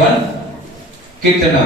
31 ಕೀರ್ತನ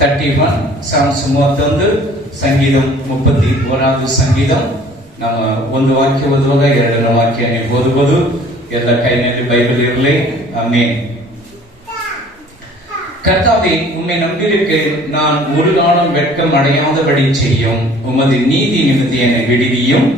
31 Psalms 31 ಸಂಗೀತಂ 31வது ಸಂಗೀತಂ ನಮ್ಮ ಒಂದು ವಾಕ್ಯ ಓದುವಾಗ ಎರಡನೇ ವಾಕ್ಯ ನೀವು ಓದಬಹುದು. ಎಲ್ಲ ಕೈಯಲ್ಲಿ ಬೈಬಲ್ ಇರಲಿ. ಆಮೆನ್. கர்த்தாவே, உம்மை நம்பியிருக்க நான் ஒரு காலம் வெட்கம் அடையாதபடி செய்யும். உமது நீதி நிமித்தி என்னை விடுவியும்.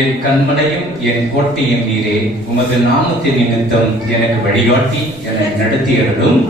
என் கண்மனையும் என் கோட்டையும் நீரே. உமது நாமத்தின் நிமித்தம் எனக்கு வழிகாட்டி என்னை நடத்தியருளும்.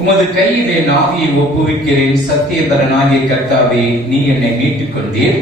உமது கையிலே நாவியை ஒப்புவிக்கிறேன். சத்தியபரனாகிய கர்த்தாவே, நீ என்னை மீட்டுக் கொண்டீர்.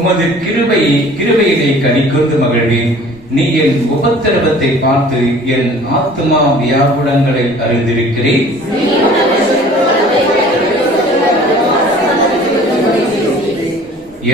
உமது கிருபையிலே கனிகொண்டு மகிழ்வேன். நீ என் உபத்திரவத்தை பார்த்து என் ஆத்மா வியாகுலங்களை அறிந்திருக்கிறேன்.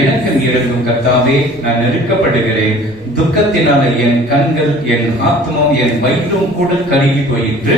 எனக்கு இறங்கும் கர்த்தாவே, நான் நெருக்கப்படுகிறேன். துக்கத்தினால என் கண்கள் என் ஆத்மா என் வயிற்றும் கூட கருகி போயிற்று.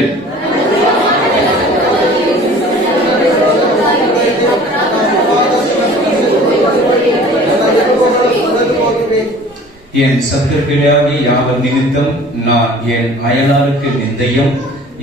என் சத்துருக்களாகிய யாவர் நிமித்தம் நான் என் அயலாருக்கு நிந்தையும்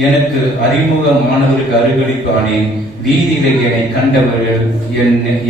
எனக்கு அறிமுகமானவருக்கு அருகழிப்பானேன். வீதியில என்னை கண்டவர்கள்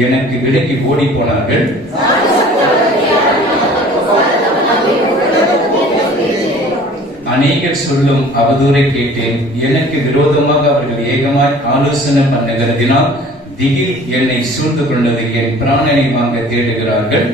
எனக்கு விலக்கி ஓடி போனார்கள். அநேகர் சொல்லும் அவதூறை கேட்டேன். எனக்கு விரோதமாக அவர்கள் ஏகமாய் ஆலோசனை பண்ணுகிறதினால் திகில் என்னை சூழ்ந்து கொண்டது. என் பிராணனை வாங்க தேடுகிறார்கள்.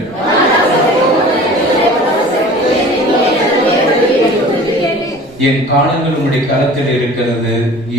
என் காலங்கள் உம்முடைய கரத்தில் இருக்கிறது.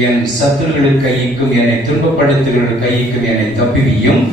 என் சத்துருக்கள் கைக்கும் என்னை துன்பப்படுத்துகிற கைக்கும் என்னை தப்பிவியும்.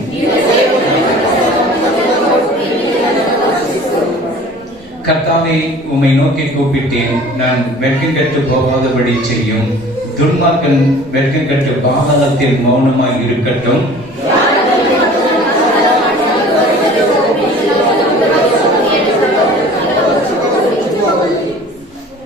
கர்த்தாவே, உம்மை நோக்கி கூப்பிட்டேன். நான் வெட்கங்கெட்டு போகாதபடி செய்யும். துன்மார்க்கன் வெட்கங்கெட்டு பாதாளத்தில் மௌனமாய் இருக்கட்டும்.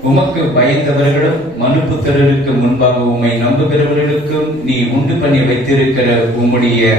உமக்கு பயந்தவர்களும் மனுப்புத்திரருக்கு முன்பாக உம்மை நம்புகிறவர்களுக்கும் நீ உண்டு பண்ணி வைத்திருக்கிற உம்முடைய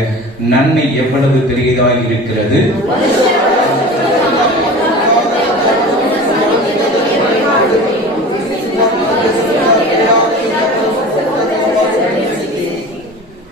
நன்மை எவ்வளவு பெரியதாய் இருக்கிறது.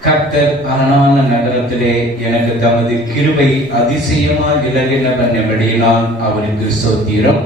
கர்த்தர் அரணான நகரத்திலே எனக்கு தமது கிருபை அதிசயமாய் விலகின பண்ணபடியினால் அவருக்கு ஸ்தோத்திரம்.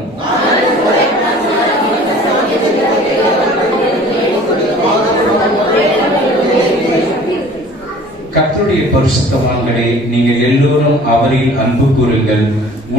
கர்த்தருடைய பரிசுத்தவான்களே, நீங்கள் எல்லோரும் அவரில் அன்பு கூறுங்கள்.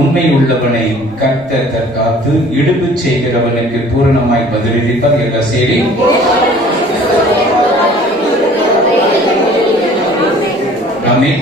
உண்மை உள்ளவனை கர்த்தர் தற்காத்து இடுப்பு செய்கிறவனுக்கு பூரணமாய் பதிலளிப்பார். என்ற செய்தி ஆமென்,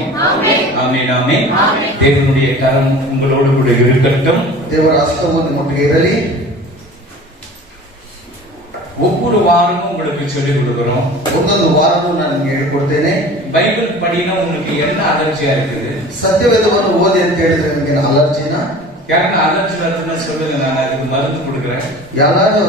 ஆமென், ஆமென். தேவனுடைய கரம் உங்களோடு கூட இருக்கட்டும். ದೇವರ ಹಸ್ತವು ನಿಮ್ಮೊಟ್ಟಿಗೆ ಇರಲಿ. ஒவ்வொரு வாரமும் உங்களுக்கு சொல்லிக் கொடுக்கிறோம். ಒಂದೊಂದು ವಾರವೂ ನಾನು ನಿಮಗೆ ಹೇಳಿಕೊಡ್ತೇನೆ. பைபிள் படினா உங்களுக்கு என்ன அலர்ஜியா இருக்குது? ಸತ್ಯವೇದವನ್ನು ಓದಿ ಅಂತ ಹೇಳಿದ್ರೆ ನಿಮಗೆ ಅಲರ್ಜಿನ? ಯಾರನ್ನ ಅಲರ್ಜಿ ಬರ್ತದೆ சொல்லுங்க, ನಾನು ಅದಕ್ಕೆ ಮருந்து கொடுக்கிறேன். யாராவது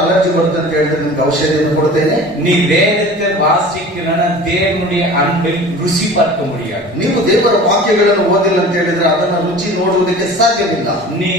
அலர்ஜி வருது ಅಂತ ಹೇಳಿದ್ರೆ ನಿಮಗೆ ಔಷಧಿಯನ್ನು ಕೊಡ್ತೇನೆ. நீ வேதத்தை வாசிக்கிறனா தேவனுடைய அன்பை ருசி பார்க்க முடியாது. ನೀವು ದೇವರ ವಾಕ್ಯಗಳನ್ನು ಓದಿಲ್ಲ ಅಂತ ಹೇಳಿದ್ರೆ ಅದನ್ನ ರುಚಿ ನೋಡುವುದಕ್ಕೆ ಸಾಧ್ಯವಿಲ್ಲ. நீ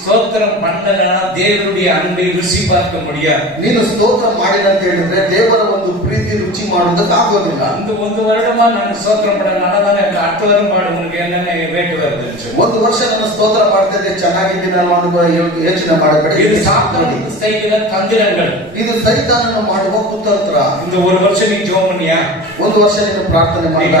ஸ்தோத்திரம் பண்ணலனா தேவனுடைய அன்பை ருசி பார்க்க முடியாது. ನೀನು ಸ್ತೋತ್ರ ಮಾಡಿಲ್ಲ ಅಂತ ಹೇಳಿದ್ರೆ ದೇವರ ಒಂದು ಪ್ರೀತಿ ರುಚಿ ಮಾಡುವುದಕ್ಕೆ ಆಗೋದಿಲ್ಲ. இந்த ಒಂದು வருடமா ನಾನು ஸ்தோத்திரம் பண்ணனால தான் எனக்கு அடுத்த வருடம் பாடு உங்களுக்கு என்னென்ன வேட்டு வருது. ಒಂದು ವರ್ಷ ನಾನು ಸ್ತೋತ್ರ ಮಾಡ್ತಿದ್ದೆ, ಚೆನ್ನಾಗಿದ್ದೀನಲ್ಲ ಅನ್ನುವ ಯೋಚನೆ ಮಾಡಬೇಡಿ. இது சாத்தானுக்கு செய்கிற தந்திரங்கள். ಇದು ಸೈತಾನನು ಮಾಡುವ ಕುತಂತ್ರ. இந்த ஒரு வருஷம் நீ ஜெபம் பண்ணியா? ಒಂದು ವರ್ಷ ನೀನು ಪ್ರಾರ್ಥನೆ ಮಾಡಿದಾ?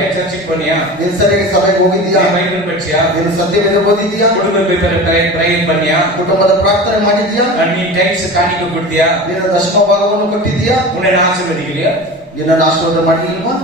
நீ ಚರ್ಚಿಗೆ போனியா? ನೀನು ಸರಿಯಾಗಿ ಸಭೆಗೆ ಹೋಗಿದ್ದೀಯಾ? ಬೈಬಲ್ படிச்சியா? ನೀನು ಸತ್ಯವೇದ ಓದಿದ್ದೀಯಾ? குடும்ப பிரேயர் பண்ணியா? ಕುಟುಂಬದ ಪ್ರಾರ್ಥನೆ ಮಾಡಿದ್ದೀಯಾ? நீ டைம்ஸ் காணிக்கை கொடுத்தியா? ನೀನು ದಶಮ ಭಾಗವನ್ನು ಕೊಟ್ಟಿದ್ದೀಯಾ? உன்னை ஆசீர்வதிக்கலையா? ನಿನ್ನನ್ನು ಆಶೀರ್ವಾದ ಮಾಡಲಿಲ್ವಾ?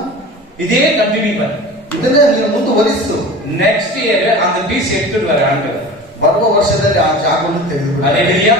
இதே கண்டினியூ பண்ணு. ಇದನ್ನೇ ನೀನು ಮುಂದುವರಿಸು. ನೆಕ್ಸ್ಟ್ ಇಯರ್ அந்த பீஸ் எடுத்துட்டு வர ஆண்டவர் ಬರುವ ವರ್ಷದಲ್ಲಿ ಆ ಜಾಗವನ್ನು ತೆಗೆದುಕೊಳ್ಳಿ. அல்லேலூயா.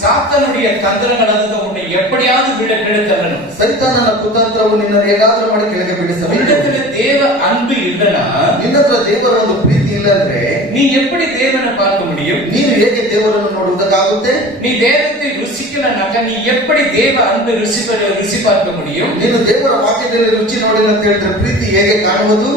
சாத்தானுடைய தந்திரங்கள் அதுதான் உன்னை எப்படியாவது கெடுத்தறணும். ಸೈತಾನನ ಕುತಂತ್ರವು ನಿನ್ನನ್ನು ಹೇಗಾದರೂ ಮಾಡಿ ಕೆಳಗೆ ಬೀಳಿಸಬೇಕು. ನಿನ್ನತ್ರ ದೇವ ಅன்பು ಇಲ್ಲனா, ನಿನ್ನತ್ರ ದೇವರ ಒಂದು ಪ್ರೀತಿ ಇಲ್ಲ ಅಂದ್ರೆ நீ எப்படி தேவனை பார்க்க முடியும்? ನೀನು ಹೇಗೆ ದೇವರನ್ನು ನೋಡುವುದಕ್ಕಾಗುತ್ತೆ? நீ தேவத்தை ருசிக்கலனாக்கா நீ எப்படி தேவ அன்பை ருசி பார்க்க முடியும்? ನೀನು ದೇವರ ವಾಕ್ಯದಲ್ಲಿ ರುಚಿ ನೋಡಿಲ್ಲ ಅಂತ ಹೇಳಿದ್ರೆ ಪ್ರೀತಿ ಹೇಗೆ ಕಾಣುವುದು?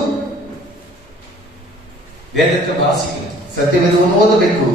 வேதத்தை வாசிக்கணும். ಸತ್ಯವೇದವನ್ನು ಓದಬೇಕು.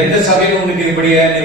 எந்த சபையில உனக்கு இப்படியா நீ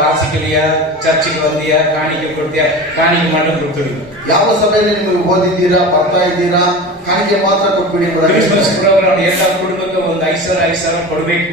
வாசிக்கலையா, சர்ச்சுக்கு வந்தியா, காணிக்கை கொடுத்தியா, காணிக்கை மட்டும் கொடுத்துடு. ಯಾವ ಸಭೆಯಲ್ಲಿ ನೀವು ಓದಿದ್ದೀರಾ, ಬರ್ತಾ ಇದ್ದೀರಾ, ಕಾಣಿಕೆ ಮಾತ್ರ ಕೊಟ್ಬಿಡಿ. கிறிஸ்மஸ் ப்ரோಗ್ರಾಮ್ எல்லா குடும்பக்கும் ಒಂದು 5,000 ಕೊಡ್ಬೇಕು.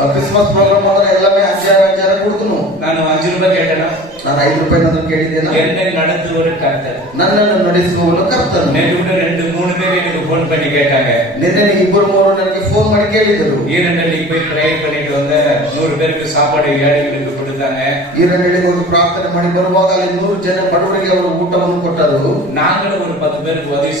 ಕ್ರಿಸ್ಮಸ್ ಪ್ರೋಗ್ರಾಮ್ ಅಂದ್ರೆ ಎಲ್ಲமே 5,000 ಕೊಡ್ತನು. ನಾನು 5 ರೂಪಾಯಿ ಕೇಳೋಣ. ನಾನು 5 ರೂಪಾಯಿ ಕೇಳಿದ್ದೇನೆ. என்னை நடத்துவர் கர்த்தர், ನನ್ನನ್ನು ನಡೆಸುವವನು ಕರ್ತನು. நேற்று கூட 2-3 பேர் எனக்கு போன் பண்ணி கேட்டாங்க. ನಿನ್ನೆ 2-3 ನನಗೆ ಫೋನ್ ಮಾಡಿ ಕೇಳಿದರು. ஈரண்டலி போய் பிரேயர் பண்ணிட்டு வந்த 100 பேருக்கு சாப்பாடு ஏழைகளுக்கு கொடுத்தாங்க. ಈರண்டಲಿಗೆ ಹೋಗಿ ಪ್ರಾರ್ಥನೆ ಮಾಡಿ ಬರುವಾಗ ಅಲ್ಲಿ 100 ಜನ ಬಡವರಿಗೆ ಅವರು ಊಟವನ್ನು ಕೊಟ್ಟರು. நாங்களும் ஒரு 10 பேருக்கு உதவி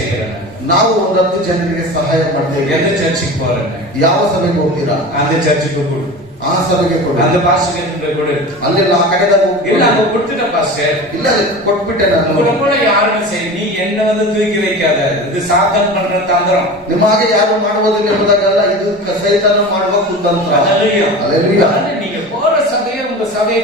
செய்யறோம். ನಾವು ಒಂದು 10 ಜನರಿಗೆ ಸಹಾಯ ಮಾಡ್ತೇವೆ. எந்த சர்ச்சுக்கு போறேன்? ಯಾವ ಸಭೆಗೆ ಹೋಗ್ತೀರಾ? அந்த சர்ச்சுக்கு கொடு. ಆ ಸಭೆಗೆ ಕೊಡು. அந்த பாஸ்டருக்கு கொடு. ಅಲ್ಲಿ ಆ ಕಡೆದಾಗ ಹೋಗಿ. இல்ல அங்க கொடுத்துட்ட பாஸ்டர். இல்ல ಕೊಟ್ಬಿಟ್ಟೆ ನಾನು. கூட யாரும் சரி நீ என்ன வந்து தூக்கி வைக்காத. இது சாத்தான் பண்ற தந்திரம். ನಿಮ್ಮ ಹಾಗೆ ಯಾರು ಮಾಡುವುದಿಲ್ಲ ಎಂಬುದಾಗಲ್ಲ, ಇದು ಸೈತಾನ ಮಾಡುವ ಕುತಂತ್ರ. ஹalleluya. ஹalleluya. நீங்க போற சபையை உங்க சபையை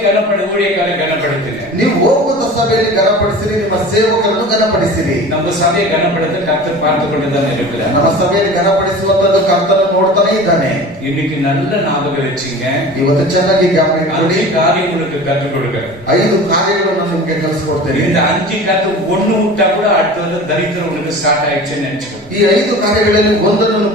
கனப்படு, ஊழியக்காரரை கனப்படுத்துங்க. ನೀವು ಹೋಗುವ ಸಭೆಯಲ್ಲಿ ಘನಪಡಿಸಿರಿ, ನಿಮ್ಮ ಸೇವಕರನ್ನು ಘನಪಡಿಸಿರಿ. நம்ம சபையை கனப்படுத்த கர்த்தர் பார்த்து கொண்டுதான் இருக்கிறார். ನಮ್ಮ ಸಭೆಯಲ್ಲಿ ಘನಪಡಿಸುವಂತದ್ದು ಕರ್ತನು ನೋಡ್ತಾನೆ ಇದ್ದಾನೆ. இன்னைக்கு நல்ல ஞாபகம் வச்சுங்க. ಇವತ್ತು ಚೆನ್ನಾಗಿ ಗಮನ ಇಟ್ಕೊಳ್ಳಿ. 5 காரியங்களுக்கு கற்றுக் கொடுக்க. 5 ಕಾರ್ಯಗಳನ್ನು ನಿಮಗೆ ಕಲಿಸಿಕೊಡ್ತೇನೆ. இந்த 5 காரியத்தை ஒண்ணு விட்டா கூட அடுத்தது தரித்திரம் உங்களுக்கு ஸ்டார்ட் ஆயிடுச்சுன்னு நினைச்சுக்கோ. ಈ 5 ಕಾರ್ಯಗಳಲ್ಲಿ ಒಂದನ್ನು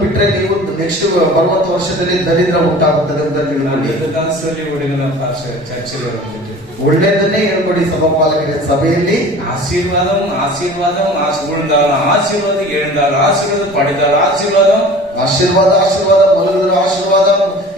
ಬಿಟ್ಟರೆ ನೀವು ನೆಕ್ಸ್ಟ್ ಬರುವಂತ ವರ್ಷದಲ್ಲಿ ದರಿದ್ರ ಉಂಟಾಗುತ್ತದೆ ಅಂತ ತಿಳ್ಕೊಳ್ಳಿ. இதுதான் சொல்லி விடுங்க பாஸ்டர். சர்ச்சில் வந்துட்டு ಒಳ್ಳೆಯದನ್ನೇ ಹೇಳ್ಕೊಡಿ ಸಭಾಪಾಲಕರ ಸಭೆಯಲ್ಲಿ. ஆசீர்வாதம் ஆசீர்வாதம் விழுந்தாலும் ஆசீர்வாதம், எழுந்தாலும் ஆசீர்வாதம், படித்தாலும் ஆசீர்வாதம். ಆಶೀರ್ವಾದ ಆಶೀರ್ವಾದ, ಮಲಗಿದ್ರು ಆಶೀರ್ವಾದ,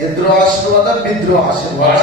ಎದ್ರು ಆಶೀರ್ವಾದ, ಬಿದ್ರು ಆಶೀರ್ವಾದ.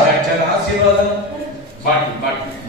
ஆசீர்வாதம்,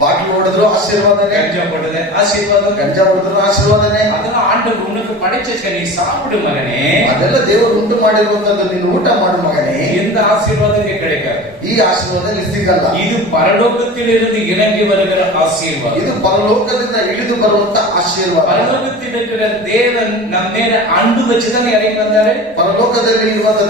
ಬಾಗಿಲು ಹೊಡೆದ್ರು ಆಶೀರ್ವಾದನೆ, கஞ்சா போட்டது ஆசீர்வாதம், ಗಂಜಾ ಹೊಡೆದ್ರು ಆಶೀರ್ವಾದನೆ. அதெல்லாம் ஆண்டவர் உனக்கு படைச்ச நீ சாப்பிடு மகனே. ಅದೆಲ್ಲ ದೇವರು ಉಂಟು ಮಾಡಿರುವಂತದ್ದು, ನೀನು ಊಟ ಮಾಡು ಮಗನೇ. எந்த ஆசீர்வாதம் கிடைக்காது. ಈ ಆಶೀರ್ವಾದ ಸಿಗಲ್ಲ. இது பரலோகத்திலிருந்து இறங்கி வருகிற ஆசீர்வாதம். ಇದು ಪರಲೋಕದಿಂದ ಇಳಿದು ಬರುವಂತ ಆಶೀರ್ವಾದ. பரலோகத்தில் இருக்கிற தேவன் நம்ம மேல அன்பு வச்சுதான் இறங்கி வந்தாரு. ಪರಲೋಕದಲ್ಲಿ ಇರುವಂತ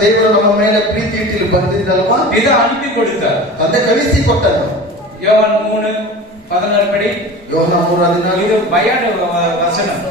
ದೇವರು ನಮ್ಮ ಮೇಲೆ ಪ್ರೀತಿ ಇಟ್ಟು ಬಂದಿದ್ದಲ್ವಾ, இதை அனுப்பி கொடுத்தார். ತಂದೆ ಕಳಿಸಿ ಕೊಟ್ಟನು. யோவான் 3:16 படி. ಯೋಹನ 3:16. இது பயான வசனம்.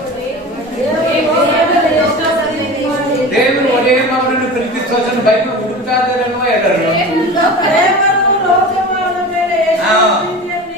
தேவன் ஒரே மகனನ್ನು ಪ್ರೀತಿಸುವನು ಬೈಬಲ್ ಹುಡುಕಾದರಲ್ವ ಎಲ್ಲರೂ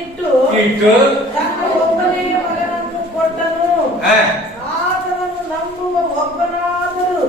ಇಟ್ಟು ಒಬ್ಬನೇ ಮಗನನ್ನು ಕೊಟ್ಟನು. ಆತನನ್ನು ನಂಬುವ ಒಬ್ಬನಾದರೂ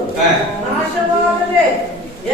ನಾಶವಾಗದೆ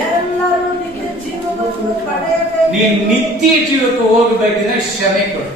ಎಲ್ಲರೂ ನಿತ್ಯ ಜೀವವನ್ನು ಪಡೆಯಬೇಕು. ನೀ ನಿತ್ಯ ಜೀವಕ್ಕೆ ಹೋಗಬೇಕಿದ್ರೆ ಕ್ಷಮೆ ಕೊಡು.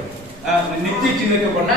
ನಿತ್ಯ ಜೀವಕ್ಕೆ ಕೊಡ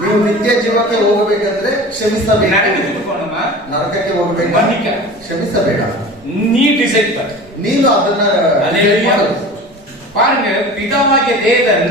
ನೀವು ನಿತ್ಯ ಜೀವಕ್ಕೆ ಹೋಗಬೇಕಂದ್ರೆ ಕ್ಷಮಿಸಬೇಕು. ನರಕಕ್ಕೆ ಹೋಗಬೇಕು, ಕ್ಷಮಿಸಬೇಡ. நீ டிசைட் பண்ணு. ನೀನು ಅದನ್ನ பாருங்க, பிதாவாகிய தேவன்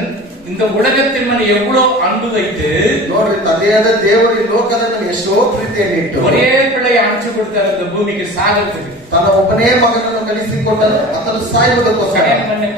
இந்த உலகத்தின் மேல எவ்வளவு அன்பு வைத்து, ನೋಡ್ರಿ, ತಂದೆಯಾದ ದೇವರು ಈ ಲೋಕದ ಮೇಲೆ ಎಷ್ಟೋ ಪ್ರೀತಿಯನ್ನು ಇಟ್ಟು ஒரே பிள்ளையை அனுப்பிச்சு கொடுத்தார் இந்த பூமிக்கு சாகிறதுக்கு. ತನ್ನ ಒಬ್ಬನೇ ಮಗನನ್ನು ಕಳಿಸಿಕೊಟ್ಟನು, ಆತನು ಸಾಯುವುದಕ್ಕೋಸ್ಕರ.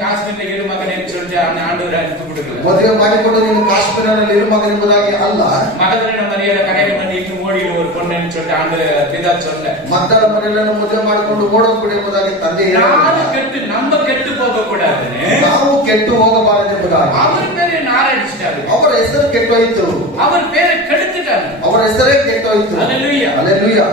ಕಾಶ್ಮೀರ ಇರು ಮಗನೇ சொல்லிட்டு ஆண்டவர் அனுப்பி கொடுக்கல. ಮದುವೆ ಮಾಡಿಕೊಂಡು ನೀನು ಕಾಶ್ಮೀರನಲ್ಲಿ ಇರು ಮಗನ ಎಂಬುದಾಗಿ ಅಲ್ಲ. மகதலின மரியாதை கல்யாணம் பண்ணிட்டு ஓடிடு ஒரு பொண்ணுன்னு சொல்லிட்டு ஆண்டவர் பிதா சொல்ல. ಮಕ್ಕಳ ಮನೆಯನ್ನು ಮದುವೆ ಮಾಡಿಕೊಂಡು ಓಡೋಗ್ಬಿಡಿ ಎಂಬುದಾಗಿ ತಂದೆ ಯಾರು ಕೆಟ್ಟು நம்ம ಕೆಟ್ಟು ಹೋಗக்கூடாது. ನಾವು ಕೆಟ್ಟು ಹೋಗಬಾರದು ಎಂಬುದಾಗಿ அவர் பேரை நாரடிச்சிட்டாரு. ಅವರ ಹೆಸರು ಕೆಟ್ಟೋಯ್ತು, அவர் பேரை கெடுத்துட்டாரு. ಅವರ ಹೆಸರೇ ಕೆಟ್ಟೋಯ್ತು. ஹல்லேலூயா. ஹல்லேலூயா.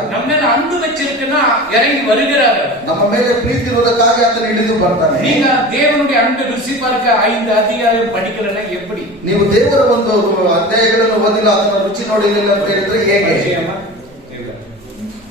நம்ம மேல அன்பு வச்சிருக்குன்னா இறங்கி வருகிறாரு. ನಮ್ಮ ಮೇಲೆ ಪ್ರೀತಿ ಇರುವುದಕ್ಕಾಗಿ ಆತನು ಇಳಿದು ಬರ್ತಾನೆ. நீங்க தேவனுடைய அன்பை ருசி பார்க்க 5 அதிகாரம் படிக்கலன்னா எப்படி? ನೀವು ದೇವರ ಒಂದು ಅಧ್ಯಾಯಗಳನ್ನು ಓದಿಲ್ಲ, ಅದನ್ನ ರುಚಿ ನೋಡಿಲ್ಲ ಅಂತ ಹೇಳಿದ್ರೆ ಹೇಗೆ?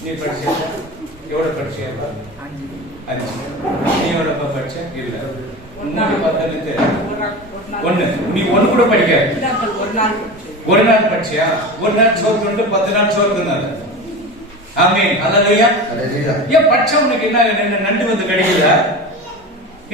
நீ படிச்சியா? எவ்வளவு படிச்சியா? 5. நீ எவ்வளவு படிச்ச? இல்ல. 3 10 ஒன்னு. நீ ஒன்னு கூட படிக்காத. ஒரு நாள் படிச்சியா? ஒரு நாள் சோறு கொண்டு 10 நாள் சோறு தின்னாத. ஆமென். ஹல்லேலூயா. ஹல்லேலூயா. ஏன் படிச்சவனுக்கு என்ன நண்டு வந்து கிடைக்குதா?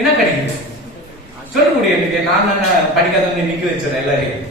என்ன கிடைக்குது? சொல்ல முடியும். எனக்கு நான் படிக்காதவங்க நிக்க வச்சிடறேன் எல்லாரையும்.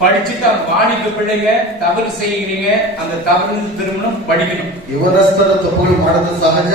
படிச்சுட்டு வாணிக்கு பிள்ளைங்க தவறு செய்கிறீங்க, அந்த தவறு திரும்பணும், படிக்கணும். ಇವರಷ್ಟರ ತಪ್ಪುಗಳು ಮಾಡೋದು ಸಹಜ,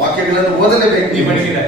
ವಾಕ್ಯಗಳನ್ನು ಓದಲೇಬೇಕು. நீ படிக்கிற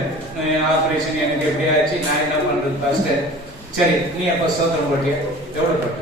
ஆபரேஷன் எனக்கு எப்படி ஆச்சு, நான் என்ன பண்றது ஃபர்ஸ்ட். சரி, நீ எப்ப சோதனை போட்டியா? எவ்வளவு போட்ட?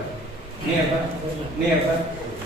நீ எப்ப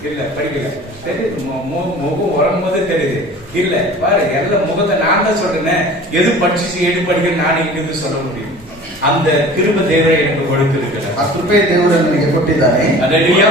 இல்ல படிக்கல தெரியுது, முகம் வரும்போது தெரியுது. இல்ல பாரு, எல்லாம் முகத்தை நான் தான் சொல்றேன். எது படிச்சு எது படிக்க நான் இங்கிருந்து சொல்ல முடியும். அந்த கிருபை தேவரை எனக்கு கொடுத்திருக்கிறார். ಆ ಕೃಪೆ ದೇವರು ನನಗೆ ಕೊಟ್ಟಿದ್ದಾನೆ. அல்லேலூயா.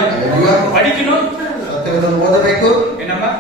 படிக்கணும், ಸತ್ಯವೇದವನ್ನು ಓದಬೇಕು. என்னம்மா?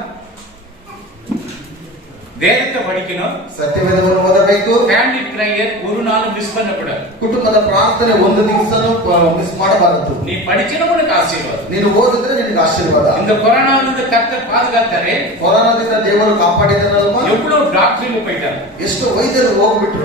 வேதத்தை படிக்கணும், ಸತ್ಯವೇದವನ್ನು ಓದಬೇಕು. ஃபேமிலி பிரேயர் ஒரு நாள் மிஸ் பண்ணக்கூடாது. ಕುಟುಂಬದ ಪ್ರಾರ್ಥನೆ ಒಂದು ದಿವಸನೂ ಮಿಸ್ ಮಾಡಬಾರದು. நீ படிச்சா உனக்கு ஆசீர்வாதம். ನೀನು ಓದಿದ್ರೆ ನಿನಗೆ ಆಶೀರ್ವಾದ. இந்த கொரோனாவிலிருந்து கர்த்தர் பாதுகாத்தாரே. ಕೊರೋನಾದಿಂದ ದೇವರು ಕಾಪಾಡಿದನಲ್ವಾ? எவ்வளவு டாக்டருக்கு போயிட்டாங்க, ಎಷ್ಟು ವೈದ್ಯರು ಹೋಗ್ಬಿಟ್ರು,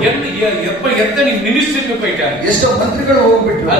எத்தனை மினிஸ்ட்ரிக்கு போயிட்டாங்க, ಎಷ್ಟು ಮಂತ್ರಿಗಳು ಹೋಗ್ಬಿಟ್ರು,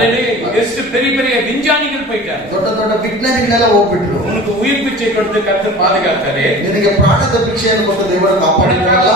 ಎಷ್ಟು பெரிய பெரிய விஞ்ஞானிகள் போயிட்டாங்க, ದೊಡ್ಡ ದೊಡ್ಡ ವಿಜ್ಞಾನಿಗಳೆಲ್ಲ ಹೋಗ್ಬಿಟ್ರು. உனக்கு உயிர் பிச்சை கொடுத்து கர்த்தர் பாதுகாத்தாரே. ನಿನಗೆ ಪ್ರಾಣದ ಭಿಕ್ಷೆಯನ್ನು ಕೊಟ್ಟು ದೇವರು ಕಾಪಾಡಿದನಲ್ಲ?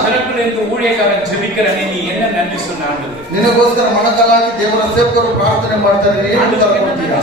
ஊழியக்காரன் ஜெபிக்கிறனே, நீ என்ன நன்றி சொன்னாங்க? ನಿನಗೋಸ್ಕರ ಮೊಣಕಾಲಾಗಿ ದೇವರ ಸೇವಕರು ಪ್ರಾರ್ಥನೆ ಮಾಡ್ತಾರೆ. ನೀನು ಏನು ಉತ್ತರ ಕೊಡ್ತೀಯಾ?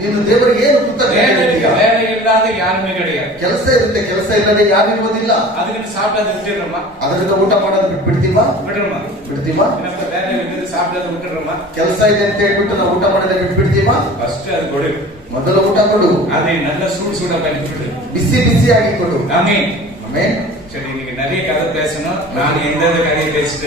ನೀನು ದೇವರಿಗೆ ಏನು ಕೃತಜ್ಞತೆ ಹೇಳ್ತೀಯಾ? வேலை இல்லாத யாருமே கிடையாது. ಕೆಲಸ ಇರುತ್ತೆ, ಕೆಲಸ ಇಲ್ಲದೆ ಯಾರು ಇರುವುದಿಲ್ಲ. அதுக்கு சாப்பிடாத விட்டுறோமா? ಅದರಿಂದ ಊಟ ಮಾಡೋದು ಬಿಡ್ತೀವಾ? விடுறோமா? ಬಿಡ್ತೀವಾ? வேலை இருக்குது சாப்பிடாத விட்டுறோமா? ಕೆಲಸ ಇದೆ ಅಂತ ಹೇಳ್ಬಿಟ್ಟು ನಾವು ಊಟ ಮಾಡೋದೇ ಬಿಡ್ತೀವಾ? ಫಸ್ಟ್ ಅದು ಕೊಡು, ಮೊದಲು ಊಟ ಕೊಡು. அதை நல்ல சூடு சூடா பண்ணிட்டு ಬಿಸಿ ಬಿಸಿಯಾಗಿ ಕೊಡು. ஆமென். ಆಮೆನ್. சரி, நீங்க நிறைய கதை பேசணும். நான் எந்தெந்த கதையை பேசிட்டு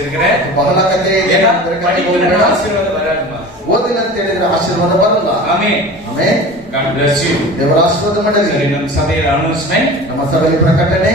இருக்கிறேன். ಬಹಳ ಕಥೆ ಇದೆ. படிக்கிற ஆசீர்வாதம் வராதுமா. ಓದಿಲ್ಲ ಅಂತ ಹೇಳಿದ್ರೆ ಆಶೀರ್ವಾದ ಬರಲ್ಲ. ஆமென். ಆಮೆನ್. God bless you. ದೇವರ ಆಶೀರ್ವಾದ ಮಾಡಲಿ. சரி, நம்ம சபையில அனௌன்ஸ்மெண்ட். ನಮ್ಮ ಸಭೆಯಲ್ಲಿ ಪ್ರಕಟಣೆ.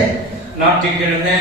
ஞாயிற்றுக்கிழமை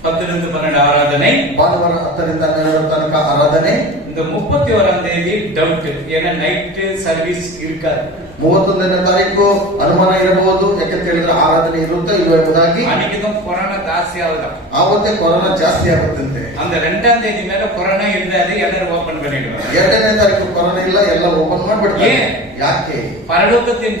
10 12 ஆராதனை, ಭಾನುವಾರ 10 ರಿಂದ 12 ತನಕ ಆರಾಧನೆ. இந்த 31ஆம் தேதி டவுட், ஏன்னா நைட் சர்வீஸ் இருக்காது. 31ನೇ ತಾರೀಕು ಅನುಮಾನ ಇರಬಹುದು, ಯಾಕಂತ ಹೇಳಿದ್ರೆ ಆರಾಧನೆ ಇರುತ್ತೆ ಇಲ್ಲೋ ಎಂಬುದಾಗಿ. அன்னைக்குதான் கொரோனா ஜாஸ்தி ஆகுதான். ಆವತ್ತೇ ಕೊರೋನಾ ಜಾಸ್ತಿ ಆಗುತ್ತಂತೆ. அந்த 2ஆம் தேதி மேல கொரோனா இருந்தாது, எல்லாரும் ஓபன் பண்ணிடுவாங்க. 2ನೇ ತಾರೀಕು ಕೊರೋನಾ ಇಲ್ಲ, ಎಲ್ಲ ಓಪನ್ ಮಾಡ್ಬಿಡ್ತಾರೆ. ಯಾಕೆ? பரலோகத்தின்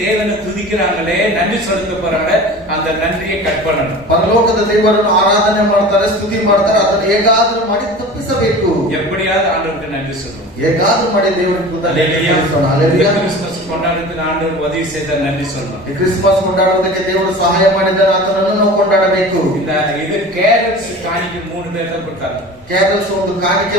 தேவனை துதிக்கிறாங்களே, நன்றி செலுத்த போறாங்க, அந்த நன்றியை கட் பண்ணணும். ಪರಲೋಕದ ದೇವರನ್ನು ಆರಾಧನೆ ಮಾಡ್ತಾರೆ, ಸ್ತುತಿ ಮಾಡ್ತಾರೆ, ಅದನ್ನು ಹೇಗಾದ್ರೂ ಮಾಡಿ ತಪ್ಪಿಸಬೇಕು. எப்படியாவது ஆண்டவருக்கு நன்றி சொல்லணும். ಹೇಗಾದ್ರೂ ಮಾಡಿ ದೇವರಿಗೆ ಕೃತಜ್ಞತೆ ಸಲ್ಲಿಸೋಣ. ಹಲ್ಲೆಲೂಯಾ. கிறிஸ்துமஸ் கொண்டாடுறதுக்கு ஆண்டவர் உதவி செய்தார், நன்றி சொல்லணும். ಈ ಕ್ರಿಸ್ಮಸ್ ಕೊಂಡಾಡುವುದಕ್ಕೆ ದೇವರು ಸಹಾಯ ಮಾಡಿದ್ದಾರೆ, ಆತನನ್ನು ನಾವು ಕೊಂಡಾಡಬೇಕು. இந்த இது கேரட்ஸ் காணிக்கு 3 பேர் தான் கொடுத்தாங்க. ಕ್ಯಾರಲ್ಸ್ ಒಂದು ಕಾಣಿಕೆ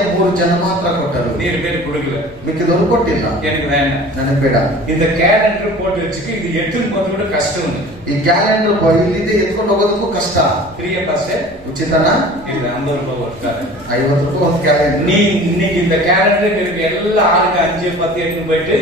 3 ಜನ ಮಾತ್ರ ಕೊಟ್ಟರು. 7 பேர் கொடுக்கல. ಮಿಕ್ಕಿದವರು ಕೊಟ್ಟಿಲ್ಲ. எனக்கு வேண்டாம், ನನಗೆ ಬೇಡ. இந்த கேலண்டர் போட்டு வச்சுக்கு இது எடுத்துன்னு போறது கூட கஷ்டம். ಈ ಕ್ಯಾಲೆಂಡರ್ ಇಲ್ಲಿದೆ ಎತ್ಕೊಂಡು ಹೋಗೋದಕ್ಕೂ ಕಷ್ಟ. ஃப்ரீயா பாஸ்டர்? ಉಚಿತನಾ? இது 50 ரூபாய் கொடுத்தாரு. 50 ರೂಪಾಯಿ ಒಂದು ಕ್ಯಾಲೆಂಡರ್. நீ இன்னைக்கு இந்த கேலண்டர் இருக்கு எல்லா 6 5 10 8 போயிட்டு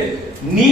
நீ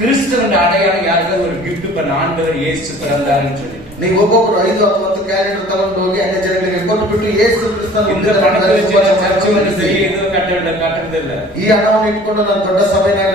கிறிஸ்துவின் அடையாளம் யாருக்காவது ஒரு கிஃப்ட் பண்ண, ஆண்டவர் இயேசு பிறந்தாருன்னு சொல்லி ನೀವು ಒಬ್ಬೊಬ್ರು 5 ಅಥವಾ 10 ಕ್ಯಾಲೆಂಡರ್ ತಗೊಂಡು ಹೋಗಿ ಅನ್ಯ ಜನಗಳಿಗೆ ಕೊಟ್ಟುಬಿಟ್ಟು ಯೇಸು ಕ್ರಿಸ್ತನ இந்த பணத்தை வச்சு சர்ச்சை வந்து பெரிய இது கட்டுறது இல்ல. ಈ ಹಣವನ್ನು ಇಟ್ಕೊಂಡು ನಾನು ದೊಡ್ಡ ಸಭೆನಾಗ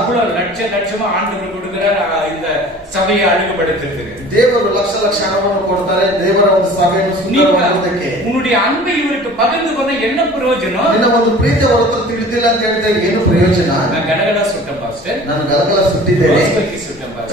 இவ்வளவு லட்சமா ஆண்டவர் கொடுக்கிறார் இந்த சபையை அழகுபடுத்துறதுக்கு. ದೇವರು ಲಕ್ಷ ಲಕ್ಷ ಹಣವನ್ನು ಕೊಡ್ತಾರೆ ದೇವರ ಒಂದು ಸಭೆಯನ್ನು ಸುಂದರ ಮಾಡುವುದಕ್ಕೆ. உன்னுடைய அன்பை இவருக்கு பகிர்ந்து கொண்ட என்ன பிரயோஜனம்? ನಿನ್ನ ಒಂದು ಪ್ರೀತಿ ಹೊರತು ತಿಳಿದಿಲ್ಲ ಅಂತ ಹೇಳಿದ್ರೆ ಏನು ಪ್ರಯೋಜನ? நான் ಗಡಗಡ ಸುಟ್ಟேன் பாஸ்டர். ನಾನು ಗಲಗಲ ಸುಟ್ಟಿದ್ದೇನೆ.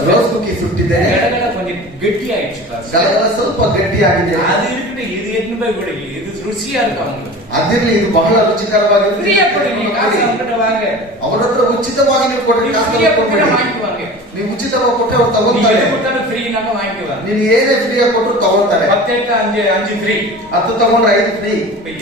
ರೋಸ್ ಕುಕ್ಕಿ ಸುಟ್ಟಿದ್ದೇನೆ. ಗಡಗಡ கொஞ்சம் கெட்டி ஆயிடுச்சு பாஸ்டர். ಗಲಗಲ ಸ್ವಲ್ಪ ಗಟ್ಟಿಯಾಗಿದೆ. அது இருக்கட்டும், இது 8 ரூபாய் கொடுங்க, இது ருசியா இருக்கும் அவங்களுக்கு. ಅದಿರ್ಲಿ, ಇದು ಬಹಳ ರುಚಿಕರವಾಗಿರುತ್ತೆ. ಫ್ರೀಯಾ ಕೊಡಿ, ನೀವು ಕಾಸು ಅವರ ವಾಂಗ. ಅವರ ಹತ್ರ ಉಚಿತವಾಗಿ ನೀವು ಕೊಡಿ, ಕಾಸು ಕೊಡ್ಬೇಡಿ. ನೀವು ಉಚಿತವಾಗಿ ಕೊಟ್ಟರೆ ಅವ್ರು ತಗೊಳ್ತಾರೆ. ಫ್ರೀ ನಾಗ ವಾಂಗಿವಾ. ನೀವು ಏನೇ ಫ್ರೀ ಆಗಿ ಕೊಟ್ಟರು ತಗೊಳ್ತಾರೆ. 10 5 ಫ್ರೀ. 10 ತಗೊಂಡ್ರೆ 5 ಫ್ರೀ.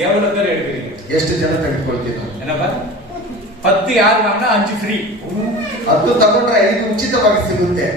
எவ்வளவு பேர் எடுக்கிறீங்க? ಎಷ್ಟು ಜನ ತೆಗೆದುಕೊಳ್ತೀರಾ? ಏನಪ್ಪ? 10 ಯಾರು ವಾಂಗ 5 ಫ್ರೀ. 10 ತಗೊಂಡ್ರೆ 5 ಉಚಿತವಾಗಿ ಸಿಗುತ್ತೆ.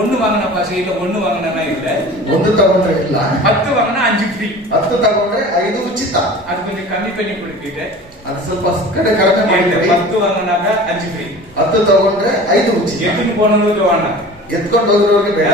ஒன்னு வாங்கினா பாஸ் இல்ல, ஒன்னு வாங்கினா இல்ல, 1 ತಗೊಂಡ್ರೆ ಇಲ್ಲ, 10 வாங்கினா 5 ಫ್ರೀ. 10 ತಗೊಂಡ್ರೆ 5 ಉಚಿತ. அது கொஞ்சம் கம்மி பண்ணி கொடுத்துட்டு ಅದು ಸ್ವಲ್ಪ ಕಡೆ ಕಡಿಮೆ ಮಾಡಿದ್ರೆ 10 வாங்கினாಗ 5 ಫ್ರೀ. 10 ತಗೊಂಡ್ರೆ 5 ಉಚಿತ. எதுக்கு போனவங்களுக்கு வேணாம், ಎತ್ಕೊಂಡು ಹೋಗಿರೋರಿಗೆ ಬೇಡ.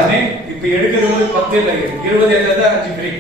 இப்ப எடுக்கிறது 10 இல்ல 20 இருந்தா 5 ಫ್ರೀ.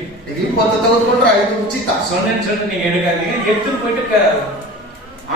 20 ತಗೊಂಡ್ರೆ 5 ಉಚಿತ. சொன்னேன்னு சொல்லிட்டு நீங்க எடுக்காதீங்க, எடுத்துட்டு போயிட்டு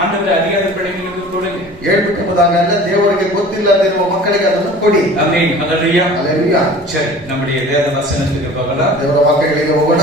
ஆண்டவர் அறியாத பிள்ளைங்களுக்கு கொடுங்க. ಹೇಳ್ಬಿಟ್ಟುದಾಗಲ್ಲ, ದೇವರಿಗೆ ಗೊತ್ತಿಲ್ಲದಿರುವ ಮಕ್ಕಳಿಗೆ ಅದನ್ನು ಕೊಡಿ. ஆமென். ஹல்லேலூயா. ஹல்லேலூயா. சரி, நம்முடைய வேத வசனத்துக்கு போகலாம். ದೇವರ ವಾಕ್ಯಗಳಿಗೆ ಹೋಗೋಣ.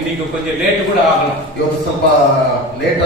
இன்னைக்கு கொஞ்சம் லேட் கூட ஆகலாம். ಇವತ್ತು ಸ್ವಲ್ಪ ಲೇಟ್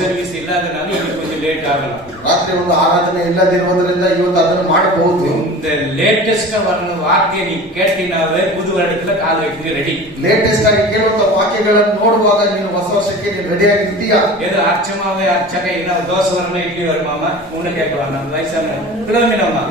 ಸರ್ವಿಸ್ ಇಲ್ಲದனால இன்னைக்கு கொஞ்சம் ಲೇಟ್ ಆಗலாம். ರಾತ್ರಿ ಒಂದು ಆರಾಧನೆ ಇಲ್ಲದಿರುವುದರಿಂದ ಇವತ್ತು ಅದನ್ನು ಮಾಡಬಹುದು. இந்த லேட்டஸ்டா வர்ற வார்த்தையை நீ கேட்டினாவே புது வருடத்துல கால் வைக்க ரெடி. ಲೇಟೆಸ್ಟ್ ಆಗಿ ಕೇಳುವಂತ ವಾಕ್ಯಗಳನ್ನು ನೋಡುವಾಗ ನೀನು ಹೊಸ ವರ್ಷಕ್ಕೆ ನೀನು ರೆಡಿ ಆಗಿರ್ತೀಯಾ? ஏதோ அர்ச்சமாவே அர்ச்சக என்ன தோசை வரணும் இட்லி வருமாமா உன்னை கேட்கலாம். நம்ம வயசான கிளம்பினோமா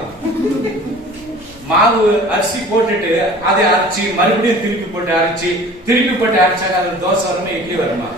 மாவு அரிசி போட்டுட்டு அதை அரைச்சி மறுபடியும் திருப்பி போட்டு அரைச்சாங்க அது தோசை வருமா இட்லி வருமா?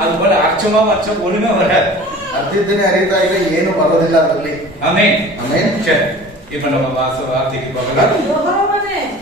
அது போல அர்ச்சமா ஒண்ணுமே வராது. ಅರ್ಧಿದ್ದನೆ ಹರಿತಾ ಇದೆ, ಏನು ಬರೋದಿಲ್ಲ ಅದರಲ್ಲಿ. ಆಮೆನ್. ಆಮೆನ್. ಸರಿ, ಈಗ ನಮ್ಮ ವಾರ್ತೆಗೆ ಹೋಗಲ್ಲ.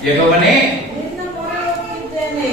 ಯೆಹೋವನೇ ನಿನ್ನ ಮೊರೆ ಹೋಗಿದ್ದೇನೆ,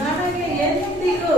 ನನಗೆ ಎಂದಿಗೂ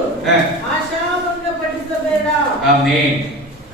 ಆಶಾಭಂಗ ಪಡಿಸಬೇಡ. ಆಮೆನ್.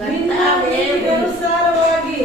ನಿನ್ನ ಅನುಸಾರವಾಗಿ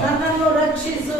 ನನ್ನನ್ನು ರಕ್ಷಿಸು.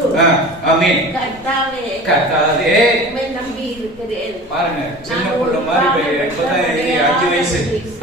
ஆமென். கர்த்தாவே கர்த்தாவே உம்மை நம்பி இருக்கிறேன். பாருங்க, சின்ன பொண்ணு மாதிரி இப்பதான் 5 வயசு.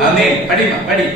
ஆமென். படிமா படி.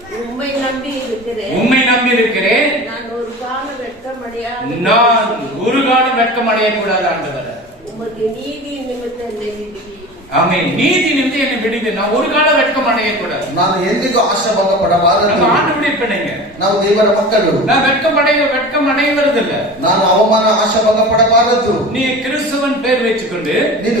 உம்மை நம்பி இருக்கிறேன். உம்மை நம்பி இருக்கிறேன். நான் ஒரு காலம் வெட்கமடையாது. நான் ஒரு காலம் வெட்கமடைய கூடாது ஆண்டவரே. உமக்கு நீதி நிமித்தம் என்னை விடுவி. ஆமென். நீதி நிமித்தம் என்னை விடுவி. நான் ஒரு காலம் வெட்கமடைய கூடாது. ನಾನು ಎಂದಿಗೂ ಆಶಾಭಂಗ ಪಡಬಾರದು. நம்ம ஆண்டவருடைய பிள்ளைங்க, ನಾವು ದೇವರ ಮಕ್ಕಳು. நான் வெட்கமடைவதில்ல. ನಾನು ಅವಮಾನ ಆಶಾಭಂಗ ಪಡಬಾರದು. நீ கிறிஸ்துவன் பேர் வச்சுக்கொண்டு, ನೀನು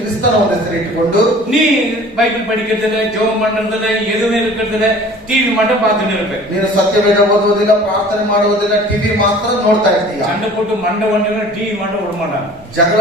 ಕ್ರಿಸ್ತನ ಒಂದು ಹೆಸರು ಇಟ್ಟುಕೊಂಡು, நீ பைபிள் படிக்கிறதுல, ஜெபம் பண்றதுல, எதுவும் இருக்கிறதுல டிவி மட்டும் பார்த்துட்டு இருப்பேன். ನೀನು ಸತ್ಯವೇದ ಓದುವುದಿಲ್ಲ, ಪ್ರಾರ್ಥನೆ ಮಾಡುವುದಿಲ್ಲ, ಟಿವಿ ಮಾತ್ರ ನೋಡ್ತಾ ಇರ್ತೀಯ. சண்டை போட்டு மண்டை வண்டில டிவி மட்டும் விட மாட்டான். ಜಗಳ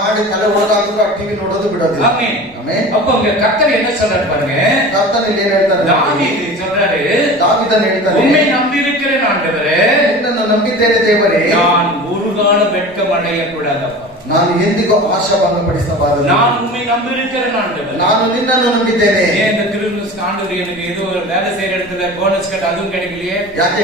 ಮಾಡಿ ತಲೆ ಹೊಡೆದಾದ್ರೂ ಆ ಟಿವಿ ನೋಡೋದು ಬಿಡೋದಿಲ್ಲ. ஆமென். ಆಮೆನ್. அப்ப உங்க கர்த்தர் என்ன சொல்றாரு பாருங்க. ಕರ್ತನು ಇಲ್ಲಿ ಏನ್ ಹೇಳ್ತಾನೆ? தாவீது சொல்றாரு, ದಾವೀದನು ಹೇಳ್ತಾನೆ, உம்மை நம்பி இருக்கிறேன் ஆண்டவரே, ನಿನ್ನನ್ನು ನಂಬಿದ್ದೇನೆ ದೇವರೇ, நான் ஒரு காலம் வெட்கமடைய கூடாதப்பா. ನಾನು ಎಂದಿಗೂ ಆಶಾಭಂಗ ಪಡಿಸಬಾರದು. நான் உம்மை நம்பி இருக்கிறேன் ஆண்டவரே. ನಾನು ನಿನ್ನನ್ನು ನಂಬಿದ್ದೇನೆ. ஏன் இந்த கிறிஸ்மஸ் ஆண்டவர் எனக்கு ஏதோ ஒரு வேலை செய்யற இடத்துல போனஸ் கட் அதுவும் கிடைக்கலையே? ಯಾಕೆ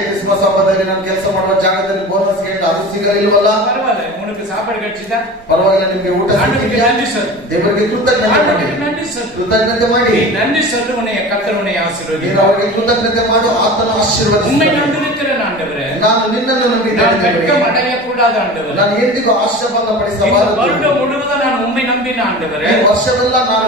ಕ್ರಿಸ್ಮಸ್ ಹಬ್ಬದಲ್ಲಿ ನಾನು ಕೆಲಸ ಮಾಡುವ ಜಾಗದಲ್ಲಿ ಬೋನಸ್ ಕೇಳಿದ ಅದು ಸಿಗಲಿಲ್ವಲ್ಲ? பரவாயில்ல, உனக்கு சாப்பாடு கிடைச்சதா? ಪರವಾಗಿಲ್ಲ, ನಿಮ್ಗೆ ಊಟ ஆண்டவருக்கு ಸಿಕ್ಕಿದ್ಯಾ? நன்றி சொல்லு. ದೇವರಿಗೆ ಕೃತಜ್ಞತೆ ಮಾಡಿ. ஆண்டவருக்கு நன்றி சொல்லு. ಕೃತಜ್ಞತೆ ಮಾಡಿ. நீ நன்றி சொல்லு, உன்னை கர்த்தர் உன்னை ನೀನು ஆசீர்வதிப்பார். ಅವರಿಗೆ ಕೃತಜ್ಞತೆ ಮಾಡು, ಆತನ உம்மை ಆಶೀರ್ವದಿಸುತ್ತಾನೆ. நம்பி இருக்கிறேன் ஆண்டவரே, ನಾನು ನಿನ್ನನ್ನು ನಂಬಿದ್ದೇನೆ நான் ದೇವರೇ. வெட்கமடைய கூடாது ஆண்டவரே. ನಾನು ಎಂದಿಗೂ ಆಶಾಭಂಗ இந்த ಪಡಿಸಬಾರದು. வருடம் முழுவதும் நான் உம்மை நம்பின ஆண்டவரே. ಈ ವರ್ಷವೆಲ್ಲ ನಾನು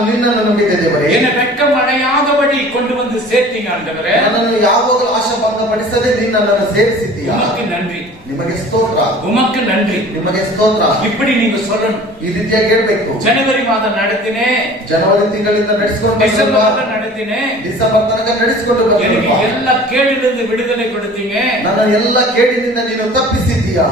ನಿನ್ನನ್ನು ನಂಬಿದ್ದೆ ದೇವರೇ. என்னை வெட்கமடையாதபடி கொண்டு வந்து சேர்த்தீங்க ஆண்டவரೇ. ನನ್ನನ್ನು ಯಾವಾಗಲೂ ಆಶಾಭಂಗ ಪಡಿಸದೆ ನೀನು ನನ್ನನ್ನು ಸೇರಿಸಿದ್ದೀಯಾ. உமக்கு நன்றி, ನಿಮಗೆ ಸ್ತೋತ್ರ, உமக்கு நன்றி. ನಿಮಗೆ ಸ್ತೋತ್ರ. இப்படி நீங்க சொல்லணும். ಈ ರೀತಿಯಾಗಿ ಹೇಳ್ಬೇಕು. ஜனவரி மாதம் நடத்தினே, ಜನವರಿ ತಿಂಗಳಿಂದ ನಡೆಸಿಕೊಂಡು டிசம்பர் ಬಂದಲ್ವಾ? மாதம் நடத்தினே, ಡಿಸೆಂಬರ್ ತನಕ ನಡೆಸಿಕೊಂಡು எனக்கு ಬಂದಲ್ವಾ? எல்லா கேடிலிருந்து விடுதலை கொடுத்தீங்க. ನನ್ನ ಎಲ್ಲ ಕೇಡಿನಿಂದ ನೀನು ತಪ್ಪಿಸಿದ್ದೀಯಾ.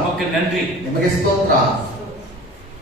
உமக்கு நன்றி. ನಿಮಗೆ ಸ್ತೋತ್ರ.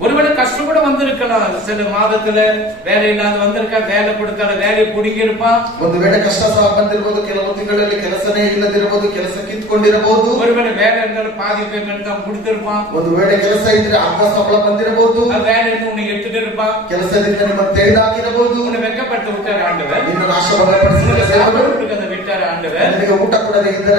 ஒருவேளை கஷ்டம் கூட வந்திருக்கலாம். சில மாதத்துல வேலை இல்லாத வந்திருக்கா, வேலை கொடுக்காத வேலையை பிடிக்கிருப்பான். ಒಂದು ವೇಳೆ ಕಷ್ಟ ಸಹ ಬಂದಿರಬಹುದು, ಕೆಲವು ತಿಂಗಳಲ್ಲಿ ಕೆಲಸನೇ ಇಲ್ಲದಿರಬಹುದು, ಕೆಲಸ ಕಿತ್ಕೊಂಡಿರಬಹುದು. ஒருவேளை வேலை இருந்தாலும் பாதி பேமெண்ட் தான் கொடுத்திருப்பான். ಒಂದು ವೇಳೆ ಕೆಲಸ ಇದ್ರೆ ಅರ್ಧ ಸಂಬಳ ಬಂದಿರಬಹುದು. அந்த வேலை இருந்து உன்னை எடுத்துட்டு இருப்பான். ಕೆಲಸದಿಂದ ನಿಮ್ಮನ್ನು ತೆಗೆದಾಕಿರಬಹುದು. உன்னை வெட்கப்பட்டு விட்டார் ஆண்டவர். ನಿನ್ನ ನಾಶಭಂಗಪಡಿಸಿದ உன்னை ದೇವರು, சாப்பாடு கொடுக்காத விட்டார் ஆண்டவர். ನಿನಗೆ ಊಟ ಕೊಡದೆ ಇದ್ದರ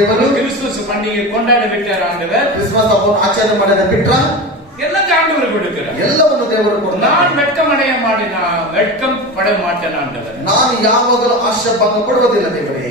ದೇವರು, கிறிஸ்துமஸ் பண்டிகை கொண்டாட விட்டார் ஆண்டவர். ಕ್ರಿಸ್ಮಸ್ ಹಬ್ಬವನ್ನು ಆಚರಣೆ ಮಾಡದೆ ಬಿಟ್ರ, எல்லாம் ஆண்டவர் கொடுக்கிறார். ಎಲ್ಲವನ್ನು ದೇವರು ಕೊಡ್ತಾನೆ. நான் வெட்கமடைய மாட்டேன், வெட்கம் பட மாட்டேன் ஆண்டவர். ನಾನು ಯಾವಾಗಲೂ ಆಶಾಭಂಗ ಪಡುವುದಿಲ್ಲ ದೇವರೇ.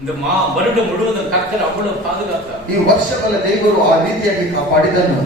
இந்த வருடம் முழுவதும் கர்த்தர் அவ்வளவு பாதுகாத்தார். ಈ ವರ್ಷವೆಲ್ಲ ದೇವರು ಆ ರೀತಿಯಾಗಿ ಕಾಪಾಡಿದನು.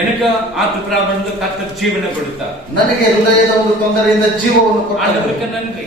எனக்கு ஆத்து பிராபந்து கர்த்தர் ஜீவனை கொடுத்தார். ನನಗೆ ಹೃದಯದ ಒಂದು ತೊಂದರೆಯಿಂದ ಜೀವವನ್ನು ಕೊಟ್ಟನು. ஆண்டவருக்கு நன்றி,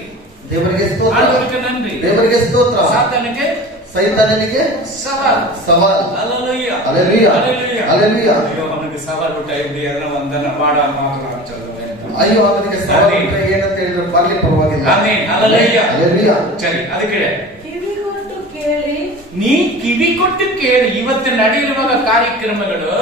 ದೇವರಿಗೆ ಸ್ತೋತ್ರ. ஆண்டவருக்கு நன்றி. ದೇವರಿಗೆ ಸ್ತೋತ್ರ. சாத்தானுக்கு ಸೈತಾನನಿಗೆ சவால். ಸವಾಲ್. ஹalleluya, ஹalleluya, ஹalleluya, ஹalleluya. ஐயோ, அவனுக்கு சவால் விட்டா எப்படி எதனா வந்தா வாடா பார்க்கலாம் சொல்லுவேன். ಅಯ್ಯೋ, ಅವನಿಗೆ ಸವಾಲ್ ಬಿಟ್ರೆ ಏನಂತ ಹೇಳಿದ್ರು ಬರ್ಲಿ, ಪರವಾಗಿಲ್ಲ. ஆமென், ஹalleluya. ಹalleluya. சரி, அதுக்கு ಕಿವಿಗೊಟ್ಟು ಕೇಳಿ, ನೀ ಕಿವಿ ಕೊಟ್ಟು ಕೇಳಿ. ಇವತ್ತು ನಡೆಯುವ ಕಾರ್ಯಕ್ರಮಗಳು,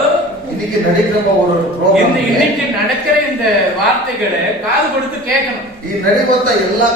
இன்னைக்கு நடிக்கிற ஒரு இந்த ಪ್ರೋಗ್ರಾಮ್, இன்னைக்கு நடக்கிற இந்த வார்த்தைகளை காது கொடுத்து கேட்கணும். ಈ ನಡೆಯುವಂತ ಎಲ್ಲಾ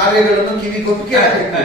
ಕಾರ್ಯಗಳನ್ನು ಕಿವಿ ಕೊಟ್ಟು ಕೇಳಬೇಕು.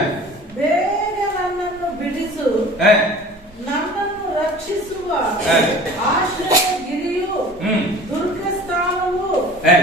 ಬೇಗ ನನ್ನನ್ನು ಬಿಡಿಸು, ஆ, ನನ್ನನ್ನು ರಕ್ಷಿಸುವ ஆ. ಆಶ್ರಯ ಗಿರಿಯು ம். ದುರ್ಗ ಸ್ಥಾನವು ஆ.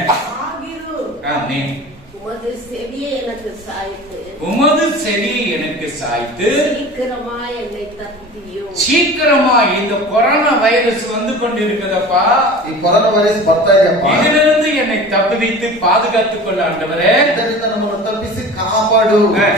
ಆಗಿರು. ஆமென். உமது செவியை எனக்கு சாய்த்து உமது செவி எனக்கு சாய்த்து சீக்கிரமாய் என்னை தப்பியும். சீக்கிரமா இந்த கொரோனா வைரஸ் வந்து கொண்டிருக்குதப்பா, ಈ ಕೊರೋನಾ ವೈರಸ್ ಬರ್ತಾ ಇದೆಯಪ್ಪ, இதிலிருந்து என்னை தப்புவித்து பாதுகாத்துக் கொள்ள ஆண்டவரே. ಇದರಿಂದ ನಮ್ಮನ್ನು ತಪ್ಪಿಸಿ ಕಾಪಾಡು. ஆ.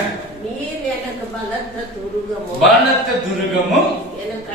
நீர் எனக்கு பலத்த துருகமும் பலத்த துருகமும் எனக்கு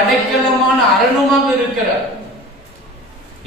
அடைக்கலமான அரணுமாக இருக்கிறார்.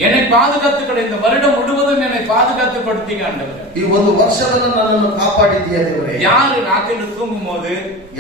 என்னை பாதுகாத்துக்கொள்ள இந்த வருடம் முழுவதும் என்னை பாதுகாத்து கொடுத்தீங்க ஆண்டவரே. ಈ ಒಂದು ವರ್ಷವನ್ನು ನನ್ನನ್ನು ಕಾಪಾಡಿದ್ದೀಯ ದೇವರೇ. யாரு ராத்திரி தூங்கும் போது,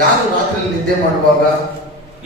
ಯಾರು ರಾತ್ರಿ ನಿದ್ದೆ ಮಾಡುವಾಗ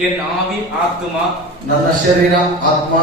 என் ஆவி ஆத்துமா ನನ್ನ ಶರೀರ ಆತ್ಮ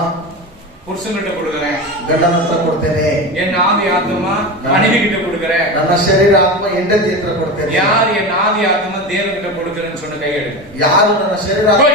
புருஷன்கிட்ட கொடுக்கிறேன், ಗಂಡನ ಹತ್ರ ಕೊಡ್ತೇನೆ. என் ஆவி ஆத்துமா மனைவி கிட்ட கொடுக்கிறேன். ನನ್ನ ಶರೀರ ಆತ್ಮ ಹೆಂಡತಿ ಹತ್ರ ಕೊಡ್ತೇನೆ. யார் என் ஆவி ஆத்துமா தேவன்கிட்ட கொடுக்கிறேன்னு சொன்ன கை எடுங்க. ಯಾರು ನನ್ನ ಶರೀರ ಆತ್ಮ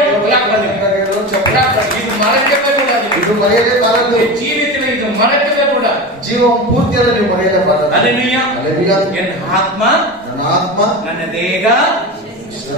இது மறக்கவே கூடாது. ಇದು ಮರೆಯಲೇಬಾರದು. என் ஜீவிதத்துல இது மறக்கவே கூடாது. ಜೀವ ಪೂರ್ತಿಯಲ್ಲಿ ನೀವು ಮರೆಯಲೇಬಾರದು. அல்லேலூயா. அல்லேலೂயா. என் ஆத்மா ನನ್ನ ನನ್ನ ಆತ್ಮ, ನನ್ನ ದೇಹ,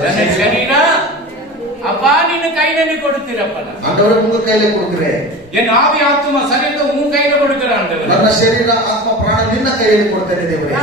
ನನ್ನ ಶರೀರ அப்பா நீங்க கையில நீ கொடுத்தீரப்பா. ஆண்டவரே உங்க கையில கொடுக்கிறேன். என் ஆவி ஆத்மா சரீரத்தை உன் கையில கொடுக்கிறேன் ஆண்டவரே. ನನ್ನ ಶರೀರ ಆತ್ಮ ಪ್ರಾಣ ನಿನ್ನ ಕೈಯಲ್ಲಿ ಕೊಡ್ತೇನೆ ದೇವರೇ.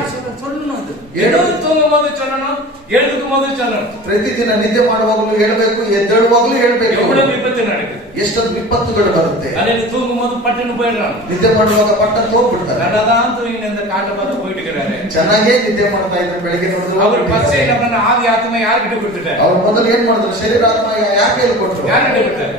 சொல்லணும் அது. எழுந்து தூங்கும்போது சொல்லணும், எழுதுக்கும் போது சொல்லணும். ಪ್ರತಿದಿನ ನಿದ್ದೆ ಮಾಡುವಾಗಲೂ ಹೇಳಬೇಕು, ಎದ್ದೇಳುವಾಗಲೂ ಹೇಳಬೇಕು. எவ்வளவு விபத்து நடக்குது, ಎಷ್ಟೊಂದು ವಿಪತ್ತುಗಳು ಬರುತ್ತೆ. காலையில தூங்கும்போது பட்டுன்னு போயிடுறான். ನಿದ್ದೆ ಮಾಡುವಾಗ ಪಟ್ಟಂತ ಹೋಗ್ಬಿಡ್ತಾರೆ. நல்லதான் தூங்கி இந்த காட்டை பார்த்து போயிட்டு இருக்கிறாரு. ಚೆನ್ನಾಗೇ ನಿದ್ದೆ ಮಾಡ್ತಾ ಇದ್ರು, ಬೆಳಿಗ್ಗೆ ನೋಡಿದ್ರು அவர் ஃபர்ஸ்ட் என்ன பண்ண, ஆவி ஆத்மா யார்கிட்ட கொடுத்துட்டாரு? ಅವ್ರು ಮೊದಲು ಏನ್ ಮಾಡಿದ್ರು, ಶರೀರ ಆತ್ಮ ಯಾಕೆ ಕೈಯಲ್ಲಿ ಕೊಟ್ಟರು? யார்கிட்ட கொடுத்தாரு?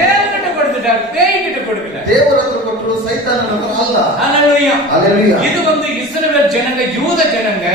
தேவன்கிட்ட கொடுத்துட்டாரு, பேய்கிட்ட கொடுக்கல. ದೇವರ ಹತ್ರ ಕೊಟ್ಟರು, ಸೈತಾನನ ಹತ್ರ ಅಲ್ಲ. ஹல்லேலூயா. ஹல்லேலூயா. இது இஸ்ரவேல் ஜனங்க, யூத ஜனங்க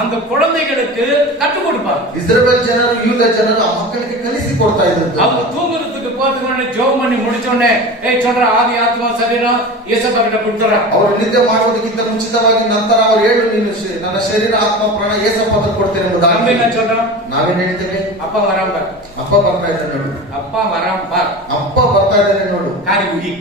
அந்த குழந்தைகளுக்கு கற்றுக் கொடுப்பாங்க. இஸ்ரவேல் ಜನರು, ಯೂದ ಜನರು ಆ ಮಕ್ಕಳಿಗೆ ಕಲಿಸಿ ಕೊಡ್ತಾ ಇದ್ರು. அவங்க தூங்குறதுக்கு போறதுக்கு முன்னாடி ஜெபம் பண்ணி முடிச்ச உடனே ஏய் சொல்ற ஆவி ஆத்மா சரீரம் இயேசுப்பா கிட்ட கொடுத்துறா. ಅವರು ನಿದ್ದೆ ಮಾಡುವುದಕ್ಕಿಂತ ಮುಂಚಿತವಾಗಿ ನಂತರ ಅವರು ಹೇಳು, ನೀನು ನನ್ನ ಶರೀರ ಆತ್ಮ ಪ್ರಾಣ ಯೇಸಪ್ಪ ಹತ್ರ ಕೊಡ್ತೇನೆ ಎಂಬುದಾಗಿ. நம்ம என்ன சொல்றோம்? ನಾವೇನ್ ಹೇಳ್ತೇವೆ? அப்பா வரான் பார், ಅಪ್ಪ ಬರ್ತಾ ಇದ್ದಾನೆ ನೋಡು, அப்பா வரான் பார், ಅಪ್ಪ ಬರ್ತಾ ಇದ್ದಾನೆ ನೋಡು, காரி உடி.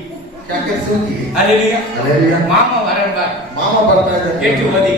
ಯಾಕೆ ಸುಗಿ? ஹல்லேலூயா. ஹல்லேலூயா. மாமா வரான் பார், ಮಾಮ ಬರ್ತಾ ಇದ್ದಾನೆ, கேட்டு ஓதி.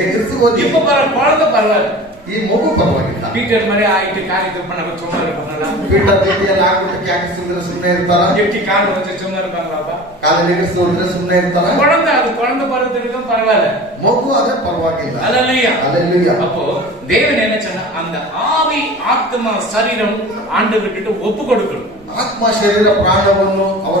ಎದುರಿಸಿ ಓದಿ. இப்ப பாரு குழந்தை பரவாயில்ல, ಈ ಮಗು ಪರವಾಗಿಲ್ಲ. பீட்டர் மாதிரி ஆயிட்டு காரி துப்ப நம்ம சும்மா இருப்பாங்களா? ಪೀಠ ರೀತಿಯಲ್ಲಿ ಆಗ್ಬಿಟ್ಟು ಯಾಕೆ ಸುಮ್ಮನೆ ಇರ್ತಾರ? எட்டி கால வச்சு சும்மா இருப்பாங்களாப்பா? ಕಾಲಲ್ಲಿ ಇರಿಸಿದ್ರೆ ಸುಮ್ಮನೆ ಇರ್ತಾರ? குழந்தை, அது குழந்தை பருவத்திற்கும் பரவாயில்ல, ಮಗು ಅದೇ ಪರವಾಗಿಲ್ಲ. ஹல்லேலூயா. ஹல்லேலூயா. அப்போ தேவன் என்ன சொன்னா, அந்த ஆவி ஆத்மா சரீரம் ஆண்டவர்கிட்ட ஒப்பு கொடுக்கணும். ಆತ್ಮ ಶರೀರ ಪ್ರಾಣವನ್ನು ಅವರ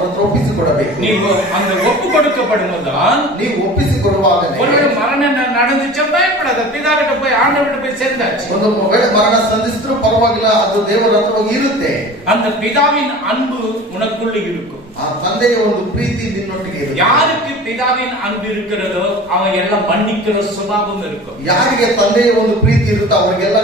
ಹತ್ರ ಒಪ್ಪಿಸಿಕೊಡಬೇಕು. ನೀವು அந்த ஒப்பு கொடுக்கப்படும்போதுதான், ನೀವು ಒಪ್ಪಿಸಿಕೊಡುವಾಗ ஒரு மரணம் நடந்துச்சா பயப்படாத, பிதா கிட்ட போய் ஆண்டவர்கிட்ட போய் சேர்ந்தாச்சு. ಒಂದು ವೇಳೆ ಮರಣ ಸಂಧಿಸಿದ್ರು ಪರವಾಗಿಲ್ಲ, ಅದು ದೇವರ ಹತ್ರ ಹೋಗಿ ಇರುತ್ತೆ. அந்த பிதாவின் அன்பு உனக்குள்ள இருக்கும். ಆ ತಂದೆಯ ಒಂದು ಪ್ರೀತಿ ನಿನ್ನೊಟ್ಟಿಗೆ ಇರುತ್ತೆ. யாருக்கு பிதாவின் அன்பு இருக்கிறதோ அவன் எல்லாம் மன்னிக்கிற சுபாவம் இருக்கும். ಯಾರಿಗೆ ತಂದೆಯ ಒಂದು ಪ್ರೀತಿ ಇರುತ್ತೋ ಅವರಿಗೆಲ್ಲ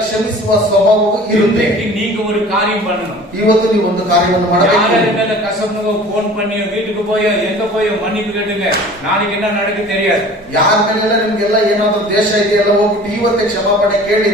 ಕ್ಷಮಿಸುವ ಸ್ವಭಾವವು ಇರುತ್ತೆ. நீங்க ஒரு காரியம் பண்ணணும். ಇವತ್ತು ನೀವು ಒಂದು ಕಾರ್ಯವನ್ನು ಮಾಡಬೇಕು. யாரு மேல கசமுக போன் பண்ணி வீட்டுக்கு போய் எங்க போய் மன்னிப்பு கேட்டுங்க, நாளைக்கு என்ன நடக்கு தெரியாது. ಯಾರ ಮೇಲೆಲ್ಲ ನಿಮ್ಗೆಲ್ಲ ಏನಾದ್ರೂ ದೇಶ ಇದೆಯಲ್ಲ, ಹೋಗ್ಬಿಟ್ಟು ಇವತ್ತೇ ಕ್ಷಮಾಪಣೆ ಕೇಳಿ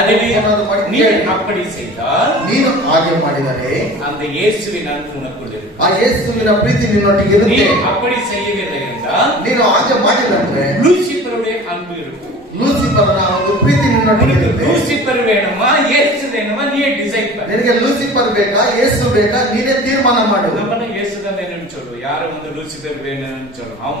ಏನಾದ್ರೂ ಮಾಡಿ நீ ಕೇಳಿ. அப்படி செய்தால் ನೀನು ಹಾಗೆ ಮಾಡಿದರೆ அந்த இயேசுவின் அன்பு உனக்குள்ள இருக்கும். ಆ ಯೇಸುವಿನ ಪ್ರೀತಿ ನಿನ್ನೊಟ್ಟಿಗೆ நீ ಇರುತ್ತೆ. அப்படி செய்யவில்லை என்றால் ನೀನು ಹಾಗೆ ಮಾಡಿದಂದ್ರೆ லூசிபருடைய அன்பு இருக்கும். ಲೂಸಿಫರ್ನ ಒಂದು ಪ್ರೀತಿ ನಿನ್ನೊಟ್ಟಿಗೆ உனக்கு ಇರುತ್ತೆ. லூசிபர் வேணுமா இயேசு வேணுமா நீ டிசைட் பண்ணு. ನಿನಗೆ ಲೂಸಿಫರ್ ಬೇಕಾ, ಯೇಸು ಬೇಕಾ, ನೀನೇ ತೀರ್ಮಾನ ಮಾಡು. நம்ம இயேசு தான் வேணும்னு சொல்றோம், யாரும் லூசிபர் வேணும்னு சொல்றோம். அவன்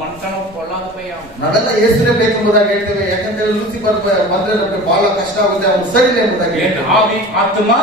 மனசன பொல்லாத பையன். ನಾವೆಲ್ಲ ಯೇಸುನೇ ಬೇಕೆಂಬುದಾಗಿ ಹೇಳ್ತೇವೆ, ಯಾಕಂದ್ರೆ ಲೂಸಿಫರ್ ಬಂದ್ರೆ ನಮಗೆ ಬಹಳ ಕಷ್ಟ ಆಗುತ್ತೆ, ಅವನು ಸರಿಯಿಲ್ಲ ಎಂಬುದಾಗಿ என் ಹೇಳ್ತೇವೆ. ஆவி ஆத்மா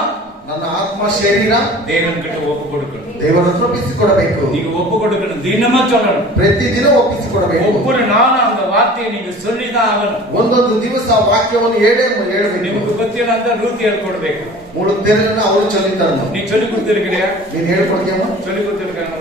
ನನ್ನ ಆತ್ಮ ಶರೀರ தேவன் கிட்ட ஒப்பு கொடுக்கணும். ದೇವರ ಹತ್ರ ಒಪ್ಪಿಸಿಕೊಡಬೇಕು. நீங்க ஒப்பு கொடுக்கணும், தினமா சொல்லணும். ಪ್ರತಿದಿನ ಒಪ್ಪಿಸಿಕೊಡಬೇಕು. ஒவ்வொரு நாளும் அந்த வார்த்தையை நீங்க சொல்லிதான் ஆகணும். ಒಂದೊಂದು ದಿವಸ ಆ ವಾಕ್ಯವನ್ನು ಹೇಳಬೇಕು. ನಿಮ್ಗೆ ಗೊತ್ತಿಲ್ಲ ಅಂತ ರೂತಿ ಹೇಳ್ಕೊಡ್ಬೇಕು. ಮೂರು ತೆರಳನ್ನ ಅವರು ಚಲಿತಾರೆ. நீ சொல்லி கொடுத்திருக்கிறியா? ನೀನ್ ಹೇಳ್ಕೊಡ್ತೀಯಮ್ಮ? சொல்லி கொடுத்திருக்காங்க.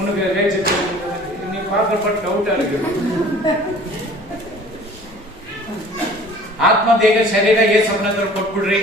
உனக்கு ரேச்சு நீ பார்க்கப்பட்ட டவுட்டா இருக்கு. ಆತ್ಮ ದೇಹ ಶರೀರ ಏಸಪ್ಪನತ್ರ ಕೊಟ್ಬಿಡ್ರಿ.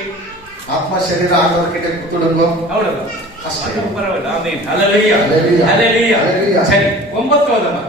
ಆತ್ಮ ಶರೀರ ಆದವರ ಕಿட்ட ಕೂತ್ಕೊಳ್ಳೋ அவ்வளவுதான். அது பரவாயில்ல. ஆமென். ஹல்லேலூயா. ஹல்லேலூயா. ஹல்லேலூயா. ஹல்லேலூயா. சரி, 9 ஓதமா.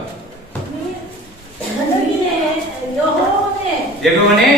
ಯೆಹೋವನೇ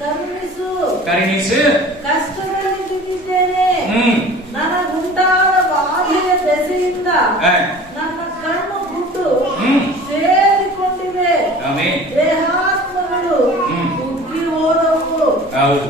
ಕರುಣಿಸು, ಕರುಣಿಸು, ಕಷ್ಟದಲ್ಲಿ ಬಿದ್ದಿದ್ದೇನೆ. ಹ್ಮ್. ನನಗುಂಟಾದ ಬಾಧೆಯ ದೆಸೆಯಿಂದ ಆ, ನನ್ನ ಕಣ್ಣು ಗುಡ್ಡು ಹ್ಮ್. ಸೇರಿಕೊಂಡಿವೆ. ಆಮೆನ್. ದೇಹಾತ್ಮಗಳು ಹ್ಮ್. ಉಗ್ಗಿ ಹೋದವು. ಹೌದು.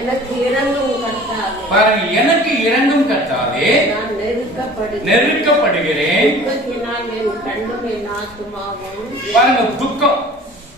எனக்கு இறங்கும் கர்த்தாவே, பாருங்க, எனக்கு இறங்கும் கர்த்தாவே, நான் நெருக்கப்படுகிறேன். துக்கத்தினால் என் கண்ணும் என் ஆத்துமாவும் பாருங்க, துக்கம்.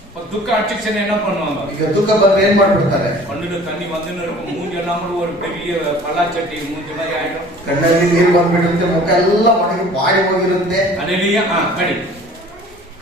இப்ப துக்கம் அடிச்சுன்னு என்ன பண்ணுவாங்க? ಈಗ ದುಃಖ ಬಂದ್ರೆ ಏನ್ ಮಾಡ್ಬಿಡ್ತಾರೆ? கண்ணுல தண்ணி வந்துன்னு இருக்கும், மூஞ்சி எல்லாம் கூட ஒரு பெரிய பல்லாச்சட்டி மூஞ்சி மாதிரி ஆயிடும். ಕಣ್ಣಲ್ಲಿ ನೀರು ಬಂದ್ಬಿಟ್ಟಿರುತ್ತೆ, ಮುಖ ಎಲ್ಲ ಒಣಗಿ ಬಾಡಿ ಹೋಗಿರುತ್ತೆ. அலையிலயா? படி.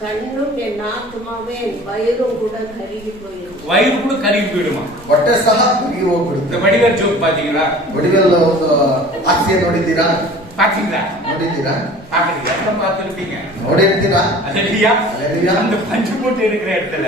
கண்ணும் என் ஆத்துமாவே என் வயிறும் கூட கருகி போயிடும். வயிறு கூட கருகி போயிடுமா? ಹೊಟ್ಟೆ ಸಹ ಕುಗಿ இந்த ಹೋಗ್ಬಿಡುತ್ತೆ. வடிவேல் ஜோக் பாத்தீங்களா? ಒಡಿವೆಲ್ಲ ಒಂದು ಹಾಸ್ಯ ನೋಡಿದ್ದೀರಾ? பாத்தீங்களா? ನೋಡಿದ್ದೀರಾ? பாக்கறீங்க, எல்லாம் பார்த்திருப்பீங்க. ನೋಡಿರ್ತೀರಾ? அலையிலயா? ಅಲೆಲೂಯಾ. அந்த பஞ்சு மூட்டை இருக்கிற இடத்துல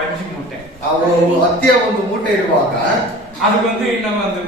பஞ்சு மூட்டை, ಅವರು ಹತ್ತಿಯ ಒಂದು ಮೂಟೆ ಇರುವಾಗ அதுக்கு நம்ம அந்த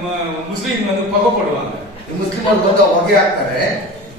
முஸ்லீம் புகை போடுவாங்க. ಮುಸ್ಲಿಮರು ಬಂದು ಹೊಗೆ ಹಾಕ್ತಾರೆ.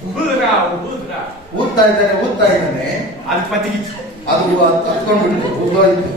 ஊதுரா ஊதுரா, ಊದ್ತಾ ಇದ್ದಾನೆ, அது பத்திக்கிச்சு. ಅದು ಹತ್ಕೊಂಡ್ಬಿಟ್ಟು ಉದ್ದೋಯ್ತು.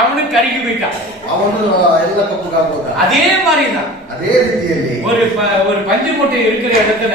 அவனுக்கு கருகி போயிட்டான். ಅವನು ಎಲ್ಲ ಕಪ್ಪುಗಾಗೋದ. அதே மாதிரிதான் ಅದೇ ರೀತಿಯಲ್ಲಿ ஒரு பஞ்சு மூட்டை இருக்கிற இடத்துல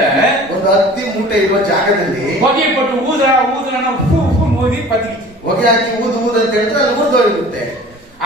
ಒಂದು ಹತ್ತಿ ಮೂಟೆ ಇರುವ ಜಾಗದಲ್ಲಿ புகையை போட்டு ஊதுரா ஊதுரானா ஊதி பத்திக்கிச்சு. ಹೊಗೆ ಹಾಕಿ ಊದು ಅಂತ ಹೇಳಿದ್ರೆ ಅಲ್ಲಿ ಉರ್ದೋಗಿರುತ್ತೆ.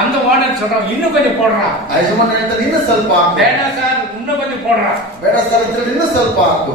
அந்த ஓனர் சொல்றான் இன்னும் கொஞ்சம் போடுறா. ಆ ಯಜಮಾನ ಹೇಳ್ತಾನೆ ಇನ್ನು ಸ್ವಲ್ಪ ಹಾಕು. ಬೇಡ சார் இன்னும் கொஞ்சம் போடுறா. ಬೇಡ ಸರ್ ಅಂತ ಹೇಳಿ ಇನ್ನು ಸ್ವಲ್ಪ ಹಾಕು.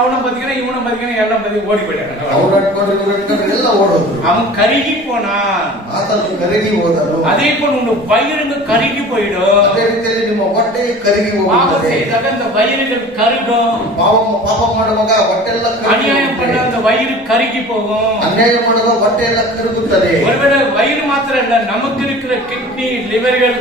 அவனை பத்திக்கிற இவனை பத்திக்கிற எல்லாம் பத்தி ஓடி போயிட்டாங்க. ಅವ್ರು ಅಟ್ಕೊಂಡು ಇವ್ರು ಅಟ್ಕೊಂಡು ಎಲ್ಲ ಓಡೋದ್ರು. அவன் கருகி போனான். ಆತನು ಕರಗಿ ಹೋದನು. அதே போல உங்க வயிறுங்க கருகி போயிடும். ಅದೇ ರೀತಿಯಲ್ಲಿ ನಿಮ್ಮ ಹೊಟ್ಟೆ ಕರಗಿ பாவம் ಹೋಗುತ್ತದೆ. செய்தாಗ அந்த வயிறுகள் கருகும். ಪಾಪ ಮಾಡುವಾಗ ಹೊಟ್ಟೆ ಎಲ್ಲ அநியாயம் பண்ண அந்த வயிறு கருகி போகும். ಅನ್ಯಾಯ ಮಾಡುವಾಗ ಹೊಟ್ಟೆ ಎಲ್ಲ ಕರಗುತ್ತದೆ. ஒருவேளை வயிறு மாத்திரம் இல்ல, நமக்கு இருக்கிற கிட்னி லிவர்கள்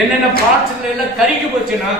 என்னென்ன பார்ட்ஸ்ல எல்லாம் கருகி போச்சுன்னா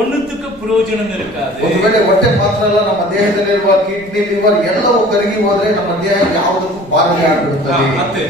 ஒண்ணுத்துக்கு பிரயோஜனம் இருக்காது. ಒಂದು ವೇಳೆ ಹೊಟ್ಟೆ ಮಾತ್ರ ಅಲ್ಲ, ನಮ್ಮ ದೇಹದಲ್ಲಿರುವ ಕಿಡ್ನಿ ಲಿವರ್ ಎಲ್ಲವೂ ಕರಗಿ ಹೋದ್ರೆ ನಮ್ಮ ದೇಹ ಯಾವುದಕ್ಕೂ ಬಾರದೆ ಆಗಿಬಿಡುತ್ತದೆ. ಮತ್ತೆ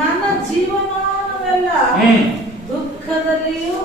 ನನ್ನ ಜೀವಮಾನವೆಲ್ಲ ದುಃಖದಲ್ಲಿಯೂ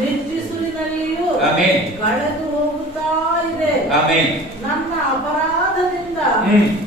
ನಿಟ್ಟುಸಿರಿನಲ್ಲಿಯೂ ಆಮೆನ್ ಕಳೆದು ಹೋಗುತ್ತಾ ಇದೆ. ಆಮೆನ್. ನನ್ನ ಅಪರಾಧದಿಂದ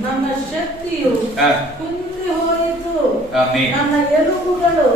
ನನ್ನ ಶಕ್ತಿಯು ಕುಂದಿ ಹೋಯಿತು. ಆಮೆನ್. ನನ್ನ ಎಲುಬುಗಳು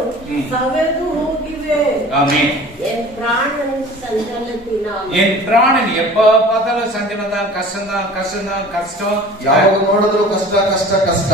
ಸವೆದು ಹೋಗಿವೆ. ஆமென். என் பிராணன் சஞ்சலத்தினால் என் பிராணன் எப்ப பார்த்தாலும் சஞ்சலம் தான், கஷ்டம் தான், கஷ்டம் தான், கஷ்டம். ಯಾವಾಗ ನೋಡಿದ್ರು ಕಷ್ಟ ಕಷ್ಟ ಕಷ್ಟ.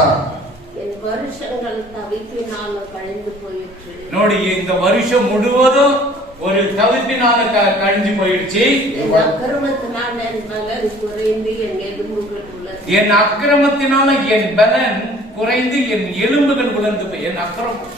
என் வருஷங்கள் தவிப்பினால் கழிந்து போயிற்று. ನೋಡಿ இந்த வருஷம் முழுவதும் ஒரு தவிப்பினால கழிஞ்சு போயிடுச்சு. என் அக்கிரமத்தினால் என் பலன் குறைந்து என் எலும்புகள் உள்ளது. என் அக்கிரமத்தினால என் பலன் குறைந்து என் எலும்புகள் உலர்ந்து போய் என் அக்கிரமம்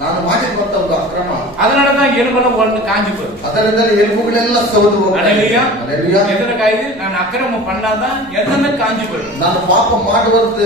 ನಾನು ಮಾಡಿರುವಂತ ಒಂದು ಅಕ್ರಮ, அதனாலதான் எலும்பெல்லாம் ஒன்று காஞ்சி போயிடும். ಅದರಿಂದ ಎಲುಬುಗಳೆಲ್ಲ ಸೌದು அல்லேலூயா. ಹೋಗುತ್ತದೆ. எத்தனை காயுது? நான் அக்கிரமம் பண்ணாதான் எத்தனை காஞ்சி போயிடும். ನಾನು ಪಾಪ ಮಾಡುವಂತ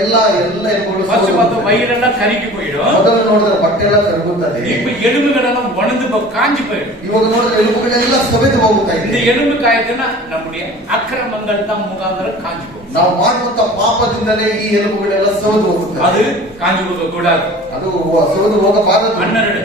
ಎಲ್ಲ ಎಲುಬುಗಳು ஃபர்ஸ்ட் பார்த்தா வயிறெல்லாம் கருகி போயிடும். ಮೊದಲು ನೋಡಿದ್ರೆ ಬಟ್ಟೆ ಎಲ್ಲ ಕರಗುತ್ತದೆ. இப்ப எலும்புகளெல்லாம் உணர்ந்து காஞ்சி போயிடும். ಇವಾಗ ನೋಡಿದ್ರೆ ಎಲುಬುಗಳೆಲ್ಲ ಸವೆದು ಹೋಗುತ್ತಾ இந்த ಇದೆ. எலும்பு காயுதுன்னா நம்முடைய அக்கிரமங்கள் தான் முகாந்திரம் காஞ்சி போகும். ನಾವು ಮಾಡುವಂತ ಪಾಪದಿಂದಲೇ ಈ ಎಲುಬುಗಳೆಲ್ಲ ಸವೆದು ಹೋಗುತ್ತದೆ. அது காஞ்சி போக கூடாது. ಅದು ಸವೆದು ಹೋಗಬಾರದು. மன்னருடு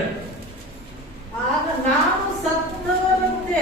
ಆಗ ನಾನು ಸತ್ತವರಂತೆ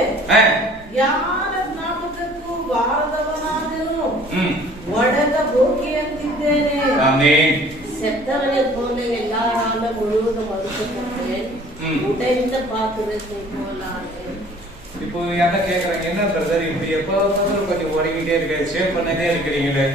ಯಾರ ಜ್ಞಾಪಕಕ್ಕೂ ಬಾರದವನಾದೆನು. ಒಡೆದ ಬೋಕಿಯಂತಿದ್ದೇನೆ. ஆமென். செத்தவனை போல எல்லாராலும் முழுவதும் மறுக்கப்பட்டேன். உடைந்த பாத்திரத்தை போலானேன். இப்போ என்ன கேக்குறாங்க, என்ன பிரதர் இப்படி எப்போ கொஞ்சம் ஓடிக்கிட்டே இருக்க, சேவ் பண்ணதே இருக்கிறீங்களே.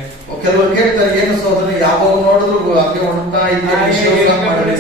ಕೆಲವರು ಕೇಳ್ತಾರೆ, ಏನು ಸಹೋದರ ಯಾವಾಗ ನೋಡಿದ್ರು ಹಂಗೆ ಹೊಡ್ತಾ ಇದ್ದೀರಿ,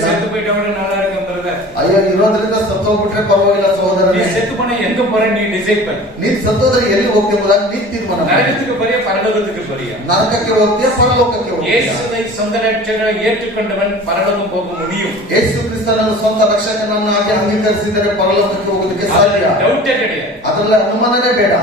செத்து போயிட்டவங்க நல்லா இருக்கும் பிரதர். ಅಯ್ಯೋ ಇರೋದ್ರಿಂದ ಸತ್ತೋಗ್ಬಿಟ್ರೆ ಪರವಾಗಿಲ್ಲ நீ ಸಹೋದರನೇ. செத்து போனா எங்க போற நீ டிசைட் பண்ணு. ನೀನ್ ಸತ್ತೋದ್ರೆ ಎಲ್ಲಿ ಹೋಗ್ತೀಯ ಎಂಬುದಾಗಿ ನೀನ್ ತೀರ್ಮಾನ ಮಾಡು. நரகத்துக்கு போறியா பரலோகத்துக்கு போறியா? ನರಕಕ್ಕೆ ಹೋಗ್ತೀಯ ಪರಲೋಕಕ್ಕೆ ಹೋಗ್ತೀಯ? இயேசுவை சொந்த ரட்சகரை ஏற்றுக்கொண்டவன் பரலோகம் போக முடியும். ಯೇಸು ಕ್ರಿಸ್ತನನ್ನು ಸ್ವಂತ ರಕ್ಷಕನನ್ನಾಗಿ ಅಂಗೀಕರಿಸಿದರೆ ಪರಲೋಕಕ್ಕೆ ಹೋಗೋದಕ್ಕೆ ಸಾಧ್ಯ. ಡೌಟೇ கிடையாது. ಅದರಲ್ಲಿ ಅನುಮಾನನೇ ಬೇಡ.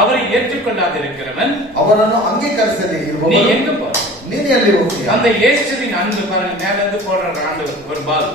அவரை ஏற்றுக்கொள்ளாதிருக்கிறவன் ಅವರನ್ನು ಅಂಗೀಕರಿಸಲಿ நீ எங்க போற? ನೀನು ಎಲ್ಲಿ ಹೋಗ್ತೀಯ? அந்த இயேசுவின் அன்பு பாருங்க, மேல இருந்து போடுற ஆண்டவர் ஒரு பால்.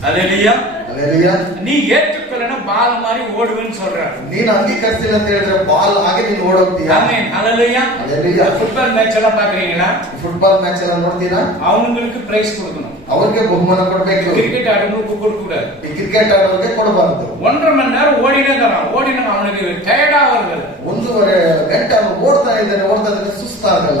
அல்லேலூயா. அல்லேலூயா. நீ ஏற்றுக்கொள்ளனா பால் மாதிரி ஓடுவேன்னு சொல்றாரு. ನೀನು ಅಂಗೀಕರಿಸಿಲ್ಲ ಅಂತ ಹೇಳಿದ್ರೆ ಬಾಲ್ ಹಾಗೆ ನೀನು ಓಡೋಗ್ತೀಯ. ஆமென். அல்லேலூயா. அல்லேலூயா. ஃபுட்பால் மேட்ச் எல்லாம் பாக்குறீங்களா? ಫುಟ್ಬಾಲ್ ಮ್ಯಾಚ್ ಎಲ್ಲ ನೋಡ್ತೀರಾ? அவங்களுக்கு பிரைஸ் கொடுக்கணும். ಅವ್ರಿಗೆ ಬಹುಮಾನ ಕೊಡ್ಬೇಕು. கிரிக்கெட் ஆடுறவங்களுக்கு கொடுக்க கூடாது. ಈ ಕ್ರಿಕೆಟ್ ಆಡೋರಿಗೆ ಕೊಡಬಾರದು. 1.5 மணி நேரம் ஓடினே இருக்கான். அவனுக்கு டயர்டா வருது. 1.5 ಗಂಟೆ ಅವನು ಓಡ್ತಾ ಇದ್ದಾನೆ, ಸುಸ್ತಾಗಲ್ಲ.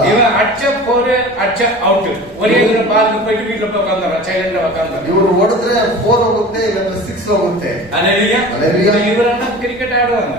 இவன் அடிச்ச போரு அடிச்ச அவுட். ஒரே ஒரு பாலுக்கு போயிட்டு வீட்டுல போய் உட்கார்ந்தாங்க, சைலண்டா உட்கார்ந்தாங்க. ಇವರು ಓಡಿದ್ರೆ 4 ಹೋಗುತ್ತೆ, ಇಲ್ಲಾಂದ್ರೆ 6 ಹೋಗುತ್ತೆ. அல்லேலூயா. அல்லேலூயா. இவரெல்லாம் கிரிக்கெட் ஆடுவாங்க.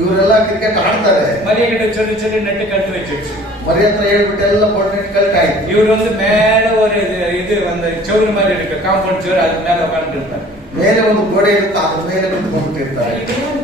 ಇವರೆಲ್ಲ ಕ್ರಿಕೆಟ್ ಆಡ್ತಾರೆ. மரிய கிட்ட சொல்லி சொல்லி நெட்டு கட்டு வச்சிருச்சு. ಮರಿ ಹತ್ರ ಹೇಳ್ಬಿಟ್ಟು ಎಲ್ಲ ಪೊಟ್ಟೆಟ್ ಕಲ್ಟಾಯ್ತು. இவர் வந்து மேல ஒரு இது வந்து ಚೌರು மாதிரி இருக்கு, காம்பவுண்ட் ಚೌರು, அது மேல உட்கார்ந்து இருப்பாரு. ಮೇಲೆ ಒಂದು ಗೋಡೆ ಇರುತ್ತೆ, ಅದ್ರ ಮೇಲೆ ಕುತ್ಕೊಂಡಿರ್ತಾರೆ.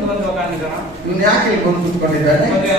வந்து உட்காந்துக்கிறான். ಇವ್ನು ಯಾಕೆ ಇಲ್ಲಿ ಬಂದು ಕುತ್ಕೊಂಡಿದ್ದಾನೆ? ಮತ್ತೆ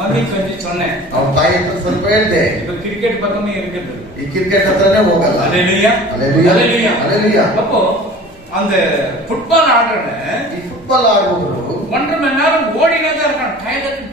ಮಮ್ಮಿ கொஞ்சம் சொன்னேன், ಅವನ ತಾಯಿ ಹತ್ರ ಸ್ವಲ್ಪ ಹೇಳ್ದೆ, இப்ப கிரிக்கெட் பக்கமே இருக்குது, ಈ ಕ್ರಿಕೆಟ್ ಹತ್ರನೇ ಹೋಗಲ್ಲ. அல்லேலூயா. அல்லேலூயா. அல்லேலூயா. அல்லேலூயா. அப்போ அந்த ஃபுட்பால் ஆடுறவன் ಈ ಫುಟ್ಬಾಲ್ ಆಡುವವರು 1.5 மணி நேரம் ஓடினே தான் இருக்கான்.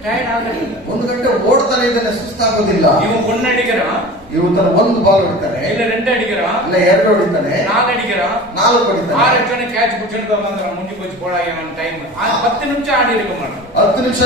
டயர்ட் ஆகல. 1 ಗಂಟೆ ಓಡ್ತಾನೆ ಇದ್ದಾನೆ, ಸುಸ್ತಾಗೋದಿಲ್ಲ. இவன் 1 அடிக்கிறான், ಇವತ್ತರ 1 ಬಾಲ್ ಹೊಡಿತಾನೆ, இல்ல 2 அடிக்கிறான், ಇಲ್ಲ 2 ಹೊಡಿತಾನೆ, 4 அடிக்கிறான், 4 ಹೊಡಿತಾನೆ, 6 அடிச்சோன்னு கேட்ச் பிடிச்சுன்னு உட்காந்துறான். முடிஞ்சு போச்சு போடா அவன் டைம். 10 நிமிஷம் ஆடி இருக்க மாட்டான். 10 ನಿಮಿಷ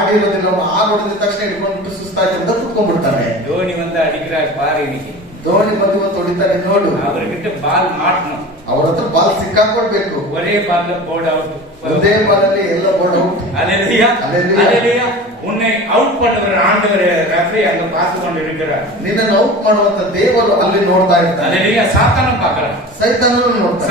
ಆಡಿರೋದಿಲ್ಲ. ಅವನು 6 ಹೊಡೆದ ತಕ್ಷಣ ಹಿಡ್ಕೊಂಡ್ಬಿಟ್ಟು ಸುಸ್ತಾಯ್ತು ಅಂತ ಕುತ್ಕೊಂಡ್ಬಿಡ್ತಾನೆ. தோனி வந்து அடிக்கிறார் பாரு இன்னைக்கு. ಧೋನಿ ಬಂದು ಇವತ್ತು ಹೊಡಿತಾನೆ ನೋಡು. அவர்கிட்ட பால் மாட்டணும். ಅವ್ರ ಹತ್ರ ಬಾಲ್ ಸಿಕ್ಕಾಕೊಳ್ಬೇಕು. ஒரே பால்ல போர்டு அவுட். ಒಂದೇ ಬಾಲಲ್ಲಿ ಎಲ್ಲ ಬೋರ್ಡ್ ಔಟ್. அல்லேலூயா. அல்லேலூயா. அல்லேலூயா. உன்னை அவுட் பண்ணுகிற ஆண்டவர் ரெஃபரி அங்க பார்த்து கொண்டு இருக்கிறார். ನಿನ್ನನ್ನು ಔಟ್ ಮಾಡುವಂತ ದೇವರು ಅಲ್ಲಿ ನೋಡ್ತಾ ಇರ್ತಾನೆ. அல்லேலூயா. சாத்தானும் பார்க்கறான். ಸೈತಾನನು ನೋಡ್ತಾನೆ.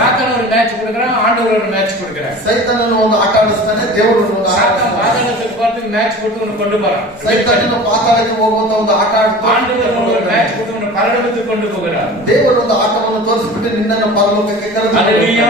சாத்தான் ஒரு மேட்ச் கொடுக்கறான், ஆண்டவர் ஒரு மேட்ச் கொடுக்கறார். ಸೈತಾನನು ಒಂದು ಆಟ ಆಡಿಸ್ತಾನೆ, ದೇವರು ಒಂದು ಆಟ சாத்தான் ಆಡಿಸ್ತಾನೆ. பாதாளத்துக்கு போறது பாதாளத்துக்கு மேட்ச் கொடுத்து உன்னை கொண்டு போறான். ಸೈತಾನನು ಪಾತಾಳಕ್ಕೆ ಹೋಗುವಂತ ಒಂದು ಆಟ ஆண்டவர் ஒரு மேட்ச் கொடுத்து உன்னை பரலோகத்துக்கு கொண்டு போகிறார். ದೇವರು ಒಂದು ಆಟವನ್ನು ತೋರಿಸಿಬಿಟ್ಟು ನಿನ್ನನ್ನು ಪರಲೋಕಕ್ಕೆ ஹல்லேலூயா.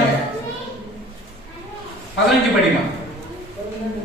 15 படிமா.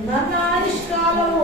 ನನ್ನ ಆಯುಷ್ಕಾಲವು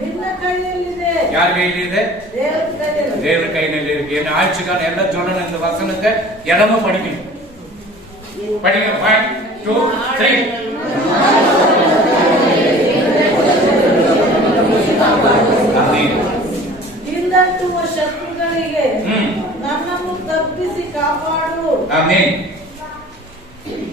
ನಿನ್ನ ಕೈಯಲ್ಲಿದೆ. ಯಾರ ಕೈಯಲ್ಲಿದೆ? ದೇವರ ಕೈಯಲ್ಲಿ. ದೇವರ ಕೈಯಲ್ಲಿ இருக்கு. என்ன ஆயுஷ் காலம் எல்லாம் சொல்லணும். இந்த வசனத்தை இடமும் படிக்கணும். படிங்க. 1 2 3. ஆமென். ಹಿಂದಟ್ಟುವ ಶತ್ರುಗಳಿಗೆ ನನ್ನನ್ನು ತಪ್ಪಿಸಿ ಕಾಪಾಡು. ஆமென்.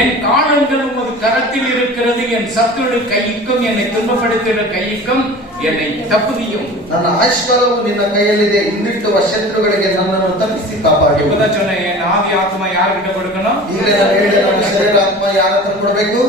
என் காலங்கள் உமது கரத்தில் இருக்கிறது. என் சத்துருடைய கைக்கும் என்னை துன்பப்படுத்துகிற கைக்கும் என்னை தப்புவியும். ನನ್ನ ಆಯುಷ್ಕಾಲವು ನಿನ್ನ ಕೈಯಲ್ಲಿದೆ. ಇನ್ನಿಟ್ಟುವ ಶತ್ರುಗಳಿಗೆ ನನ್ನನ್ನು ತಪ್ಪಿಸಿ ಕಾಪಾಡು. இப்பதான் சொன்னேன், என் ஆவி ஆத்மா யார்கிட்ட கொடுக்கணும்? ಈಗಲೇ ನಾನು ಹೇಳಿದೆ, ನಮ್ಮ ಶರೀರ ಆತ್ಮ ಯಾರ ಹತ್ರ ಕೊಡಬೇಕು?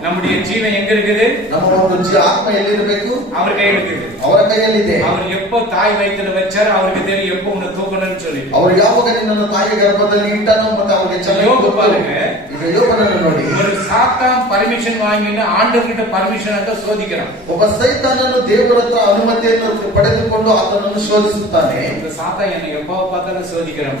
நம்முடைய ஜீவன் எங்க இருக்குது? ನಮ್ಮ ಒಂದು ಆತ್ಮ ಎಲ್ಲಿರಬೇಕು? அவர் கையில் இருக்குது. ಅವರ ಕೈಯಲ್ಲಿದೆ. அவர் எப்போ தாய் வயித்துல வச்சாரு அவருக்கு தெரியும் எப்போ உன்னை தூக்கணும்னு சொல்லி. ಅವರು ಯಾವಾಗ ನಿನ್ನನ್ನು ತಾಯಿ ಗರ್ಭದಲ್ಲಿ ಇಟ್ಟನೋ ಮತ್ತೆ ಅವರಿಗೆ ಚೆನ್ನಾಗಿ பாருங்க. ಈಗ ಯೋಬನನ್ನು ನೋಡಿ. ஒரு சாத்தான் பர்மிஷன் வாங்கிட்டு ஆண்டவர்கிட்ட பர்மிஷன் ಅಂತ ಶೋಧಿக்கிறான். ಒಬ್ಬ ಸೈತಾನನು ದೇವರ ಹತ್ರ ಅನುಮತಿಯನ್ನು ಪಡೆದುಕೊಂಡು ಆತನನ್ನು ಶೋಧಿಸುತ್ತಾನೆ. இந்த சாத்தான் என்னை எப்போ பார்த்தாலும் ಶೋಧಿக்கிறான்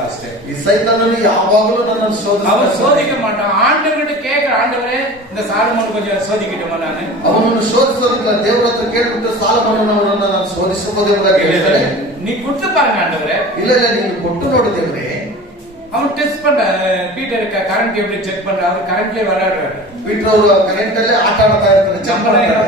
பாஸ்டர். ಈ ಸೈತಾನನು ಯಾವಾಗಲೂ ನನ್ನನ್ನು ಶೋಧಿಸುತ್ತಾನೆ. அவன் ಶೋಧಿக்க மாட்டான். ஆண்டவர்கிட்ட கேக்குற, ஆண்டவரே இந்த சாலமோன் கொஞ்சம் ಶೋಧಿக்கிட்டோமா ನಾನು? ಅವನನ್ನು ಶೋಧಿಸೋದಿಲ್ಲ. ದೇವರ ಹತ್ರ ಕೇಳಿಬಿಟ್ಟು ಸಾಲಮೋನನವರನ್ನು ನಾನು ಶೋಧಿಸಬಹುದು ಎಂಬುದಾಗಿ ಹೇಳ್ತಾರೆ. நீ கொடுத்து பாருங்க ஆண்டவரே. ಇಲ್ಲ ಇಲ್ಲ, ನೀನು ಕೊಟ್ಟು ನೋಡು ದೇವರೇ. அவன் டெஸ்ட் பண்ற பீட்டர் கரண்ட் எப்படி செக் பண்ற? அவர் கரண்ட்லயே விளையாடுறாரு. ಪೀಟರ್ ಅವರು ಕರೆಂಟ್ ಅಲ್ಲೇ ಆಟ ಆಡ್ತಾ ಇರ್ತಾರೆ.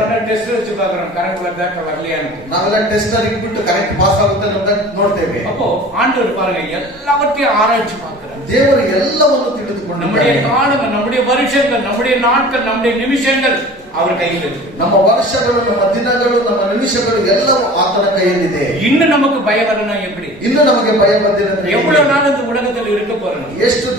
நம்ம டெஸ்ட் வச்சு பாக்குறோம் கரண்ட் வருதா வரலையான்னு. ನಾವೆಲ್ಲ ಟೆಸ್ಟರ್ ಇಟ್ಬಿಟ್ಟು ಕರೆಂಟ್ ಪಾಸ್ ಆಗುತ್ತೆ ಅಂತ ನೋಡ್ತೇವೆ. அப்போ ஆண்டவர் பாருங்க எல்லாவற்றையும் ஆராய்ச்சி பார்க்கிறார். ದೇವರು ಎಲ್ಲವನ್ನು ತಿಳಿದುಕೊಂಡು நம்முடைய காலங்கள், நம்முடைய வருஷங்கள், நம்முடைய நாட்கள், நம்முடைய நிமிஷங்கள் அவர் கையில் இருக்கு. ನಮ್ಮ ವರ್ಷಗಳು, ನಮ್ಮ ದಿನಗಳು, ನಮ್ಮ ನಿಮಿಷಗಳು ಎಲ್ಲವೂ ಆತನ ಕೈಯಲ್ಲಿದೆ. இன்னும் நமக்கு பயம் வரணும் எப்படி? ಇನ್ನು ನಮಗೆ ಭಯ ಬಂದಿದೆ. எவ்வளவு நாள் இந்த உலகத்தில் இருக்க போறோம்? ಎಷ್ಟು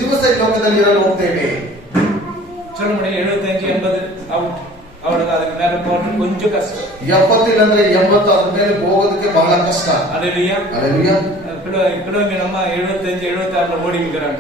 ದಿವಸ ಈ ಲೋಕದಲ್ಲಿ ಇರಲು ಹೋಗ್ತೇವೆ? சொல்ல முடியும். 75 80 அவுட். அவளுக்கு அதுக்கு மேல போறது கொஞ்சம் கஷ்டம். 70 ಇಲ್ಲಂದ್ರೆ 80 ಅದ್ರ ಮೇಲೆ ಹೋಗೋದಕ್ಕೆ ಬಹಳ ಕಷ್ಟ. அல்லேலூயா. அல்லேலூயா. பிள்ளைங்க நம்ம 75 76 ஓடி நிக்கிறாங்க.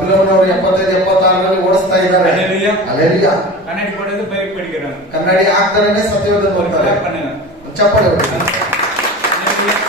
பிள்ளைಗಳವರು 75 76ರಲ್ಲಿ ಓಡಿಸ್ತಾ ಇದ್ದಾರೆ. அல்லேலூயா. அல்லேலூயா. கண்ணாடி போடுறது பைக் படிக்கிறாங்க. ಕನ್ನಡಿ ಹಾಕ್ತಾರೇನೆ ಸತ್ಯವೇದ ಓದ್ತಾರೆ. பண்ணுங்க. ಚಪ್ಪಲಿ ಹೊಡಿ.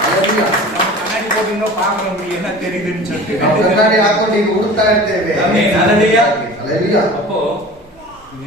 அல்லேலூயா. நம்ம கண்ணாடி போட்டுனோ பாக்குறோம் என்ன தெரியுதுன்னு சொல்லிட்டு. ನಾವು ಕನ್ನಡಿ ಹಾಕೊಂಡು ಈಗ ಹುಡುಕ್ತಾ ಇರ್ತೇವೆ. ஆமென். அல்லேலூயா. அல்லேலூயா. அப்போ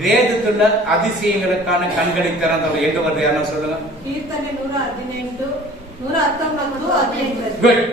வேதத்துல அதிசயங்களுக்கான கண்களை திறந்தவர் எங்க வருது? யாரா சொல்லுங்க. ಕೀರ್ತನೆ 118 119 18. குட்.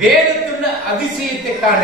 வேதத்துள்ள அதிசயத்துக்கான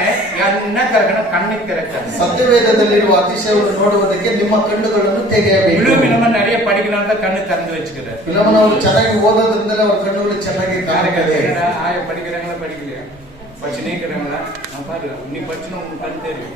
என்ன திறக்கணும்? கண்ணை திறக்கணும். ಸತ್ಯವೇದದಲ್ಲಿರುವ ಅತಿಶಯವನ್ನು ನೋಡುವುದಕ್ಕೆ ನಿಮ್ಮ ಕಣ್ಣುಗಳನ್ನು ತೆಗೆಯಬೇಕು. நம்ம நிறைய படிக்கலாம்னா கண்ணு திறந்து வச்சுக்கிறார். ಅವರು ಚೆನ್ನಾಗಿ ಓದೋದ್ರಿಂದಲೇ ಅವರ ಕಣ್ಣುಗಳು ಚೆನ್ನಾಗಿ ಕಾಣುತ್ತದೆ. ஆய படிக்கிறாங்களா படிக்கலையா? படிச்சுனே இருக்கிறாங்களா? நான் பாரு, நீ படிச்சுனா உங்களுக்கு கண் தெரியும்.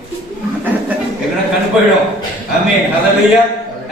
எங்கன்னா கண் போயிடும். ஆமென். ஹல்லேலூயா.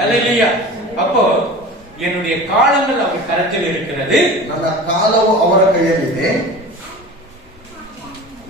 ஹல்லேலூயா. அப்போ என்னுடைய காலங்கள் அவர் கரத்தில் இருக்கிறது. ನನ್ನ ಕಾಲವು ಅವರ ಕೈಯಲ್ಲಿದೆ.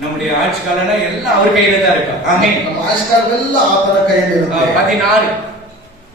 நம்முடைய ஆட்சி காலம் எல்லாம் அவர் கையில தான் இருக்கு. ஆமென். ನಮ್ಮ ಆಯುಷ್ಕಾಲವೆಲ್ಲ ಆತನ ಕೈಯಲ್ಲಿರುತ್ತೆ. 16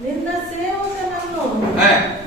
ನಿನ್ನ ಸೇವಕನನ್ನು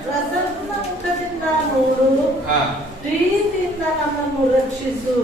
ಪ್ರಸನ್ನ ಮುಖದಿಂದ ನೋಡು. ಪ್ರೀತಿಯಿಂದ ನನ್ನನ್ನು ರಕ್ಷಿಸು.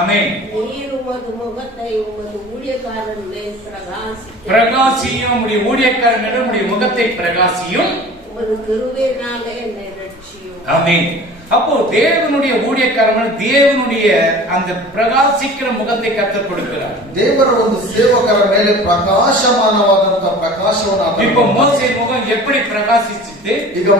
ஆமென். நீர் உமது முகத்தை உமது ஊழியக்காரன் மேல் பிரகாசியும். உம்முடைய ஊழியக்காரன் மேல் உம்முடைய முகத்தை பிரகாசியும். உமது கிருபையினாலே என்னை ரட்சியும். ஆமென். அப்போ தேவனுடைய ஊழியக்காரன் தேவனுடைய அந்த பிரகாசிக்கிற முகத்தை கர்த்தர் கொடுக்கிறார். ದೇವರ ಒಂದು ಸೇವಕರ ಮೇಲೆ ಪ್ರಕಾಶಮಾನವಾದಂತ ಪ್ರಕಾಶವನ್ನು இப்போ மோசே முகம் எப்படி பிரகாசிச்சிட்டு? ಈಗ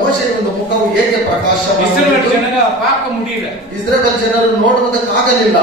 ಮೋಶೆಯ ಒಂದು ಮುಖವು ಹೇಗೆ ಪ್ರಕಾಶಮಾನ? இஸ்ரவேல் ஜனங்க பார்க்க முடியல. ಇಸ್ರೇಲ್ ಜನರು ನೋಡುವುದಕ್ಕಾಗಲಿಲ್ಲ.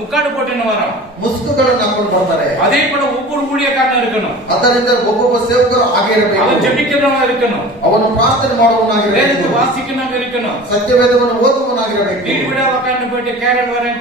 முக்காடு போட்டுன்னு வரோம். ಮುಸುಕುಗಳನ್ನು ಹಾಕೊಂಡು ಬರ್ತಾರೆ. அதே போல ஒவ்வொரு ஊழியக்காரனும் இருக்கணும். ಅದರಿಂದ ಒಬ್ಬೊಬ್ಬ ಸೇವಕರು ಹಾಗೆ ಇರಬೇಕು. அவன் ஜெபிக்கிறவனா இருக்கணும். ಅವನು ಪ್ರಾರ್ಥನೆ ಮಾಡುವವನಾಗಿರಬೇಕು. வேதத்தை வாசிக்கிறவனா இருக்கணும். ಸತ್ಯವೇದವನ್ನು ಓದುವವನಾಗಿರಬೇಕು. வீடு வீடா உட்கார்ந்து போயிட்டு கேரள் வரேன்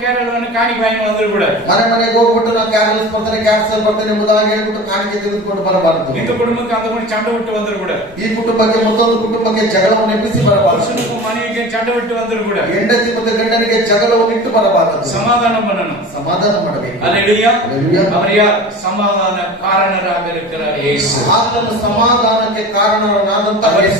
காணிக்கை வாங்கி வந்துட கூடாது. ಮನೆ ಮನೆಗೆ ಹೋಗ್ಬಿಟ್ಟು ನಾನು ಕ್ಯಾರಲ್ಸ್ ಬರ್ತೇನೆ ಕ್ಯಾನ್ಸಲ್ ಬರ್ತೇನೆ ಎಂಬುದಾಗಿ ಹೇಳ್ಬಿಟ್ಟು ಕಾಣಿಕೆ ತೆಗೆದುಕೊಂಡು ಬರಬಾರದು. இந்த குடும்பಕ್ಕೆ அந்த கூட சண்டை விட்டு வந்துட கூடாது. ಈ ಕುಟುಂಬಕ್ಕೆ ಮತ್ತೊಂದು ಕುಟುಂಬಕ್ಕೆ ಜಗಳವನ್ನು ಎಬ್ಬಿಸಿ ಬರಬಾರದು. புருஷனுக்கும் மனைவிக்கு சண்டை விட்டு வந்துடக்கூடாது. ಹೆಂಡತಿ ಮತ್ತು ಗಂಡನಿಗೆ ಜಗಳವನ್ನು ಇಟ್ಟು ಬರಬಾರದು. சமாதானம் பண்ணணும். ಸಮಾಧಾನ ಮಾಡಬೇಕು. அல்லேலூயா. அல்லேலூயா. அவர் யார்? சமாதான காரணராக இருக்கிறார் இயேசு. ಆತನು ಸಮಾಧಾನಕ್ಕೆ ಕಾರಣನಾದಂತ அவர் ಯೇಸು.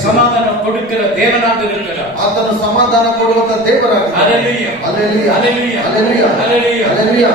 சமாதானம் கொடுக்கிற தேவனாக இருக்கிறார். ಆತನು ಸಮಾಧಾನ ಕೊಡುವಂತ ದೇವರಾಗಿದ್ದಾನೆ. அல்லேலூயா. அல்லேலூயா. அல்லேலூயா. அல்லேலூயா. அல்லேலூயா. அல்லேலூயா.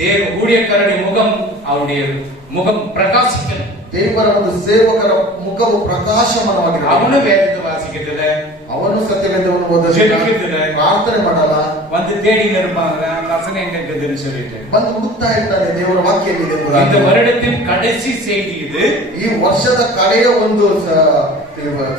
தேவ ஊழியக்காரனுடைய முகம், அவருடைய முகம் பிரகாசிக்கணும். ದೇವರ ಒಂದು ಸೇವಕರ ಮುಖವು ಪ್ರಕಾಶಮಾನವಾಗಿರಬೇಕು. அவனும் வேதத்தை வாசிக்கிறதுல, ಅವನು ಸತ್ಯವೇದವನ್ನು ಓದಲಿಲ್ಲ, ಜಪಿக்கிறதுல, ಪ್ರಾರ್ಥನೆ ಮಾಡಲ್ಲ, வந்து தேடின்னு இருப்பாங்க வசனம் எங்க இருக்குதுன்னு சொல்லிட்டு. ಬಂದು ಹುಡುಕ್ತಾ ಇರ್ತಾನೆ ದೇವರ ವಾಕ್ಯ ಎಲ್ಲಿದೆ ಎಂಬುದಾಗಿ. இந்த வருடத்தின் கடைசி செய்தி இது. ಈ ವರ್ಷದ ಕಡೆಯ ಒಂದು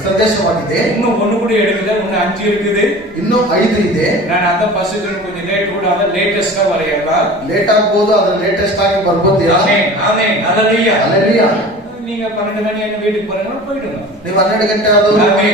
ಸಂದೇಶವಾಗಿದೆ. இன்னும் ஒண்ணு கூட எடுக்கல, இன்னும் 5 இருக்குது, ಇನ್ನೂ 5 ಇದೆ. நான் அத பசுக்கு கொஞ்சம் லேட் கூட அத லேட்டஸ்டா வரையலாம். ಲೇಟ್ ಆಗ್ಬೋದು, ಅದ್ರ ಲೇಟೆಸ್ಟ್ ಆಗಿ ಬರ್ಬೋದು. ஆமென் ஆமென் ஹalleluya. ಹಲ್ಲೆಲೂಯಾ. நீங்க 12 மணி என்ன வீட்டுக்கு போறீங்களோ போய்டுங்க. ನೀವು 12 ಗಂಟೆ ಆದರೂ ಹೋಗ್ಬಿಡಿ.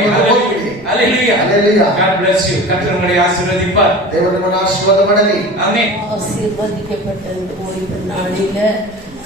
ஹalleluya. ஹalleluya. God bless you. கர்த்தர் உங்களை ஆசீர்வதிப்பார். ದೇವರು ನಿಮ್ಮನ್ನು ಆಶೀರ್ವಾದ ಮಾಡಲಿ. ஆமென். ஆசீர்வதிக்கப்பட்ட இந்த ஓய்வு நாளில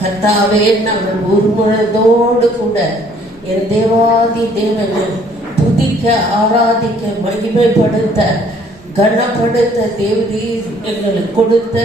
கர்த்தாவே, நாங்கள் ஒரு மனதோடு கூட என் தேவாதி தேவனை துதிக்க, ஆராதிக்க, மகிமைப்படுத்த, கனப்படுத்த தேவரீர் எங்களுக்கு கொடுத்த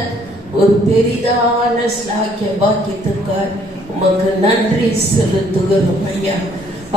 ஒரு பெரிதான ஸ்லாக்கிய பாக்கியத்திற்காக உமக்கு நன்றி செலுத்துகிறோம் ஐயா.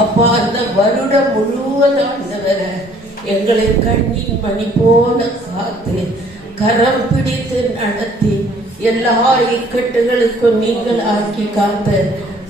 அப்பா, அந்த வருடம் முழுவதும் ஆண்டவரை எங்களை கண்ணின் மணி போல காத்து, கரம் பிடித்து நடத்தி, எல்லா இக்கட்டுகளுக்கும் நீங்கள் ஆக்கி காத்த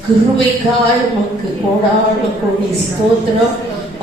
கிருபைக்காய் உமக்கு கோடான கோடி ஸ்தோத்திரம்.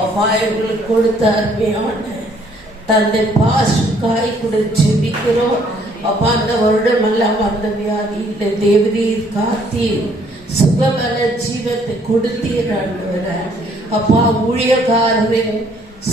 அப்பா, எங்களுக்கு கொடுத்த அருமையான தந்தை பாசுக்காய் கூட ஜெபிக்கிறோம். அப்பா, அந்த வருடம் எல்லாம் அந்த வியாதி இல்லை, தேவரீர் காத்தீர், சுகபல ஜீவத்தை கொடுத்தீர் ஆண்டவரே. அப்பா, ஊழியக்காரரின்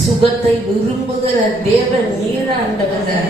சுகத்தை விரும்புகிற தேவன் நீர் ஆண்டவரே.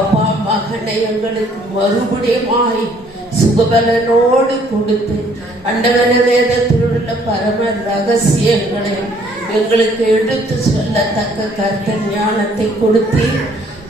அப்பா, மகனை எங்களுக்கு மறுபடியுமாய் சுகபலனோடு கொடுத்து ஆண்டவர வேதத்தில் உள்ள பரம ரகசியங்களை எங்களுக்கு எடுத்து சொல்லத்தக்க கர்த்தர் ஞானத்தை கொடுத்து,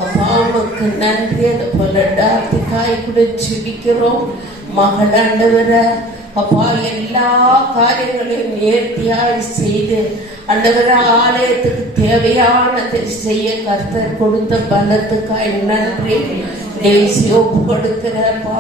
அப்பா உமக்கு நன்றி. அதை போல டாக்டிக்காய் கூட ஜெபிக்கிறோம். மகள் ஆண்டவர அப்பா, எல்லா காரியங்களையும் நேர்த்தியாய் செய்து ஆண்டவர ஆலயத்துக்கு தேவையானதை செய்ய கர்த்தர் கொடுத்த பலத்துக்காய் நன்றி. டெய்ஸி ஒப்பு கொடுக்கிற,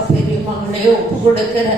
பெரிய மகனை ஒப்பு கொடுக்கிற,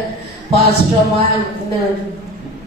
பாஸ்டமா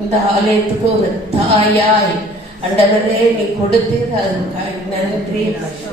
இந்த ஆலயத்துக்கு ஒரு தாயாய் ஆண்டவரே நீ கொடுத்தீர், அதுக்காய் நன்றி.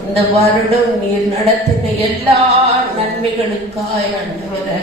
இந்த வருடம் நீர் நடத்தின எல்லா நன்மைகளுக்காய் ஆண்டவரே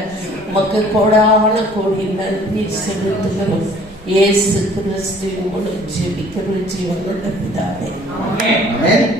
உமக்கு கோடான கோடி நன்றி செலுத்துகிறோம். இயேசு கிறிஸ்துவின் மூலம் ஜெபிக்கிறோம் ஜீவனுள்ள பிதாவே. ஆமென்.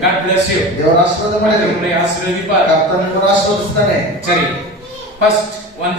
God bless you. ದೇವರ ಆಶೀರ್ವಾದ ಮಾಡಲಿ. உங்களை ஆசீர்வதிப்பார். ಕರ್ತನು ನಿಮ್ಮನ್ನು ಆಶೀರ್ವದಿಸ್ತಾನೆ. சரி, ஃபர்ஸ்ட் one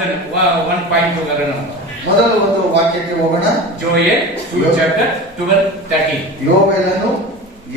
point வரணும். ಮೊದಲು ಒಂದು ವಾಕ್ಯಕ್ಕೆ ಹೋಗೋಣ. Joel 2 chapter 12-13. ಯೋವೇಲನು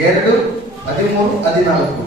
2:13-14.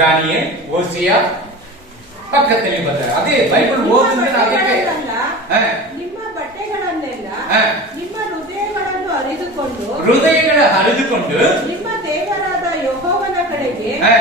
ದಾನಿಯೇಲ್, ಓಸಿಯಾ ಪಕ್ಕದಲ್ಲಿ ಬರ್ತಾರೆ. ಅದೇ ಬೈಬಲ್ ಓದಿದ್ರೆ ಅದಕ್ಕೆ ನಿಮ್ಮ ಬಟ್ಟೆಗಳನ್ನೆಲ್ಲ ಹಾ. ನಿಮ್ಮ ಹೃದಯಗಳ ಹರಿದುಕೊಂಡು ನಿಮ್ಮ ದೇವರಾದ ಯೆಹೋವನ ಕಡೆಗೆ ಹಾ.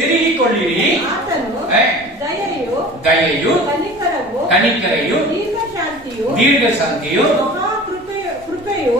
ತಿರುಗಿಕೊಳ್ಳಿರಿ. ಆತನು ಹಾ. ದಯೆಯು ಕನಿಕರೆಯು ದೀರ್ಘಶಾಂತಿಯು ಕೃಪೆಯು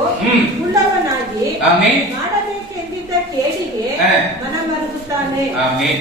ಉಳ್ಳವನಾಗಿ ಆಮೆನ್. ಮಾಡಬೇಕೆಂದಿದ್ದ ಕೇಡಿಗೆ ಹಾ. ಮನಮರುಗುತ್ತಾನೆ. ஆமென்.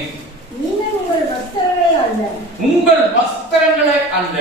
உங்கள் வஸ்திரங்களே அல்ல, உங்கள் வஸ்திரங்களை அல்ல,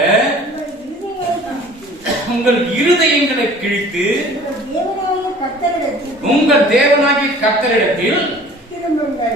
உங்கள் இருதயங்களை கிழித்து உங்கள் தேவனாகிய கர்த்தரிடத்தில்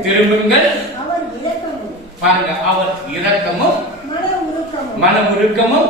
திரும்புங்கள். பாருங்க, அவர் இரக்கமும் மன உருக்கமும்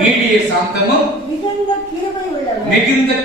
நீடிய சாந்தமும் மிகுந்த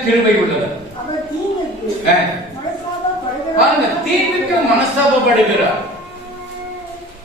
கிருபை உள்ளவர். பாருங்க, தீங்குக்கு மனஸ்தாபப்படுகிறார்.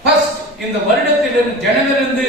ஃபர்ஸ்ட் இந்த வருடத்திலிருந்து ஜனவரிலிருந்து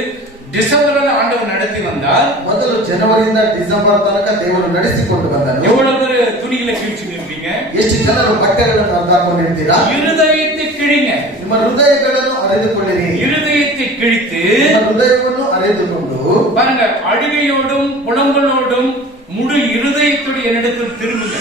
டிசம்பர் ஆண்டவர் நடத்தி வந்தால், ಮೊದಲು ಜನವರಿಯಿಂದ ಡಿಸೆಂಬರ್ ತನಕ ದೇವರು ನಡೆಸಿಕೊಂಡು ಬಂದನು. எவ்வளவு பேர் துணிகளை கிழிச்சு நிற்பீங்க? ಎಷ್ಟು ಜನರು ಬಟ್ಟೆಗಳನ್ನು ಹರಿದುಕೊಂಡಿರ್ತೀರಾ? இருதயத்தை கிழிங்க. ನಿಮ್ಮ ಹೃದಯಗಳನ್ನು ಅರೆದುಕೊಳ್ಳಿರಿ. இருதயத்தை கிழித்து ನಿಮ್ಮ ಹೃದಯವನ್ನು ಅರೆದುಕೊಂಡು பாருங்க, அழுகையோடும் புலம்பலோடும் முழு இருதயத்தோடு என்னிடத்தில் திரும்புங்க.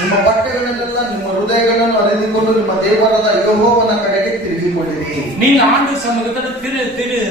ನಿಮ್ಮ ಬಟ್ಟೆಗಳನ್ನೆಲ್ಲ ನಿಮ್ಮ ಹೃದಯಗಳನ್ನು ಅರೆದುಕೊಂಡು ನಿಮ್ಮ ದೇವರಾದ ಯೆಹೋವನ ಕಡೆಗೆ ತಿರುಗಿಕೊಳ್ಳಿರಿ. நீங்க ஆண்டு சமூகத்துல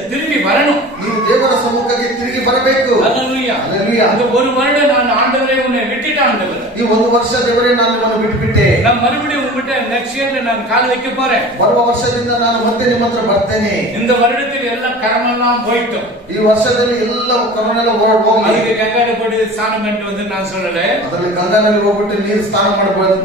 திரும்பி வரணும். ನೀವು ದೇವರ ಸಮ್ಮುಖಕ್ಕೆ ತಿರುಗಿ ಬರಬೇಕು. அல்லேலூயா. அல்லேலூயா. அந்த ஒரு வருடம் நான் ஆண்டவரே உன்னை விட்டுட்டேன் ஆண்டவரே. ಈ ಒಂದು ವರ್ಷ ದೇವರೇ ನಾನು ನಿಮ್ಮನ್ನು ಬಿಟ್ಟುಬಿಟ್ಟೆ. நான் மறுபடியும் உங்ககிட்ட நெக்ஸ்ட் இயர்ல நான் கால் வைக்க போறேன். ಬರುವ ವರ್ಷದಿಂದ ನಾನು ಮತ್ತೆ ನಿಮ್ಮ ಹತ್ರ ಬರ್ತೇನೆ. இந்த வருடத்தில் எல்லாம் கர்மெல்லாம் போயிட்டோம். ಈ ವರ್ಷದಲ್ಲಿ ಎಲ್ಲ ಕರೋನೆಲ್ಲ ಹೋಗಿ அதுக்கு கங்காரு போட்டு ஸ்நானம் பண்ணிட்டு வந்து நான் சொல்லல. ಅದರಲ್ಲಿ ಗಂಗಾನಲ್ಲಿ ಹೋಗ್ಬಿಟ್ಟು ನೀರು ಸ್ನಾನ ಮಾಡಬಹುದು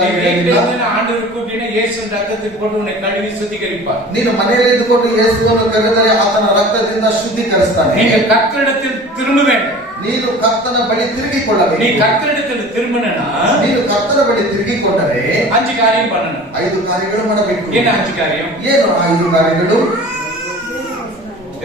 வீட்டுல ஆண்டவர் கூப்பிட்டு இயேசு ரத்தத்துக்கு போட்டு உன்னை கழுவி சுத்திகரிப்பார். ನೀನು ಮನೆಯಲ್ಲಿ ಇದ್ದುಕೊಂಡು ಯೇಸುವನ್ನು ಕರೆದರೆ ಆತನ ರಕ್ತದಿಂದ ಶುದ್ಧೀಕರಿಸ್ತಾನೆ. நீங்க கர்த்தரிடத்தில் திரும்ப வேண்டும். ನೀನು ಕರ್ತನ ಬಳಿ ತಿರುಗಿಕೊಳ್ಳಬೇಕು. நீ கர்த்தரிடத்தில் திரும்பினா ನೀನು ಕರ್ತನ ಬಳಿ ತಿರುಗಿಕೊಂಡರೆ 5 காரியம் பண்ணணும். 5 ಕಾರ್ಯಗಳು ಮಾಡಬೇಕು. என்ன 5 காரியம்? ಏನು 5 ಕಾರ್ಯಗಳು?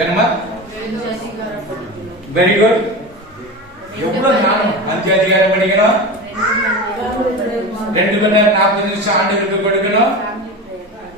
என்னமா? Very good. எவ்வளவு ஞானம். 5 அதிகாரம் படிக்கணும். 2 மணி நேரம் 40 நிமிஷம் ஆண்டவருக்கு கொடுக்கணும்.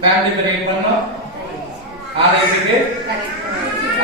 ஃபேமிலி பிரேயர் பண்ணணும். ஆலயத்துக்கு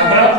அப்புறம்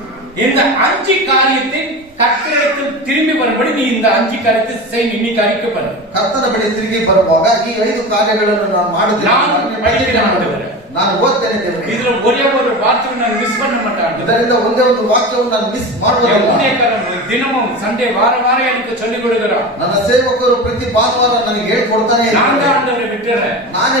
இந்த 5 காரியத்தை கர்த்தரிடத்தில் திரும்பி வரும்படி நீ இந்த 5 காரியத்தை செய். இன்னைக்கு அறிக்கப்படு. ಕರ್ತನ ಬಳಿ ತಿರುಗಿ ಬರುವಾಗ ಈ 5 ಕಾರ್ಯಗಳನ್ನು ನಾನು ಮಾಡುತ್ತೇನೆ. ನಾನು ಓದ್ತೇನೆ ದೇವರೇ. இதுல ஒரே ஒரு வார்த்தை நான் மிஸ் பண்ண மாட்டேன். ಇದರಿಂದ ಒಂದೇ ಒಂದು ವಾಕ್ಯವನ್ನು ನಾನು ಮಿಸ್ ಮಾಡುವುದಿಲ್ಲ. தினமும் சண்டே வார வாரம் எனக்கு சொல்லிக் கொடுக்கிறார். ನನ್ನ ಸೇವಕರು ಪ್ರತಿ ಭಾನುವಾರ ನನಗೆ ಹೇಳ್ಕೊಡ್ತಾನೆ. நான் ஆண்டவரை விட்டுறேன். ನಾನೇ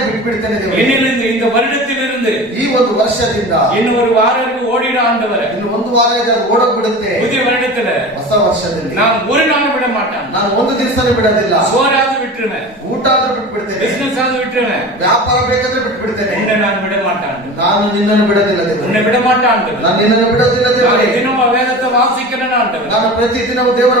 ಬಿಟ್ಬಿಡ್ತೇನೆ ದೇವರೇ. என்னிலிருந்து இந்த வருடத்திலிருந்து ಈ ಒಂದು ವರ್ಷದಿಂದ ಇನ್ನು ஒரு வாரಕ್ಕೆ ಓಡಿಡ ಆண்டವರೇ. ಇನ್ನು ಒಂದು ವಾರ ಇದೆ ಓಡೋಗ್ಬಿಡುತ್ತೆ. புதிய வருடத்துல ಹೊಸ ವರ್ಷದಲ್ಲಿ நான் ஒரு நாள் விட மாட்டேன். ನಾನು ಒಂದು ದಿವಸನೇ ಬಿಡೋದಿಲ್ಲ. சோறாவது விட்டுருவேன். ಊಟ ಆದ್ರೂ ಬಿಟ್ಬಿಡ್ತೇನೆ. பிசினஸ் ಆದ್ರೂ விட்டுருவேன். ವ್ಯಾಪಾರ ಬೇಕಾದ್ರೆ ಬಿಟ್ಬಿಡ್ತೇನೆ. உன்னை நான் விட மாட்டேன். ನಾನು ನಿನ್ನನ್ನು ಬಿಡೋದಿಲ್ಲ ದೇವರೇ. உன்னை விட மாட்டேன் ஆண்டவரே. ನಾನು ನಿನ್ನನ್ನು ಬಿಡೋದಿಲ್ಲ ದೇವರೇ. நான் தினமும் வேதத்தை வாசிக்கிறேன் ஆண்டவரೇ. ನಾನು ಪ್ರತಿ ದಿನವೂ ದೇವರ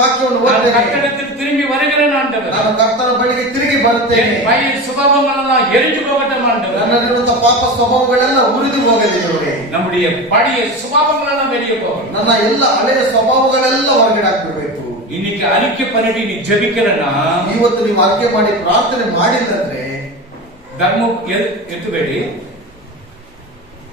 ವಾಕ್ಯವನ್ನು நான் ಓದ್ತೇನೆ. கர்த்தரிடத்தில் திரும்பி வருகிறேன் ஆண்டவரೇ. ನಾನು ಕರ್ತನ ಬಳಿಗೆ ತಿರುಗಿ ಬರ್ತೇನೆ. என் பழைய சுபாவங்களெல்லாம் எரிஞ்சு போகட்டும் ஆண்டவரே. ನನ್ನಲ್ಲಿರುವಂತಹ ಪಾಪ ಸ್ವಭಾವಗಳೆಲ್ಲ ಉರಿದು ಹೋಗಲಿ ದೇವರೇ. நம்முடைய பழைய சுபாவங்களெல்லாம் வெளியே போகணும். ನನ್ನ ಎಲ್ಲ ಹಳೆಯ ಸ್ವಭಾವಗಳೆಲ್ಲ ಹೊರಗಡೆ ಹಾಕ್ಬಿಡ್ಬೇಕು. இன்னைக்கு அறிக்கை பண்ணிட்டு நீ ஜெபிக்கிறனா ಇವತ್ತು ನೀವು ಆಯ್ಕೆ ಮಾಡಿ ಪ್ರಾರ್ಥನೆ ಮಾಡಿಲ್ಲಂದ್ರೆ தர்மம் எத்துಬೇಡಿ.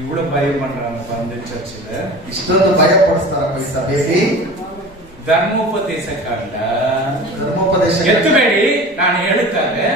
இவ்வளவு பயம் பண்றாங்க அந்த சர்ச்சில். ಇಷ್ಟೊಂದು ಭಯ ಪಡಿಸ್ತಾರ ಈ ಸಭೆಯಲ್ಲಿ. ಧರ್ಮೋಪದೇಶ ಕಾಂಡ ಧರ್ಮೋಪದೇಶ எத்துಬೇಡಿ. நான் எழுத்தாரு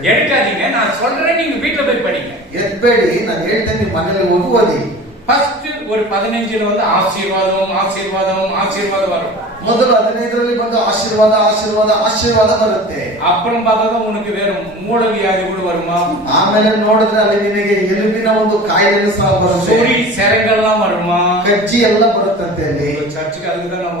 எடுக்காதீங்க. நான் சொல்றேன், நீங்க வீட்டுல போய் படிங்க. ಎತ್ಬೇಡಿ, ನಾನು ಹೇಳ್ತೇನೆ, ನೀವು ಮನೆಯಲ್ಲಿ ಹೋಗಿ ಓದಿ. ஃபர்ஸ்ட் ஒரு 15ல வந்து ஆசீர்வாதம் ஆசீர்வாதம் ஆசீர்வாதம் வரும். ಮೊದಲು 15ರಲ್ಲಿ ಬಂದು ಆಶೀರ್ವಾದ ಆಶೀರ್ವಾದ ಆಶೀರ್ವಾದ ಬರುತ್ತೆ. அப்புறம் பார்த்தா உனக்கு வேற மூல வியாதி கூட வருமா. ಆಮೇಲೆ ನೋಡಿದ್ರೆ ಅಲ್ಲಿ ನಿನಗೆ ಎಲುಬಿನ ಒಂದು ಕಾಯಿಲೆ ಸಹ ಬರುತ್ತೆ. சொறி செரங்கெல்லாம் வருமா. ಕಜ್ಜಿ ಎಲ್ಲ ಬರುತ್ತಂತೆ ಅಲ್ಲಿ. சர்ச்சுக்கு அதுக்கு தான் நான்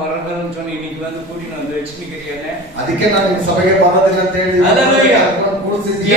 வரணும்னு சொன்னேன். இன்னைக்கு வந்து கூட்டிட்டு வந்து வச்சுக்கிறேன். ಅದಕ್ಕೆ ನಾನು ನಿಮ್ಮ ಸಭೆಗೆ ಬರೋದಿಲ್ಲ ಅಂತ ಹೇಳಿ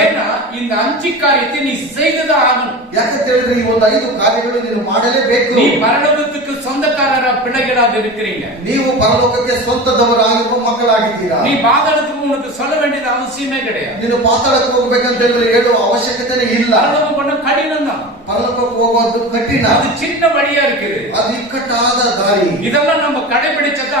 ஏன்னா இந்த 5 காரியத்தை நீ செய்துதான் ஆகணும். ಯಾಕಂತ ಹೇಳಿದ್ರೆ ಈ ಒಂದು 5 ಕಾರ್ಯಗಳು ನೀನು ಮಾಡಲೇಬೇಕು. நீ பரலோகத்துக்கு சொந்தக்காரர பிள்ளைகளாக இருக்கிறீங்க. ನೀವು ಪರಲೋಕಕ್ಕೆ ಸ್ವಂತದವರಾಗಿರುವ ಮಕ್ಕಳಾಗಿದ್ದೀರಾ. நீ பாதாளத்துக்கு உனக்கு சொல்ல வேண்டியது அவசியமே கிடையாது. ನೀನು ಪಾತಾಳಕ್ಕೆ ಹೋಗ್ಬೇಕಂತ ಹೇಳಿದ್ರೆ ಹೇಳುವ ಅವಶ್ಯಕತೆನೇ ಇಲ್ಲ. பரலோகம் பண்ண கடினம் தான். ಪರಲೋಕಕ್ಕೆ ಹೋಗೋದು ಕಠಿಣ. அது சின்ன வழியா இருக்குது. ಅದು ಇಕ್ಕಟ್ಟಾದ ದಾರಿ. இதெல்லாம் நம்ம கடைபிடிச்சா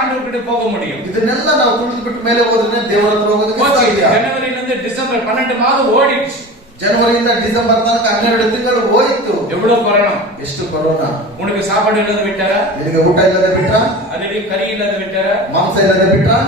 ஆண்டவர்கிட்ட போக முடியும். ಇದನ್ನೆಲ್ಲ ನಾವು ತುಳಿದು ಬಿಟ್ಟ ಮೇಲೆ ಹೋದ್ರೆ ದೇವರ ಹತ್ರ ಹೋಗೋದಕ್ಕೆ ಸಾಧ್ಯ. ஜனவரில இருந்து டிசம்பர் 12 மாதம் ஓடிடுச்சு. ಜನವರಿಯಿಂದ ಡಿಸೆಂಬರ್ ತನಕ 12 ತಿಂಗಳು ಹೋಯಿತು. எவ்வளவு கொரோனா. ಎಷ್ಟು ಕೊರೋನಾ. உனக்கு சாப்பாடு இல்லாத விட்டாரா. ನಿನಗೆ ಊಟ ಇಲ್ಲದೆ ಬಿಟ್ರಾ. அதுல கறி இல்லாத விட்டாரா. ಮಾಂಸ ಇಲ್ಲದೆ ಬಿಟ್ರಾ.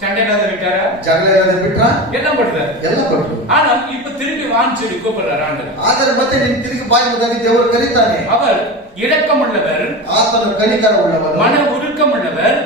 சண்டை இல்லாத விட்டாரா. ಜಗಳ ಇಲ್ಲದೆ ಬಿಟ್ರಾ. என்ன பண்றாரு. ಎಲ್ಲ ಕೊಟ್ಟರು. ஆனா இப்ப திரும்பி வாஞ்சி கூப்பிடுறாரு ஆண்டவர். ಆದರೆ ಮತ್ತೆ ನೀನು ತಿರುಗಿ ಬಾಯಿ ಮುದ್ದಾಗಿ ದೇವರು ಕರೀತಾನೆ. அவர் இரக்கமுள்ளவர். ಆತನು ಕನಿಕರ ಉಳ್ಳವನು. மன உருக்கமுள்ளவர்.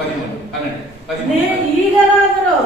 13 ಈಗಲಾದರೂ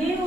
ನೀವು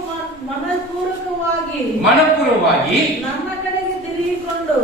ಮನಪೂರ್ವವಾಗಿ ನನ್ನ ಕಡೆಗೆ ತಿರುಗಿಕೊಂಡು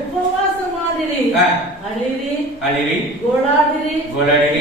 ಉಪವಾಸ ಮಾಡಿರಿ, ಅಳಿರಿ, ಗೋಳಾಡಿರಿ.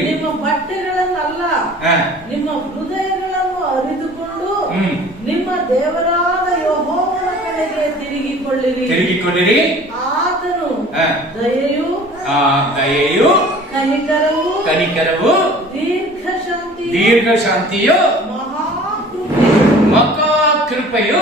ನಿಮ್ಮ ಬಟ್ಟೆಗಳನ್ನಲ್ಲ, ನಿಮ್ಮ ಹೃದಯಗಳನ್ನು ಅರಿತುಕೊಂಡು ನಿಮ್ಮ ದೇವರಾದ ಯೆಹೋವನ ಕಡೆಗೆ ತಿರುಗಿಕೊಳ್ಳಿರಿ. ಆತನು ದಯೆಯು ಕನಿಕರವು ದೀರ್ಘ ಶಾಂತಿಯು ಮಹಾ ಕೃಪೆಯು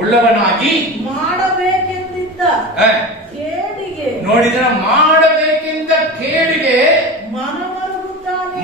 ಉಳ್ಳವನಾಗಿ ಮಾಡಬೇಕೆಂದಿದ್ದ ಕೇಡಿಗೆ ನೋಡಿದ್ರೆ ಮಾಡಬೇಕೆಂದ ಕೇಡಿಗೆ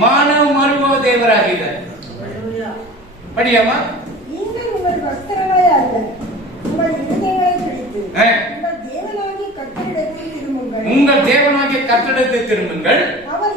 ಮಾನವ ಮರುಗುವ ದೇವರಾಗಿದೆ. படியாமா. நீங்கள் உங்கள் வஸ்திரங்களை அல்ல, உங்கள் இருதயங்களை பிடித்து உங்கள் தேவனாகிய கர்த்தரிடத்தில் திரும்புங்கள். அவர்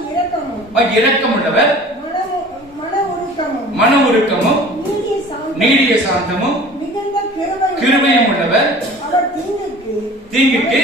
இரக்கமுள்ளவர், மன உருக்கமும் நீடிய சாந்தமும் கிருபையும் உள்ளவர். தீங்குக்கு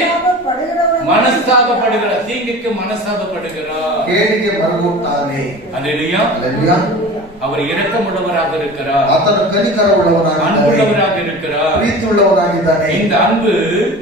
மனஸ்தாபப்படுகிறவன் தீங்குக்கு மனஸ்தாபப்படுகிறார். ಕೇಡಿಗೆ ಮರಗುತ್ತಾನೆ. அல்லேலூயா. அல்லேலூயா. அவர் இரக்கமுள்ளவராக இருக்கிறார், ಆತನು ಕನಿಕರವುಳ್ಳವನಾಗಿದ್ದಾನೆ, அன்புள்ளவராக இருக்கிறார். ಪ್ರೀತಿಯುಳ್ಳವನಾಗಿದ್ದಾನೆ. இந்த அன்பு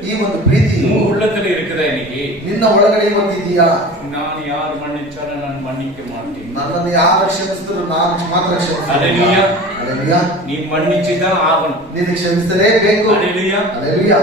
ಈ ಒಂದು ಪ್ರೀತಿಯು உங்க உள்ளத்துல இருக்குதா? இன்னைக்கு ನಿನ್ನ ಒಳಗಡೆ ಇವತ್ತಿದೆಯಾ? நான் யார் மன்னிச்சாலும் நான் மன்னிக்க மாட்டேன். ನನ್ನನ್ನು ಯಾರು ಕ್ಷಮಿಸಿದ್ರು ನಾನು ಮಾತ್ರ அல்லேலூயா. ಕ್ಷಮಿಸ್ತೇನೆ. அல்லேலூயா. நீ மன்னிச்சுதான் ஆகணும். ನೀನು ಕ್ಷಮಿಸಲೇಬೇಕು. அல்லேலூயா. அல்லேலூயா.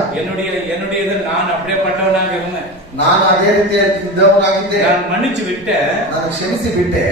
என்னுடையது நான் அப்படியேப்பட்டவனாக இருந்தேன். ನಾನು ಅದೇ ರೀತಿಯಾಗಿದ್ದವನಾಗಿದ್ದೆ. நான் மன்னிச்சு விட்டேன். ನಾನು ಕ್ಷಮಿಸಿ ಬಿಟ್ಟೆ.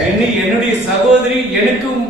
என்னுடைய சகோதரி எனக்கும்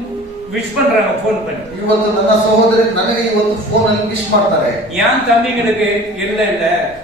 விஷ் பண்றாங்க போன் பண்ணி. ಇವತ್ತು ನನ್ನ ಸಹೋದರಿ ನನಗೆ ಇವತ್ತು ಫೋನ್ ಅಲ್ಲಿ ವಿಶ್ ಮಾಡ್ತಾರೆ. ஏன் தம்பிங்களுக்கு இல்ல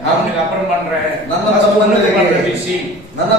அவனுக்கு அப்புறம் பண்றேன். ನನ್ನ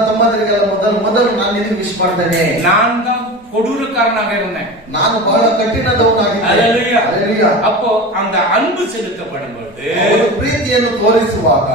ತಮ್ಮಂದರಿಗೆಲ್ಲ ಮೊದಲು ನಾನು ನಿನಗೆ ವಿಶ್ ಮಾಡ್ತೇನೆ. நான் தான் கொடூரக்காரனாக இருந்தேன். ನಾನು ಬಹಳ ಕಠಿಣದವನಾಗಿದ್ದೆ. அல்லேலூயா. அல்லேலூயா. அப்போ அந்த அன்பு செலுத்தப்படும் பொழுது ಅವರು ಪ್ರೀತಿಯನ್ನು ತೋರಿಸುವಾಗ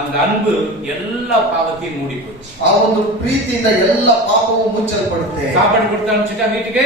அந்த அன்பு எல்லா பாவத்தையும் மூடி போச்சு. ಆ ಒಂದು ಪ್ರೀತಿಯಿಂದ ಎಲ್ಲ ಪಾಪವು ಮುಚ್ಚಲ್ಪಡುತ್ತೆ. சாப்பாடு கொடுத்து அனுப்பிச்சுட்டா வீட்டுக்கு,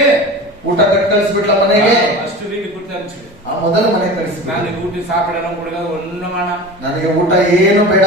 ಊಟ ಕಟ್ಟಿ ಕಳಿಸ್ಬಿಟ್ಲ ಮನೆಗೆ, ஃபர்ஸ்ட் வீட்டுக்கு கொடுத்து அனுப்பிச்சுட்டு ಆ ಮೊದಲು ಮನೆ ಕಳಿಸ್ಬಿಟ್ಟ. நான் வீட்டு சாப்பிடணும் கொடுக்காது ஒண்ணும் வேணாம். ನನಗೆ ಊಟ ಏನು ಬೇಡ.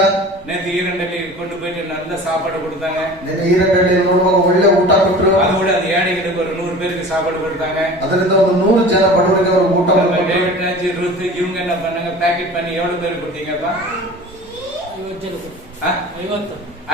நேற்று ஈரண்டல்லி கொண்டு போயிட்டு நல்ல சாப்பாடு கொடுத்தாங்க. ನಿನ್ನೆ ಈರಡ್ಡಲ್ಲಿ ನೋಡುವಾಗ ಒಳ್ಳೆ ಊಟ ಕೊಟ್ಟರು. அது கூட அது ஏழைகளுக்கு ஒரு 100 பேருக்கு சாப்பாடு கொடுத்தாங்க. ಅದರಿಂದ ಒಂದು 100 ಜನ ಬಡವರಿಗೆ ಅವರು ಊಟ ಕೊಟ್ಟರು. டேவிட் ராஜ், ருத் இவங்க என்ன பண்ணாங்க? பேக்கெட் பண்ணி எவ்வளவு பேருக்கு கொடுத்தீங்கப்பா?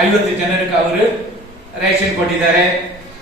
50 ಜನರಿಗೆ ಅವರು ரேஷன் ಕೊಟ್ಟಿದ್ದಾರೆ.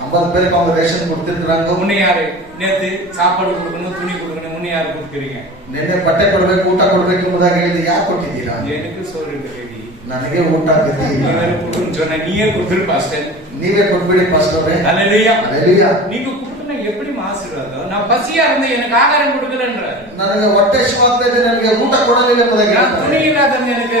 50 பேருக்கு அவங்க ரேஷன் கொடுத்திருக்காங்க. முன்ன யாரு நேத்து சாப்பாடு கொடுக்கணும், துணி கொடுக்கணும், முன்ன யாரு கொடுக்குறீங்க? ನಿನ್ನೆ ಬಟ್ಟೆ ಕೊಡ್ಬೇಕು, ಊಟ ಕೊಡ್ಬೇಕು ಎಂಬುದಾಗಿ ಹೇಳಿದ್ರೆ ಯಾಕೆ ಕೊಟ್ಟಿದ್ದೀರಾ? எனக்கு சோறு ரெடி, ನನಗೆ ಊಟ ಗತಿ ಇಲ್ಲ. நீங்க கொடுன்னு சொன்ன நீயே கொடுத்துரு பாஸ்டர். ನೀವೇ ಕೊಟ್ಬಿಡಿ ಪಾಸ್ಟರ್. அல்லேலூயா. அல்லேலூயா. நீங்க கொடுத்தனா எப்படி ஆசீர்வாதம்? நான் பசியா இருந்த எனக்கு ஆகாரம் கொடுக்கலன்றாரு. ನನಗೆ ಹೊಟ್ಟೆ ಹಸಿವಾಗ್ತಾ ಇದೆ, ನನಗೆ ಊಟ ಕೊಡಲಿಲ್ಲ ಎಂಬುದಾಗಿ நான் ಹೇಳ್ತಾರೆ. துணி இல்லாதவன் எனக்கு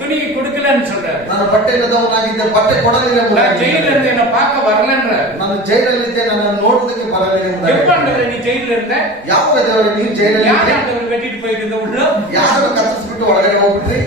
துணி கொடுக்கலன்னு சொல்றாரு. ನಾನು ಬಟ್ಟೆ ಇಲ್ಲದವನಾಗಿದ್ದೆ, ಬಟ್ಟೆ ಕೊಡಲಿಲ್ಲ நான் ಎಂಬುದಾಗಿ ஜெயில இருந்து என்ன பார்க்க வரலன்றாரு. ನಾನು ಜೈಲಲ್ಲಿದ್ದೆ, ನನ್ನ ನೋಡುವುದಕ್ಕೆ ಬರಲಿಲ್ಲ ಎಂಬುದಾಗಿ எப்ப ஆண்டவரே நீ ஜெயில இருந்த? ಯಾವ ದೇವರು ನೀವು ಜೈಲಲ್ಲಿ யார் ஆண்டவர் வெட்டிட்டு போயிருந்த உள்ள? ಯಾರು ಕತ್ತಿಸ್ಬಿಟ್ಟು ಒಳಗಡೆ ಹೋಗ್ಬಿಟ್ರಿ?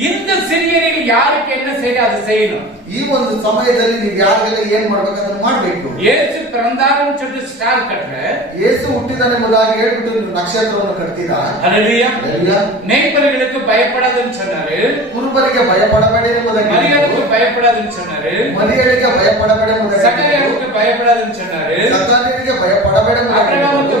இந்த சிறியரில் யாருக்கு என்ன செய்ய அது செய்யணும். ಈ ಒಂದು ಸಮಯದಲ್ಲಿ ನೀವು ಯಾರಿಗೆಲ್ಲ ಏನ್ ಮಾಡ್ಬೇಕು ಅದನ್ನ ಮಾಡ್ಬೇಕು. இயேசு பிறந்தாருன்னு சொல்லி ஸ்டார் கட்டுற, ಯೇಸು ಹುಟ್ಟಿದಾನೆ ಎಂಬುದಾಗಿ ಹೇಳ್ಬಿಟ್ಟು ನೀವು ನಕ್ಷತ್ರವನ್ನು ಕಟ್ತೀರಾ? அல்லேலூயா. அல்லேಲೂಯಾ. மேய்ப்பர்களுக்கு பயப்படாதுன்னு சொன்னாரு, ಕುರುಬರಿಗೆ ಭಯಪಡಬೇಡಿ ಎಂಬುದಾಗಿ, மரியாதைக்கு பயப்படாதுன்னு சொன்னாரு, ಮರಿಯಳಿಗೆ ಭಯಪಡಬೇಡಿ ಎಂಬುದಾಗಿ, சகரியாவுக்கு பயப்படாதுன்னு சொன்னாரு, ಸಕಾರ್ಯರಿಗೆ ಭಯಪಡಬೇಡಿ ಎಂಬುದಾಗಿ, அபிரகாமுக்கு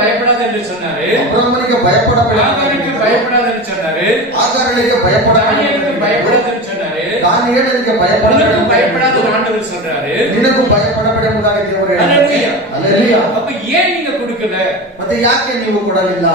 பயப்படாதுன்னு சொன்னாரு, ಅಬ್ರಹಾಮನಿಗೆ ಭಯಪಡಬೇಡಿ, ஆகாருக்கு பயப்படாதுன்னு சொன்னாரு, ಆಗಾರಳಿಗೆ ಭಯಪಡಬೇಡಿ, தானியேலுக்கு பயப்படாதுன்னு சொன்னாரு, ದಾನಿಯೇಲನಿಗೆ ಭಯಪಡಬೇಡಿ, உனக்கு பயப்படாதுன்னு ஆண்டவர் சொல்றாரு. ನಿನಗೂ ಭಯಪಡಬೇಡಿ ಎಂಬುದಾಗಿ ದೇವರು அல்லேலூயா. ಹೇಳ್ತಾರೆ. அல்லேಲೂಯಾ. அப்ப ஏன் நீங்க கொடுக்கல? ಮತ್ತೆ ಯಾಕೆ ನೀವು ಕೊಡಲಿಲ್ಲ?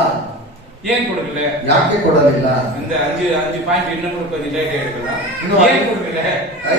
ஏன் கொடுக்கல? ಯಾಕೆ ಕೊಡಲಿಲ್ಲ? இந்த 5 பாயிண்ட் இன்னும் கொஞ்சம் லேட் எடுக்கலாம். இன்னும் ஏன் கொடுக்கல?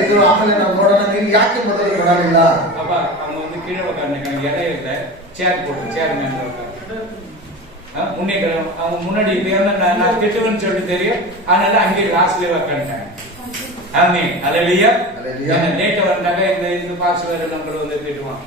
ಇದು ಆಮೇಲೆ ನಾವು ನೋಡೋಣ. ನೀವು ಯಾಕೆ ಮೊದಲು ಕೊಡಲಿಲ್ಲ? அப்பா அவங்க வந்து கீழே உட்காந்துருக்காங்க, இடம் இல்லை, சேர் போட்டு சேர் மேல உட்காந்து முன்னேற்றம் அவங்க முன்னாடி நான் திட்டுவேன்னு சொல்லி தெரியும், அதனால அங்கே லாஸ்ட்ல உட்காந்துட்டாங்க. ஆமென். அல்லேலூயா. அல்லேலூயா. லேட்டா வந்தாங்க இந்த பாஸ் வேற நம்மள வந்து திட்டுவான்,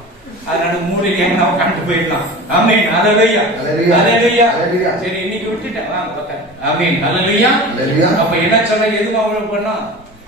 அதனால மூலையில நம்ம உட்காந்து போயிடலாம். ஆமென். அல்லேலூயா. அல்லேலூயா. அல்லேலூயா. அல்லேலூயா. சரி இன்னைக்கு விட்டுட்டேன், வாங்க உட்காரு. ஆமென். அல்லேலூயா. அல்லேலூயா. அப்ப என்ன சொல்ல எதுவும் அவங்க பண்ணா,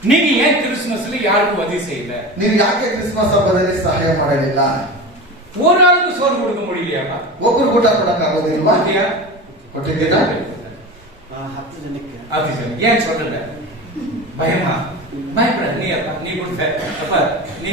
நீங்க ஏன் கிறிஸ்துமஸ்ல யாருக்கும் உதவி செய்யல? ನೀವು ಯಾಕೆ ಕ್ರಿಸ್ಮಸ್ ಹಬ್ಬದಲ್ಲಿ ಸಹಾಯ ಮಾಡಲಿಲ್ಲ? ஒரு ஆளுக்கு சோறு கொடுக்க முடியலையாப்பா? ಒಬ್ಬರು ಊಟ ಕೊಡಕ್ಕಾಗೋದಿಲ್ವಾ? பாத்தியா? ಕೊಟ್ಟಿದ್ದೀರಾ? 10 ಜನಕ್ಕೆ. அது சரி. ஏன் சொல்லல? பயமா? பயப்பட நீ அப்பா நீ கொடுத்த அப்பா நீ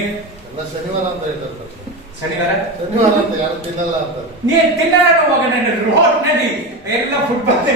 ಎಲ್ಲ ಶನಿವಾರ ಅಂತ ಹೇಳ್ತಾರೆ ಸರ್. ಶನಿವಾರ ಶನಿವಾರ ಅಂತ ಯಾರು ತಿನ್ನಲ್ಲ ಅಂತ. ನೀ ತಿನ್ನಲ್ಲ ಮಗನ ರೋಡ್ ನಡಿ ಎಲ್ಲ ಫುಟ್ಪಾತ್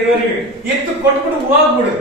ಇರೋರಿಗೆ ಎತ್ತು ಕೊಟ್ಬಿಡು ಹೋಗ್ಬಿಡು.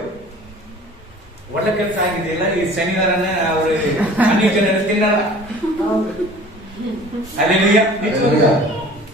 ಒಳ್ಳೆ ಕೆಲಸ ಆಗಿದೆಯಲ್ಲ ಈ ಶನಿವಾರನ ಅವರು ಅನೇಕ ಜನರು ತಿನ್ನಲ್ಲ. ಅಲ್ಲೆಲ್ಲೂಯಾ. அல்லேலூயா.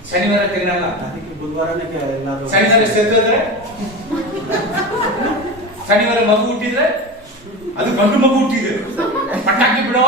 ಶನಿವಾರ ತಿನ್ನಲ್ಲ. ಅದಕ್ಕೆ ಬುಧವಾರನೇ ಎಲ್ಲಾದ್ರೂ ಶನಿವಾರ ಸೆತ್ತೋದ್ರೆ, ಶನಿವಾರ ಮಗು ಹುಟ್ಟಿದ್ರೆ, ಅದು ಗಂಡು ಮಗು ಹುಟ್ಟಿದ್ರೆ ಪಟಾಕಿ ಬಿಡೋ.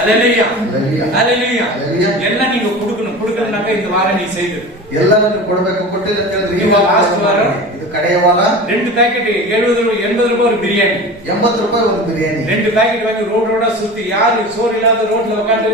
அல்லேலூயா. அல்லேலூயா. அல்லேலூயா. அல்லேலூயா. எல்லாம் நீங்க கொடுக்கணும்னாக்க இந்த வாரம் நீ செய்து ಎಲ್ಲರೂ ಕೊಡಬೇಕು. ಕೊಟ್ಟಿಲ್ಲ ಅಂತ ಹೇಳಿದ್ರೆ ಈ ಇದು ವಾರ last ವಾರ. ಇದು ಕಡೆಯ ವಾರ. 2 ಪ್ಯಾಕೆಟ್ 80 ರೂಪಾಯಿ ஒரு பிரியாணி, 80 ರೂಪಾಯಿ ಒಂದು ಬಿರಿಯಾನಿ. 2 ಪ್ಯಾಕೆட் வாங்கி ரோடோட சுத்தி யாரு சோறு இல்லாத ரோட்ல உட்காந்து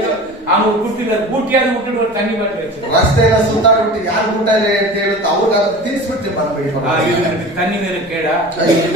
அவங்க குடுத்துல கூட்டியாவது விட்டுட்டு ஒரு தண்ணி பாட்டில் வச்சு ರಸ್ತೆ ಎಲ್ಲ ಸುತ್ತಾಡ್ಬಿಟ್ಟು ಯಾರು ಊಟ ಇಲ್ಲ ಅಂತ ಹೇಳುತ್ತೆ ಅವ್ರಿಗೆ ಅದು ತಿನ್ಸ್ಬಿಟ್ಟು ಬಂದ್ಬಿಡಿ. தண்ணி வேற கேடா?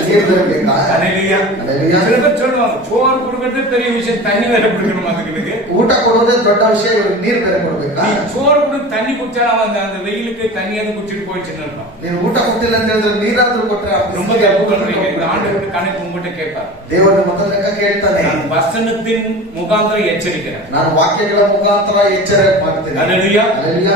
ನೀರು ಬೇಕಾ? அல்லேலூயா. அல்லேலூயா. சில பேர் சொல்லுவாங்க சோறு கொடுக்கறது பெரிய விஷயம், தண்ணி வேற கொடுக்கணும் அதுக்கு. ಊಟ ಕೊಡೋದೇ ದೊಡ್ಡ ವಿಷಯ, ಇವ್ರಿಗೆ ನೀರು ಬೇರೆ ಕೊಡ್ಬೇಕಾ? நீ சோறு கொடுத்து தண்ணி குடிச்சா அந்த வெயிலுக்கு தண்ணியாவது குடிச்சிட்டு போயிடுச்சுன்னு இருக்கும். ನೀನು ಊಟ ಕೊಟ್ಟಿಲ್ಲ ಅಂತ ಹೇಳಿದ್ರೆ ನೀರಾದ್ರೂ ಕೊಟ್ರೆ ಆ ரொம்ப ಬಿಸಿಲಿಗೆ தப்பு பண்றீங்க. இந்த ஆண்டவர் கணக்கு உங்ககிட்ட கேட்பார். ದೇವರು ಮೊದಲ ಲೆಕ್ಕ ಕೇಳ್ತಾನೆ. நான் வசனத்தின் முகாந்திரம் எச்சரிக்கிறேன். ನಾನು ವಾಕ್ಯಗಳ ಮುಖಾಂತರ ಎಚ್ಚರ ಮಾಡ್ತೇನೆ. ஹalleluya ஹalleluya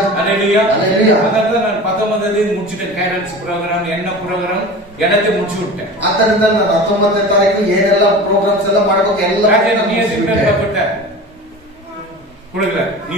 ஹalleluya ஹalleluya. அதாவது நான் 19 முடிச்சிட்டேன். கேரன்ஸ் ப்ரோகிராம் என்ன ப்ரோகிராம் எல்லாத்தையும் முடிச்சு விட்டேன். ಆದ್ದರಿಂದ ನಾನು 19ನೇ ತಾರೀಕು ಏನೆಲ್ಲ ಪ್ರೋಗ್ರಾಮ್ಸ್ ಎಲ್ಲ ಮಾಡಬೇಕು ಎಲ್ಲ நீ எதுக்கு போட்ட கொடுக்கல. நீ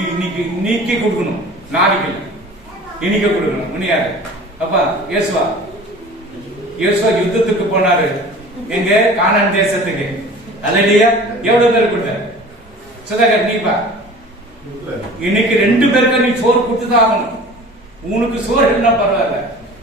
இன்னைக்கு கொடுக்கணும், நாளைக்கு இன்னைக்கு கொடுக்கணும். முனியாரு அப்பா இயேசுவா யுத்தத்துக்கு போனாரு எங்க கானான் தேசத்துக்கு. அல்லேலூயா. எவ்வளவு பேர் கொடுத்தாரு? சுதாகர் நீப்பா இன்னைக்கு 2 பேருக்கு நீ சோறு கொடுத்துதான் ஆகணும். உனக்கு சோறு என்ன பரவாயில்ல.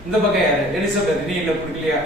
இந்த பக்கம் யாரு? எலிசபெத் நீ இல்ல கொடுக்கலையா?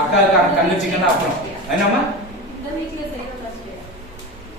அக்காவுக்கு தங்கச்சிங்கன்னா அப்புறம் என்னம்மா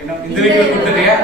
என்ன இந்த வீட்டுல கொடுத்துறியா?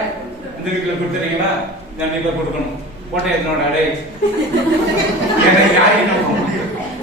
இந்த வீட்டுல கொடுத்துறீங்களா? கண்டிப்பா கொடுக்கணும். போட்ட என்னோட அடை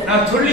நான் சொல்லி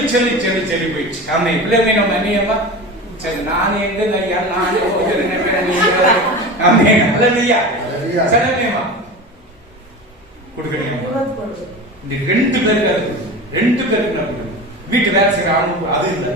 போயிடுச்சு. ஆமா பிள்ளைங்க நம்ம என்னையம்மா சரி நான் எங்க ஐயா நானே கொடுக்கறீங்க. இந்த 2 பேருக்கு நான் கொடுக்கணும். வீட்டு வேலை செய்யற ஆணு அது இல்ல,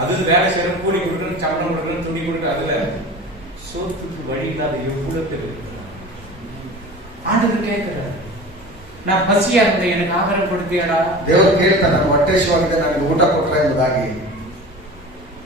அது வேலை செய்யற கூலி கொடுக்கணும், சம்பளம் கொடுக்கணும், துணி கொடுக்கணும். அதுல சோத்துக்கு வழி இல்லாத எவ்வளவு பேர் ஆண்டவர் கேட்கிறார். நான் பசியா இருந்தேன், எனக்கு ஆகாரம் கொடுத்தியாடா? ದೇವರು ಕೇಳ್ತಾನೆ, ನಾನು ಹೊಟ್ಟೆಶವಾಗಿದೆ, ನನಗೆ ಊಟ ಕೊಟ್ರೆ ಎಂಬುದಾಗಿ.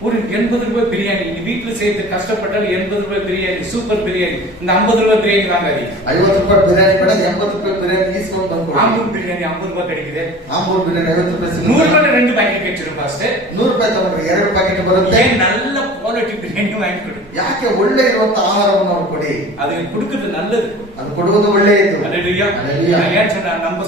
ஒரு 80 ரூபாய் பிரியாணி நீ வீட்டுல செய்து கஷ்டப்பட்டாலும் 80 ரூபாய் பிரியாணி, சூப்பர் பிரியாணி. இந்த 50 ரூபாய் பிரியாணி வாங்காதீங்க. 50 ரூபாய் பிரியாணி கூட 80 ரூபாய் பிரியாணி ஈஸ்வரன் வந்து ஆம்பூர் பிரியாணி 50 ரூபாய் கிடைக்குது. ஆம்பூர் பிரியாணி 50 ரூபாய் 100 ரூபாய் 2 பாக்கெட் வச்சிரும் பாஸ்ட். 100 ரூபாய் ತಗೊಂಡ್ರೆ 2 பாக்கெட் ಬರುತ್ತೆ. நல்ல குவாலிಟಿ பிரியாணி வாங்கி கொடு. ಯಾಕೆ ಒಳ್ಳೆ ಇರುವಂತ ಆಹಾರವನ್ನು ಅವರು ಕೊಡಿ. ಅದು கொடுக்கிறது நல்லது, ಅದು ಕೊಡುವುದು ಒಳ್ಳೆಯದು. ஹalleluya ஹalleluya. ஏன் சொன்னா நம்ம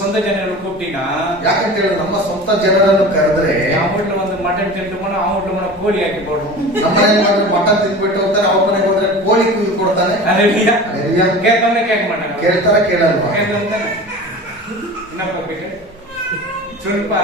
சொந்த ஜனங்களை கூப்பிட்டீனா ಯಾಕಂತ ಹೇಳಿದ್ರೆ ನಮ್ಮ ಸ್ವಂತ ಜನರನ್ನು ಕರೆದ್ರೆ அவங்க வீட்டுல வந்து மட்டன் தின்ட்டு போனா அவங்க வீட்டுல போனா கோழி ஆக்கி போடுறோம். ನಮ್ಮ ಮನೆಯಲ್ಲಿ ಮಟನ್ ತಿಂದ್ಬಿಟ್ಟು ಹೋಗ್ತಾರೆ, ಅವ್ರ ಮನೆಗೆ ಹೋದ್ರೆ ಕೋಳಿ ಕುಯ್ದು ಕೊಡ್ತಾನೆ. ஹalleluya ஹalleluya. கேட்பாங்க கேட்க மாட்டாங்க. ಕೇಳ್ತಾರ ಕೇಳಲ್ವಾ? கேட்கணும் என்னப்பா கேட்க சொல்லுப்பா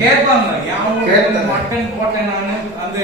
கேட்பாங்க. யாவும் மட்டன் போட்டேன் நானு அந்த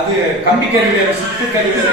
அது கம்பி கருவியில சுத்து கருவியில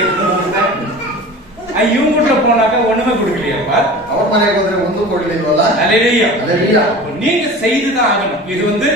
இவங்க வீட்டுல போனாக்கா ஒண்ணுமே கொடுக்கலையாப்பா. ಅವ್ರ ಮನೆಗೆ ಹೋದ್ರೆ ಒಂದು ಕೊಡ್ಲಿಲ್ವಲ್ಲ. ஹalleluya ஹalleluya. நீங்க செய்துதான் ஆகணும். இது வந்து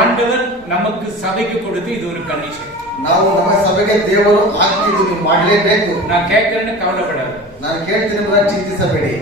ஆண்டவர் நமக்கு சபைக்கு கொடுத்து இது ஒரு கண்டிஷன். ನಾವು ನಮ್ಮ ಸಭೆಗೆ ದೇವರು ಆಗ್ತಿದ್ದು ನೀವು ಮಾಡಲೇಬೇಕು. நான் கேட்கறேன்னு கவலைப்படாது. ನಾನು ಕೇಳ್ತೀನಿ ಎಂಬುದಾಗಿ ಚಿಂತಿಸಬೇಡಿ.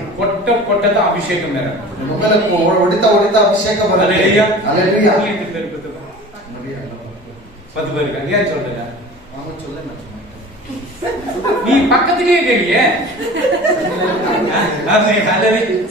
ಕೊಟ್ಟದ ಅಭಿಷೇಕ ಮೇರ ಮೊದಲ ಹೊಡಿತಾ ಅಭಿಷೇಕ ಬರುತ್ತೆ. ஹalleluya ஹalleluya. 10 பேருக்கு ஏன் சொல்றீங்க? அவங்க சொல்ல நீ பக்கத்திலேயே தெரிய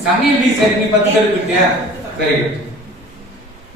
சமையல் நீ சரி நீ 10 பேருக்கு விட்டியா? Very good.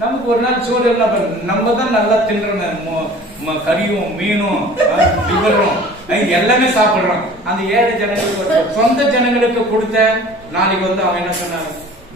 நமக்கு ஒரு நாள் சோறு என்ன பண்ண நம்ம தான் நல்லா தின்றோம். கறியும் மீனும் லிவரும் எல்லாமே சாப்பிடுறோம். அந்த 7 ஜனங்களுக்கு சொந்த ஜனங்களுக்கு கொடுத்த நாளைக்கு வந்து அவன் என்ன சொன்னாங்க,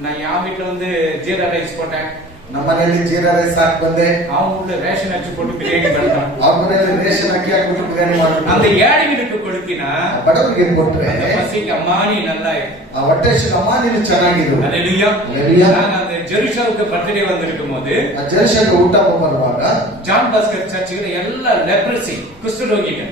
நான் என் வீட்டுல வந்து ஜீரா ரைஸ் போட்டேன், ನಮ್ಮ ಮನೆಯಲ್ಲಿ ಜೀರಾ ರೈಸ್ ಹಾಕಿ ಬಂದೆ, அவன் வீட்டுல ரேஷன் அச்சு போட்டு பிரியாணி பண்ணிட்டான். ಅವ್ರ ಮನೆಯಲ್ಲಿ ರೇಷನ್ ಅಕ್ಕಿ ಹಾಕ್ಬಿಟ್ಟು ಬಿರಿಯಾನಿ ಮಾಡ್ಬಿಟ್ಟು அந்த ஏழைகளுக்கு கொடுத்தினா ಬಡವರಿಗೆ ಕೊಟ್ರೆ பசிக்கு அம்மா நீ நல்லா ಆ ಹೊಟ್ಟೆ ಅಮ್ಮ ನೀನು ಚೆನ್ನಾಗಿರು. ஹalleluya. ஹalleluya. நான் அந்த ஜெருசலேமுக்கு பர்த்டே வந்திருக்கும் போது ಆ ಜೆರುಸಲೇಮಿಗೆ ಊಟ ಬರುವಾಗ ஜான் பாஸ்கர் சர்ச்சுல எல்லா லெப்ரசி குஷ்டரோகிகள்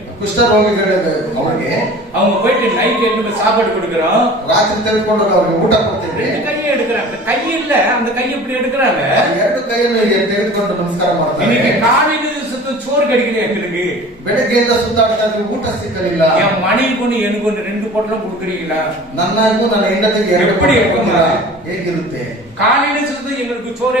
ಕುಷ್ಠರೋಗಿಗಳಿಗೆ ಅವ್ರಿಗೆ அவங்க போயிட்டு நைட் என்ன சாப்பாடு கொடுக்கறோம், ರಾತ್ರಿ ತೆಗೆದುಕೊಂಡು ಅವ್ರಿಗೆ ಊಟ ಕೊಡ್ತೀವಿ. கையை எடுக்கறாங்க. கை இல்ல அந்த கை எப்படி எடுக்கறாங்க? 2 ಕೈಯನ್ನು ತೆಗೆದುಕೊಂಡು ನಮಸ್ಕಾರ ಮಾಡ್ತಾರೆ. இன்னைக்கு காலையில சுத்த சோறு கிடைக்கல எங்களுக்கு. ಬೆಳಗ್ಗೆಯಿಂದ ಸುತ್ತಾಡ್ತಾ ಇದ್ವಿ, ಊಟ ಸಿಕ್ಕಲಿಲ್ಲ. என் மனைவிக்கு எனக்கு 2 பொட்டலம் கொடுக்கறீங்களா? ನನ್ನಗೂ ನನ್ನ ಹೆಂಡತಿಗೆ 2 எப்படி இருக்குமா? ಹೇಗಿರುತ್ತೆ? காலையில சுத்த எங்களுக்கு சோறே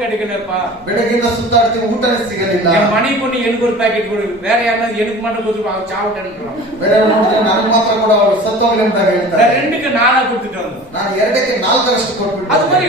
கிடைக்கலப்பா. ಬೆಳಗ್ಗೆಯಿಂದ ಸುತ್ತಾಡ್ತೀವಿ, ಊಟನೇ ಸಿಗಲಿಲ್ಲ. என் மனைவிக்கு எனக்கு ஒரு பாக்கெட் கொடு, வேற யாராவது எனக்கு மட்டும் கொடுத்து சாப்பிட்டேன்றான். ಬೇರೆ ನೋಡಿದ್ರೆ ನನಗೆ ಮಾತ್ರ ಕೂಡ ಅವರು ಸತ್ತೋಗ್ಲಿ ಅಂತ ಹೇಳ್ತಾರೆ. நான் 2க்கு 4 கொடுத்துட்டு வந்தேன். ನಾನು 2ಕ್ಕೆ 4 ಕೊಟ್ಬಿಟ್ಟು அது மாதிரி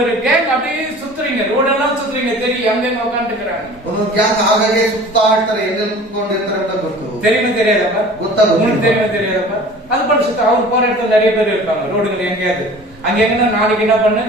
ஒரு கேங் அப்படியே சுத்துறீங்க, ரோடெல்லாம் சுத்துறீங்க, தெரியும் எங்க உட்காந்துக்கிறாங்க. ಒಂದು ಗ್ಯಾಂಗ್ ಹಾಗಾಗಿ ಸುತ್ತಾಡ್ತಾರೆ, ಎಲ್ಲಿ ಕುತ್ಕೊಂಡಿರ್ತಾರೆ ಅಂತ ಗೊತ್ತು. தெரியுமா தெரியாதப்பா? ಗೊತ್ತಾಗುತ್ತೆ. உங்களுக்கு தெரியுமா தெரியாதப்பா? அது பண்ண சுத்த அவர் போற இடத்துல நிறைய பேர் இருப்பாங்க ரோடுகள் எங்கேயாவது. அங்க எங்கன்னா நாளைக்கு என்ன பண்ணு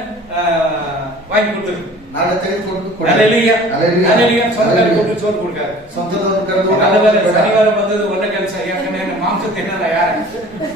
வாங்கி கொடுத்துரு. ನಾಳೆ ತೆಗೆದುಕೊಂಡು ஹalleluya ஹalleluya. ஹalleluya. சொந்தக்கார கூட்டு சோறு கொடுக்காது. ಸ್ವಂತದವ್ರನ್ನ ಕರೆದು நல்ல சனிவாரம் வந்தது ஒன்ன ಕೆಲಸ ಯಾಕಂದ್ರೆ ಮಾಂಸ ತಿನ್ನಲ್ಲ ಯಾರು.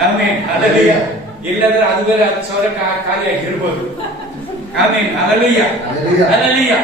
ಆಮೆನ್ ஹalleluya. ಇಲ್ಲದ್ರೆ ಅದು ಬೇರೆ ಅದು ಸೋರೆ ಖಾಲಿಯಾಗಿ ಇರಬಹುದು. ಆಮೆನ್ ஹalleluya ஹalleluya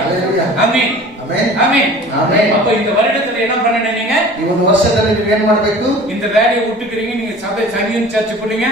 ஆமென் ಆಮೆನ್ ஆமென் ஆமென். அப்ப இந்த வருடத்துல என்ன பண்ணணும் நீங்க? ಈ ಒಂದು ವರ್ಷದಲ್ಲಿ ನೀವು ಏನ್ ಮಾಡಬೇಕು? இந்த வேலையை விட்டுக்கிறீங்க, நீங்க சபை சனியன் சர்ச் போறீங்க,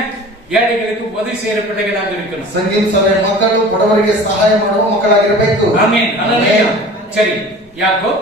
ஏழைகளுக்கு உதவி செய்யற பிள்ளைகளாக இருக்கணும். ಸಂಗೀತ ಸಭೆ ಮಕ್ಕಳು ಬಡವರಿಗೆ ಸಹಾಯ ಮಾಡುವ ಮಕ್ಕಳಾಗಿರಬೇಕು. ஆமென். ஹalleluya. சரி, யாக்கோப்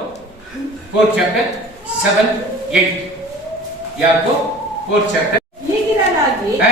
4 chapter 7 8. யாக்கோப் 4 chapter ಹೀಗಿರಲಾಗಿ ಹಾ,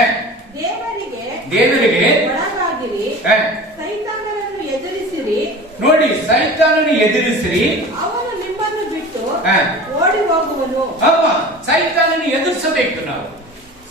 ದೇವರಿಗೆ ಒಳಗಾಗಿರಿ, ಹಾ, ಸೈತಾನನನ್ನು ಎದುರಿಸಿರಿ, ನೋಡಿ ಸೈತಾನನು ಎದುರಿಸಿರಿ, ಅವನು ನಿಮ್ಮನ್ನು ಬಿಟ್ಟು ಹಾ, ಓಡಿ ಹೋಗುವನು. ಅಮ್ಮ ಸೈತಾನನು ಎದುರಿಸಬೇಕು ನಾವು.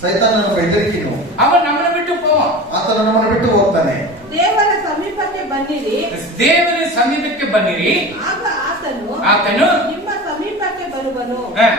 ಸೈತಾನನ ಬೆದರಿಕೆನು ಅವನು ನಮ್ಮನ್ನು ಬಿಟ್ಟು ಹೋಗುವ. ಆತನು ನಮ್ಮನ್ನು ಬಿಟ್ಟು ಹೋಗ್ತಾನೆ. ದೇವರ ಸಮೀಪಕ್ಕೆ ಬನ್ನಿರಿ, ದೇವರ ಸಮೀಪಕ್ಕೆ ಬನ್ನಿರಿ, ಆಗ ಆತನು ನಿಮ್ಮ ಸಮೀಪಕ್ಕೆ ಬರುವನು. ಹಾ,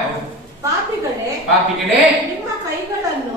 ಪಾಪಿಗಳೇ ನಿಮ್ಮ ಕೈಗಳನ್ನು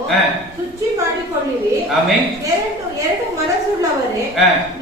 ಶುಚಿ ಮಾಡಿಕೊಳ್ಳಿರಿ. ಆಮೆನ್. ಎರಡು ಮನಸ್ಸುಳ್ಳವರೇ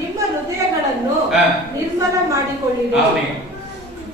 ನಿಮ್ಮ ಹೃದಯಗಳನ್ನು ನಿರ್ಮಲ ಮಾಡಿಕೊಳ್ಳಿರಿ. ಆಮೆನ್.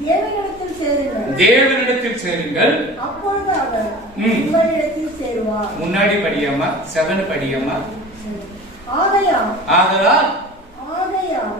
தேவனிடத்தில் சேருங்கள், தேவனிடத்தில் சேருங்கள், அப்பொழுது அவர் உங்களிடத்தில் சேருவார். முன்னாடி படியம்மா, 7 படியம்மா.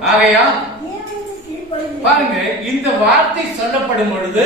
ஆகையால் தேவனுக்கு கீழ்ப்படியுங்கள். பாருங்க, இந்த வார்த்தை சொல்லப்படும் பொழுது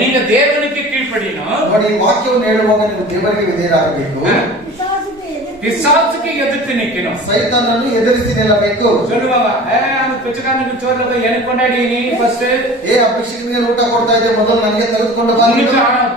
நீங்க தேவனுக்கு கீழ்ப்படியணும். ನೋಡಿ ವಾಕ್ಯವನ್ನು ಹೇಳುವಾಗ ನೀವು ದೇವರಿಗೆ ವಿಧೇಯರಾಗಬೇಕು. பிசாசுக்கு எதிர்த்து நிக்கணும். ಸೈತಾನನ್ನು ಎದುರಿಸಿ ನಿಲ್ಲಬೇಕು. சொல்லுவாங்க, அந்த பிச்சைக்காரனுக்கு சோறுல போய் எனக்கு கொண்டாடி நீ ஃபர்ஸ்ட் ಅಭಿಷೇಕನಿಗೆ ಊಟ ಕೊಡ್ತಾ ಇದ್ದೆ, ಮೊದಲು ನನಗೆ ತೆಗೆದುಕೊಂಡು ಬಾ.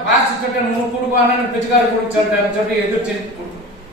பாசு சொட்ட நூறு கொடுப்பானு பிச்சைக்கார கொடுக்க சொல்லிட்டு சொல்லி எதிர்த்து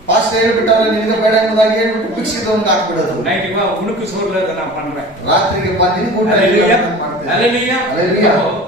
ಪಾಸ್ಟ್ ಹೇಳ್ಬಿಟ್ಟಾರೆ ನಿನಗೆ ಬೇಡ ಎಂಬುದಾಗಿ ಹೇಳ್ಬಿಟ್ಟು ಭಿಕ್ಷಿದವನ್ಗೆ ಹಾಕ್ಬಿಡೋದು. நைட்டுக்கு உனக்கு சோறுல நான் பண்றேன், ರಾತ್ರಿಗೆ ಬಾ ನಿನ್ ಊಟ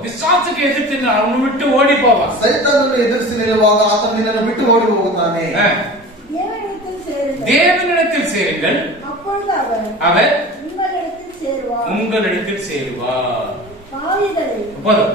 பிசாசுக்கு எதிர்த்து அவನು விட்டு ஓடி போவான். ಸೈತಾನನ್ನು ಎದುರಿಸಿ ನಿಲ್ಲುವಾಗ ಆತನು ನಿನ್ನನ್ನು ಬಿಟ್ಟು ಓಡಿ ಹೋಗುತ್ತಾನೆ. தேவனிடத்தில் சேருங்கள், அப்பொழுது அவர் உங்களிடத்தில் சேருவார். போதும்.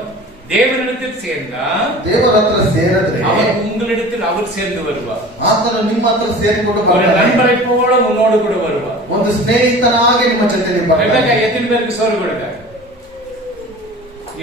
தேவனிடத்தில் சேர்ந்தா ದೇವರ ಹತ್ರ ಸೇರಿದ್ರೆ அவர் உங்களிடத்தில் அவர் சேர்ந்து வருவார். ಆತನು ನಿಮ್ಮ ಹತ್ರ ಸೇರಿಕೊಂಡು ஒரு ಬರ್ತಾನೆ. நண்பரை போல உன்னோடு கூட வருவார். ಒಂದು ಸ್ನೇಹಿತನಾಗಿ ನಿಮ್ಮ ಜೊತೆಲಿ ಬರ್ತಾನೆ. எத்தனை பேருக்கு சோறு கொடுக்க?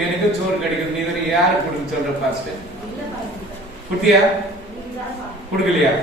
எனக்கு சோறு கிடைக்கும், நீ வேற யாரு கொடுக்க சொல்ற? பாஸ்டர் குட்டியா குடுக்கலையா?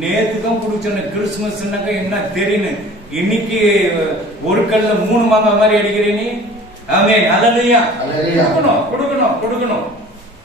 நேத்துதான் குடிச்சோன்னு கிறிஸ்துமஸ்னாக்க என்ன தெரியும். இன்னைக்கு ஒரு கல்ல 3 மாங்காய் மாதிரி அடிக்கிறீங்க. ஆமென். ஹல்லேலூயா. கொடுக்கணும் கொடுக்கணும் கொடுக்கணும்.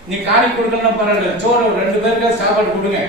நீ காணி கொடுக்கலாம் பரவாயில்ல, சோறு 2 பேருக்கு சாப்பாடு கொடுங்க.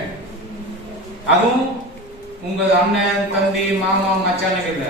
அதுவும் உங்க அண்ணன் தம்பி மாமா மச்சானுக்கு இல்ல,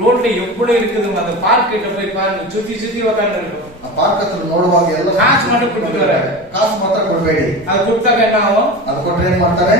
ரோட்ல எப்படி இருக்குது அந்த பார்க் கிட்ட போய் பாருங்க, சுத்தி சுத்தி உட்கார்ந்து இருக்கும். ಪಾರ್ಕ್ ಹತ್ರ ನೋಡುವಾಗ ಎಲ್ಲ ಕಾಸು ಮಾತ್ರ ಕೊಡ್ತಾರೆ, ಕಾಸು ಮಾತ್ರ ಕೊಡಬೇಡಿ. ಅದು ಕೊಟ್ಟಾಗ என்ன ஆகும்? ಅದು ಕೊಟ್ರೆ ಏನ್ ಮಾಡ್ತಾರೆ?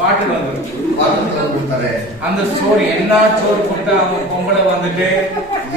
பாட்டில் வந்துடும், ಬಾಟಲ್ ತಗೊಂಡ್ಬಿಡ್ತಾರೆ. அந்த சோறு என்ன சோறு கொடுத்தா அவன் பொம்பளை வந்துட்டு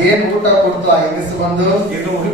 ಏನ್ ಊಟ ಕೊಡ್ತು ಆ ಹೆಂಗಸು ಬಂದು இது ஒரு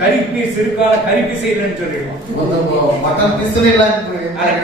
கறி பீஸ் இருக்கா, கறி பீஸ் இல்லைன்னு சொல்லிடுவோம். ಒಂದು ಮಟನ್ ಪೀಸ್ ಇಲ್ಲ,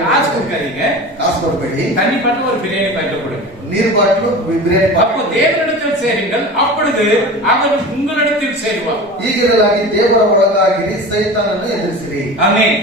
காசு கொடுக்காதீங்க, ಕಾಸು ಕೊಡ್ಬೇಡಿ. தண்ணி பாட்டில் ஒரு பிரியாணி பாக்கெட் கொடுங்க. ನೀರ್ ಬಾಟ್ಲು ಬಿರಿಯಾನಿ. அப்போ தேவனிடத்தில் சேருங்கள், அப்பொழுது அவர் உங்களிடத்தில் சேருவார். ಹೀಗಿರಲಾಗಿ ದೇವರ ಒಳಗಾಗಿರಿ, ಸೈತಾನನ್ನು ಎದುರಿಸಿರಿ. ஆமென்.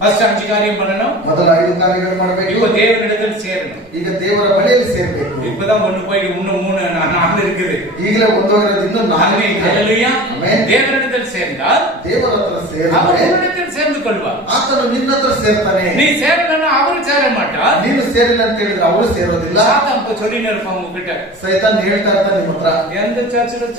ಫಸ್ಟ್ 5 ಕಾರ್ಯ பண்ணணும், ಮೊದಲ 5 ಕಾರ್ಯಗಳು ಮಾಡಬೇಕು. இப்போ தேவனிடத்தில் சேரணும். ಈಗ ದೇವರ ಬಳಿಯಲ್ಲಿ ಸೇರಬೇಕು. இப்பதான் 1 போயிட்டு இன்னும் 3 4 இருக்குது. ಈಗಲೇ 1 ಹೋಗಿರೋದು ಇನ್ನೂ 4 ಇದೆ. ஹல்லேலூயா. ಆಮೆನ್. தேவனிடத்தில் சேர்ந்தால் ದೇವರ ಹತ್ರ அவர் ಸೇರಿದರೆ உன்னிடத்தில் சேர்ந்து கொள்வார். ಆತನು ನಿನ್ನ ಹತ್ರ ಸೇರ್ತಾನೆ. நீ சேரலன்னா அவர் சேர மாட்டார். ನೀನು ಸೇರಿಲ್ಲ ಅಂತ ಹೇಳಿದ್ರೆ ಅವರು ಸೇರೋದಿಲ್ಲ. சாத்தான் இப்ப சொல்லின்னு இருப்பான் உங்ககிட்ட, ಸೈತಾನ್ ಹೇಳ್ತಾ ಇರ್ತಾನೆ ನಿಮ್ಮ ಹತ್ರ, எந்த சர்ச்சில்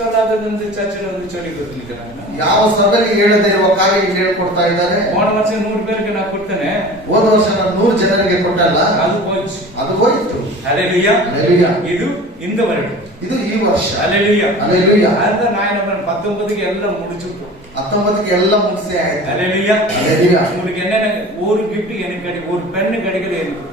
சொல்லாதது இந்த சர்ச்சில் வந்து சொல்லி கொடுத்துருக்கிறாங்க. ಯಾವ ಸಭೆಯಲ್ಲಿ ಹೇಳದೇ ಇರುವ ಕಾರ್ಯ ಇಲ್ಲಿ ಹೇಳ್ಕೊಡ್ತಾ ಇದ್ದಾರೆ. போன வருஷம் 100 பேருக்கு நான் கொடுத்தேனே, ಹೋದ ವರ್ಷ ನಾನು 100 ಜನರಿಗೆ ಕೊಟ್ಟಲ್ಲ, அது போச்சு. ಅದು ಹೋಯ್ತು. ஹல்லேலூயா. ಹಲ್ಲೆಲೂಯಾ. இது இந்த வருடம், ಇದು ಈ ವರ್ಷ. ஹல்லேலூயா. ಹಲ್ಲೆಲೂಯಾ. அதான் நான் என்ன பண்ணேன், 19க்கு எல்லாம் முடிச்சுட்டோம். 19க்கு ಎಲ್ಲ ಮುಗಿಸಿ ಆಯ್ತು. ஹல்லேலூயா. ಹಲ್ಲೆಲೂಯಾ. உங்களுக்கு என்னென்ன ஒரு கிஃப்ட் எனக்கு கிடைக்கும், ஒரு பென்னு கிடைக்கல எனக்கு.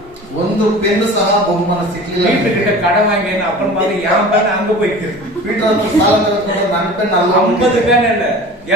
ಒಂದು ಪೆನ್ನು ಸಹ ಬಹುಮಾನ ಸಿಕ್ಲಿಲ್ಲ. வீட்டுக்கிட்ட கடன் வாங்கி அப்புறம் பார்த்து என் பெண்ணு அங்க போயிருக்கு. ಪೀಟರ್ ಹತ್ರ ಸಾಲ ತಗೊಂಡು ನನ್ನ ಪೆನ್ನು ಅಲ್ಲ, 50 பேன் இல்ல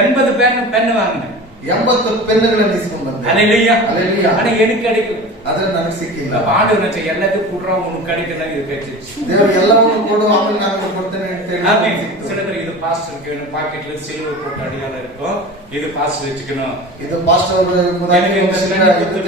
80 பென்னு வாங்கினேன். 80 ಪೆನ್ನುಗಳನ್ನು ಇಸ್ಕೊಂಡು ಬಂದೆ. ஹல்லேலூயா. ಹಲ್ಲೆಲೂಯಾ. ஆனா எனக்கு கிடைக்கும். ಆದ್ರೆ ನನಗೆ ಸಿಕ್ಕಿಲ್ಲ. ஆண்டவர் நினைச்ச எல்லாத்துக்கும் கூடுறா உனக்கு கிடைக்கல, இது கிடைச்சிச்சு. ದೇವರು ಎಲ್ಲವನ್ನೂ ಕೊಡು, ಆಮೇಲೆ ನಾನು ಕೊಡ್ತೇನೆ ಅಂತ ஆமென். ಹೇಳಿ. சில பேர் இது பாஸ்டருக்கு வேணும், பாக்கெட்ல சில்வர் போட்டு அடியால இருக்கும், இது பாஸ்டர் வச்சுக்கணும். ಇದು ಪಾಸ್ಟರ್ ಅವರು எனக்கு இந்த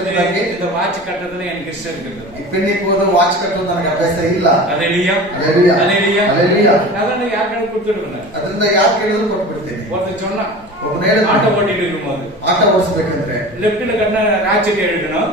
ಮುದಾಗಿ இந்த வாட்ச் கட்டறதுல எனக்கு இஷ்டம் இருக்குது. ಈ ಪೆನ್ನಿಗೆ ಹೋದ ವಾಚ್ ಕಟ್ಟೋದು ನನಗೆ ಅಭ್ಯಾಸ ಇಲ್ಲ. ஹல்லேலூயா. ಹಲ್ಲೆಲೂಯಾ. ஹல்லேலೂயா. ಹಲ್ಲೆಲೂಯಾ. அதனால யாருக்கு கொடுத்துடுவேன். ಅದರಿಂದ ಯಾರು ಕೇಳಿದ್ರು ಕೊಟ್ಬಿಡ್ತೀನಿ. ஒருத்தர் சொன்னா ಒಬ್ಬನು ಹೇಳಿದ ஆட்டோ ஓட்டிட்டு இருக்கும்போது ಆಟ ಓಡಿಸ್ಬೇಕಂದ್ರೆ லெஃப்ட்ல கட்டின ராட்சிக்கு எழுதணும்,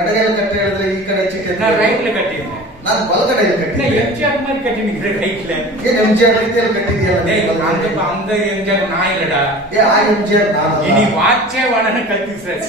ಎಡಗೈಲಿ ಕಟ್ಟೆ ಹೇಳಿದ್ರೆ ಈ ಕಡೆ ಚಿಕ್ಕ நான் ரைட்ல கட்டியிருந்தேன். ನಾನು ಬಲಗಡೆಯಲ್ಲಿ என்ன ಕಟ್ಟಿದ್ದೆ. எம்ஜிஆர் மாதிரி கட்டி நிக்கிற ரைட்ல ಏನ್ ಎಂಜಿಆರ್ ರೀತಿಯಲ್ಲಿ ಕಟ್ಟಿದ್ಯಲ್ಲ டேய் ನೀನು அந்த ಬಲಗಡೆ? அந்த எம்ஜிஆர் நான் இல்லடா ಏ ಆ ಎಂಜಿಆರ್ ನಾನಲ್ಲ. இனி வாட்சே வாடன்னு கட்டி சார்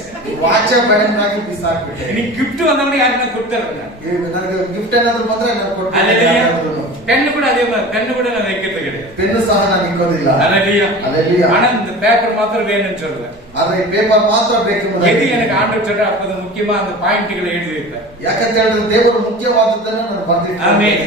ವಾಚ ಬೆಳಗ್ನಾಗಿ ಬಿಸಾಕ್ಬಿಟ್ಟೆ. இனி கிஃப்ட் வந்தவங்க யாருன்னா கொடுத்துறேன் ನನಗೆ ಗಿಫ್ಟ್ ಏನಾದ್ರು ಬಂದ್ರೆ ನಾನು ಕೊಡ್ತೀನಿ. பெண்ணு கூட அதே மாதிரி பெண்ணு கூட நான் வைக்கிறது கிடையாது. ಪೆನ್ನು ಸಹ ನಾನು ಇಕ್ಕೋದಿಲ್ಲ. அல்லேலூயா. அல்லேலூயா. ஆனா இந்த பேப்பர் மாத்திரம் வேணும்னு சொல்றேன். ಆದ್ರೆ ಈ ಪೇಪರ್ ಮಾತ್ರ ಬೇಕು எது ಎಂಬುದಾಗಿ. எனக்கு ஆண்டவர் சொல்ற அப்ப முக்கியமா அந்த பாயிண்ட்களை எழுதி வைப்பேன். ಯಾಕಂತ ಹೇಳಿದ್ರೆ ದೇವರು ಮುಖ್ಯವಾದದ್ದನ್ನು ನಾನು ಬರ್ದಿದ್ದೇನೆ. ஆமென்.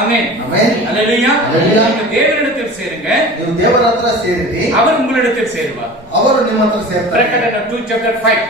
ஆமென். ಆಮೆನ್. அல்லேலூயா. அல்லேலூயா. நீங்க தேவனிடத்தில் சேருங்க. ನೀವು ದೇವರ ಹತ್ರ ಸೇರಿರಿ, அவர் உங்களிடத்தில் சேருவார். ಅವರು ನಿಮ್ಮ ಹತ್ರ ಸೇರ್ತಾರೆ. பிரகடன 2:5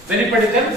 வெளிப்படுத்தல்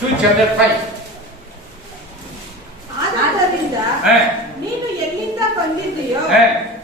2:5 ಆದ್ದರಿಂದ ஆ. ನೀನು ಎಲ್ಲಿಂದ ಬಂದಿದ್ದೀಯೋ ஆ.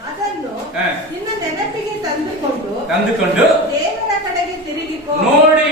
ಅದನ್ನು ಆ. ನಿನ್ನ ನೆನಪಿಗೆ ತಂದುಕೊಂಡು ತಂದುಕೊಂಡು ದೇವರ ಕಡೆಗೆ ತಿರುಗಿಕೋ. ನೋಡಿ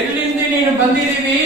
ಎಲ್ಲಿಂದ ನೀನು ಬಂದಿದ್ದೀವಿ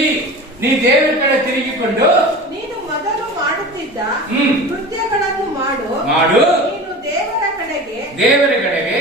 ನೀ ದೇವರ ಕಡೆ ತಿರುಗಿಕೊಂಡು ನೀನು ಮೊದಲು ಮಾಡುತ್ತಿದ್ದ ಹ್ಮ್. ಕೃತ್ಯಗಳನ್ನು ಮಾಡು. ಮಾಡು. ನೀನು ದೇವರ ಕಡೆಗೆ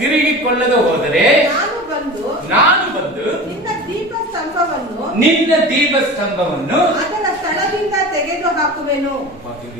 ತಿರುಗಿಕೊಳ್ಳದೆ ಹೋದರೆ ನಾನು ಬಂದು ನಿನ್ನ ದೀಪಸ್ತಂಭವನ್ನು ಅದರ ಸ್ಥಳದಿಂದ ತೆಗೆದು ಹಾಕುವೆನು.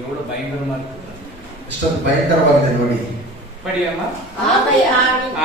எவ்வளவு பயங்கரமா இருக்கு. ಎಷ್ಟೊಂದು ಭಯಂಕರವಾಗಿದೆ ನೋಡಿ. படியம்மா.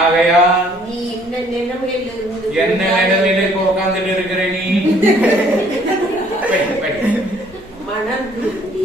ஆகையால் நீ இந்த நிலைமையிலிருந்து என்ன நிலைமையில இப்போ உட்கார்ந்துட்டு இருக்கிற நீ?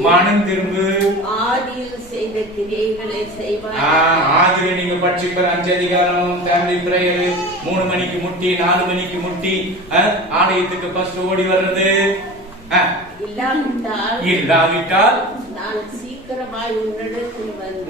மனம் திரும்பு. ஆதியில் செய்த கிரியைகளை செய்வாய். ஆதியில நீங்க படிச்சுக்கிற 5 அதிகாரம் ஃபேமிலி பிரேயர் 3 மணிக்கு முட்டி 4 மணிக்கு முட்டி ஆலயத்துக்கு ஃபர்ஸ்ட் ஓடி வர்றது. இல்லாவிட்டால் நான் சீக்கிரமாய்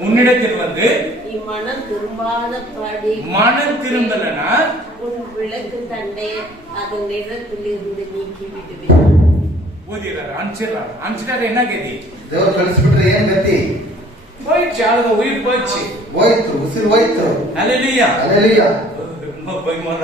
உன்னிடத்தில் வந்து நீ மனம் திரும்பாதபடி மனம் திரும்பலனா உன் விளக்கு தண்டை அதன் இடத்திலிருந்து நீக்கி விடுவேன். ஓதிறாரு அனுப்பிச்சிட்டாரு. என்ன கதி? ದೇವರು ಕಳಿಸ್ಬಿಟ್ರೆ ಏನ್ ಗತಿ? போயிடுச்சு. அவ்வளவு உயிர் போயிடுச்சு. ಹೋಯ್ತು, ಉಸಿರು ಹೋಯ್ತು. அல்லேலூயா. அல்லேலೂಯಾ. ரொம்ப பயமான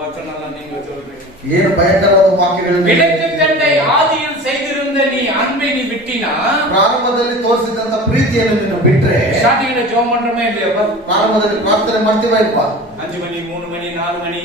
வசனம்லாம் நீங்க சொல்றீங்க. ಏನು ಭಯಂಕರವಾದ ವಾಕ್ಯಗಳು. விளக்கு தண்டை ஆதியில் செய்திருந்த நீ அன்பை நீ விட்டினா, ಪ್ರಾರಂಭದಲ್ಲಿ ತೋರಿಸಿದಂತ ಪ್ರೀತಿಯನ್ನು ನೀನು ಬಿಟ್ರೆ, ஸ்டார்டிங்ல ஜெபம் பண்றோமே இல்லையா? ಪ್ರಾರಂಭದಲ್ಲಿ ಪ್ರಾರ್ಥನೆ ಮಾಡ್ತೀವ ಇಲ್ವಾ? 5 மணி 3 மணி 4 மணி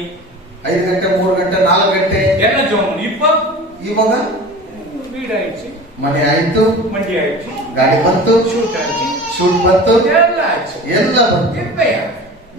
5 ಗಂಟೆ 3 ಗಂಟೆ 4 ಗಂಟೆ ಎಲ್ಲ ஜெபம். இப்போ ಇವಾಗ வீடு ஆயிடுச்சு, ಮನೆ ಆಯ್ತು, வண்டி ஆயிடுச்சு, ಗಾಡಿ ಬಂತು, ஷூட் ஆயிடுச்சு, ಶೂಟ್ ಬಂತು, ಎಲ್ಲ ஆச்சு. ಎಲ್ಲ ಬಂತು. இப்பயா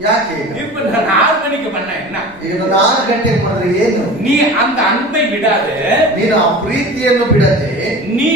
ಯಾಕೆ ಈಗ? இப்ப நான் 6 மணிக்கு பண்ண என்ன? ಈಗ ನಾನು 6 ಗಂಟೆಗೆ ಮಾಡಿದ್ರೆ ಏನು? நீ அந்த அன்பை விடாத, ನೀನು ಆ ಪ್ರೀತಿಯನ್ನು ಬಿಡದೆ, நீ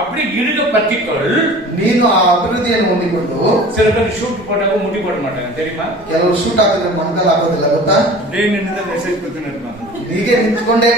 அப்படி இழுக பற்றிக்கொள். ನೀನು ಆ ಅಭಿವೃದ್ಧಿಯನ್ನು ಹೊಂದಿಕೊಂಡು, சில பேர் ஷூட் போட்டாலும் முடி போட மாட்டாங்க தெரியுமா? ಕೆಲವರು ಶೂಟ್ ಹಾಕಿದ್ರೆ ಮನದಲ್ಲಿ ಆಗೋದಿಲ್ಲ ಗೊತ್ತಾ? டே நின்னு மெசேஜ் கொடுத்துன்னு இருப்பாங்க. ಹೀಗೆ ನಿಂತ್ಕೊಂಡೇ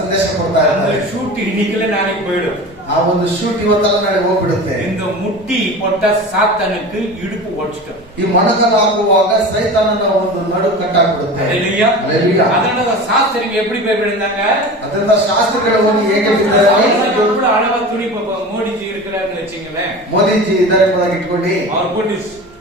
ಸಂದೇಶ ಕೊಡ್ತಾ அந்த ಇರ್ತಾರೆ. ஷூட் இன்னைக்குல நாளைக்கு போயிடும். ಆ ಒಂದು ಶೂಟ್ ಇವತ್ತೆಲ್ಲ ನಾಳೆ ಹೋಗ್ಬಿಡುತ್ತೆ. இந்த முட்டி போட்ட சாத்தானுக்கு இடுப்பு ஒடிச்சிட்டோம். ಈ ಮೊಣಕಾಲು ಹಾಕುವಾಗ ಸೈತಾನನ ಒಂದು ನಡು ಕಟ್ಟಾಗ್ಬಿಡುತ್ತೆ. அல்லேலூயா. அல்லேலூயா. அதனால சாஸ்திரிங்க எப்படி போய் விழுந்தாங்க? ಅದರಿಂದ ಶಾಸ್ತ್ರಗಳು ಹೋಗಿ ಹೇಗೆ ಬಿದ್ದರೆ, எவ்வளவு அளவா துணி மோடிஜி இருக்கிறாருன்னு வச்சுங்களேன். ಮೋದಿಜಿ ಇದ್ದಾರೆ ಎಂಬುದಾಗಿ ಇಟ್ಕೊಂಡು அவர் போட்டு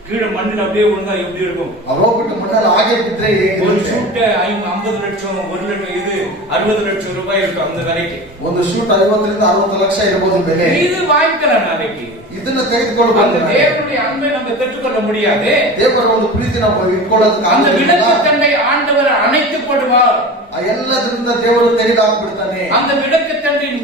கீழே மண்ணில் அப்படியே விழுந்தா எப்படி இருக்கும்? ಅವ್ರು ಹೋಗ್ಬಿಟ್ಟು ಮಣ್ಣಲ್ಲಿ ಹಾಗೆ ಬಿದ್ರೆ ஒரு ಹೇಗಿರುತ್ತೆ? ஷூட் 50 லட்சம் 1 லட்சம் இது 60 லட்சம் ரூபாய் இருக்கும் அந்த வரைக்கும். ಒಂದು ಶೂಟ್ 50 ರಿಂದ 60 ಲಕ್ಷ ಇರಬಹುದು ಬೆಲೆ. இது வாய்க்கலாம் நாளைக்கு. ಇದನ್ನ அந்த ತೆಗೆದುಕೊಳ್ಳಬಹುದು. தேவனுடைய அன்பை நம்ம பெற்றுக்கொள்ள முடியாது. ದೇವರ ಒಂದು ಪ್ರೀತಿ ನಾವು ಇಟ್ಕೊಳ್ಳೋದಕ್ಕೆ அந்த விளக்கு ಆಗೋದಿಲ್ಲ. தண்டை ஆண்டவர் அணைத்து போடுவார். ಆ ಎಲ್ಲದರಿಂದ ದೇವರು ತೆಗೆದು ಹಾಕ್ಬಿಡ್ತಾನೆ. அந்த விளக்கு தண்டை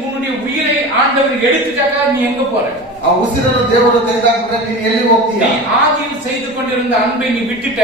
உன்னுடைய உயிரை ஆண்டவர் எடுத்துட்டாக்கா நீ எங்க போற? ಆ ಉಸಿರನ್ನು ದೇವರು ತೆಗೆದು ಹಾಕ್ಬಿಟ್ರೆ ನೀನು ಎಲ್ಲಿ ಹೋಗ್ತೀಯ? நீ ஆதியில் செய்து கொண்டிருந்த அன்பை நீ விட்டுட்ட.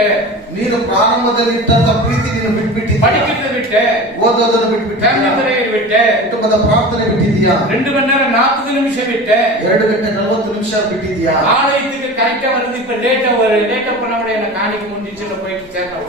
ನೀನು ಪ್ರಾರಂಭದಲ್ಲಿ ಇಟ್ಟಂತ ಪ್ರೀತಿ ನೀನು ಬಿಟ್ಬಿಟ್ಟಿದ್ದೀಯ. படிக்கிறத விட்ட, ಓದೋದನ್ನು ஃபேமிலி ಬಿಟ್ಬಿಟ್ಟಿದ್ದೀಯ. பிரேயர் விட்ட, ಕುಟುಂಬದ ಪ್ರಾರ್ಥನೆ ಬಿಟ್ಟಿದ್ದೀಯಾ. 2 மணி நேரம் 40 நிமிஷம் விட்ட, 2 ಗಂಟೆ 40 ನಿಮಿಷ ಬಿಟ್ಟಿದ್ದೀಯಾ. ஆலயத்துக்கு கரெக்டா வருது. இப்ப லேட்டா பண்ண என்ன காணிக்க முடிஞ்சுன்னு போயிட்டு சேர்ந்தா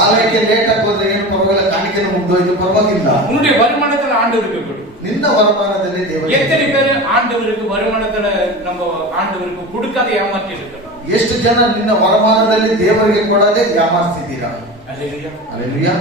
ಆಲಯಕ್ಕೆ ಲೇಟ್ ಆಗಿ ಹೋದ್ರೆ ಏನು ಪರವಾಗಿಲ್ಲ, ಕಾಣಿಕೆನು ಮುಗ್ದೋಯ್ತು, ಪರವಾಗಿಲ್ಲ. உன்னுடைய வருமானத்துல ஆண்டவருக்கு கொடு. ನಿನ್ನ ವರಮಾನದಲ್ಲಿ ದೇವರು எத்தனை பேர் ஆண்டவருக்கு வருமானத்துல நம்ம ஆண்டவருக்கு கொடுக்காத ஏமாற்றி இருக்கிறோம்? ಎಷ್ಟು ಜನ ನಿನ್ನ ವರಮಾನದಲ್ಲಿ ದೇವರಿಗೆ ಕೊಡದೆ ಯಾಮಾರಿಸಿದ್ದೀರಾ? அல்லேலூயா. அல்லேಲೂಯಾ.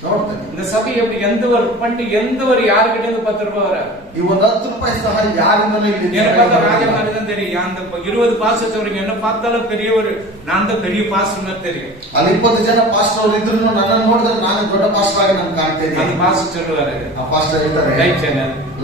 ನೋಡ್ತಾನೆ இந்த சபை எப்படி எந்த ஒரு யாருக்கிட்ட இருந்து 10 ரூபாய் வர ಈ ಒಂದು 10 ರೂಪಾಯಿ ಸಹ ಯಾರಿಂದನೂ ಇಲ್ಲಿ என்ன பார்த்தா ராஜா மாதிரி தான் தெரியும். அந்த 20 பாஸ்டர் சொல்றீங்க என்ன பார்த்தாலும் பெரிய நான் தான் பெரிய பாஸ்டர் தெரியும். ಅಲ್ಲಿ 20 ಜನ ಪಾಸ್ಟರ್ ಅವರು ಇದ್ರು ನನ್ನನ್ನು ನೋಡಿದ್ರೆ ನಾನು ದೊಡ್ಡ ಪಾಸ್ಟರ್ ಆಗಿ ನಾನು ಕಾಣ್ತೇನೆ. அந்த பாஸ்டர் சொல்லுவாரு, ಆ ಪಾಸ್ಟರ್ ಹೇಳ್ತಾರೆ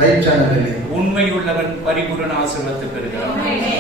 ಲೈವ್ ಚಾನೆಲ್ ಅಲ್ಲಿ உண்மை உள்ளவன் பரிபூரண ஆசீர்வாதத்தை பெறுகிறான்.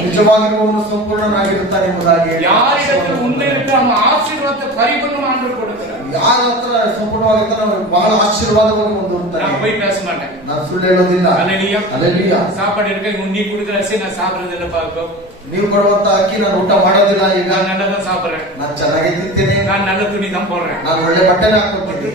ನಿಜವಾಗಿರುವವನು ಸಂಪೂರ್ಣನಾಗಿರುತ್ತಾನೆ ಎಂಬುದಾಗಿ. யாரிடத்தில் உண்மை இருக்கோ அவன் ஆசீர்வாதத்தை பரிபூர்ண ஆண்டவர் கொடுக்கிறார். ಯಾರ ಹತ್ರ ಸಂಪೂರ್ಣವಾಗಿರ್ತಾನೆ ಬಹಳ ಆಶೀರ್ವಾದವನ್ನು நான் ಹೊಂದುತ್ತಾನೆ. போய் பேச மாட்டேன். ನಾನು ಸುಳ್ಳು ಹೇಳೋದಿಲ್ಲ. அல்லேலூயா. அல்லேலூயா. சாப்பாடு இருக்க நீ கொடுக்குற அரிசி நான் சாப்பிடுறது இல்ல பாப்போம். ನೀವು ಕೊಡುವಂತ ಅಕ್ಕಿ ನಾನು ಊಟ ಮಾಡೋದಿಲ್ಲ. ಈಗ நான் நல்லா தான் சாப்பிடுறேன். ನಾನು ಚೆನ್ನಾಗಿ ತಿಂತೇನೆ. நான் நல்ல துணி தான் போடுறேன். ನಾನು ಒಳ್ಳೆ ಬಟ್ಟೆನ ಹಾಕೊತೀನಿ.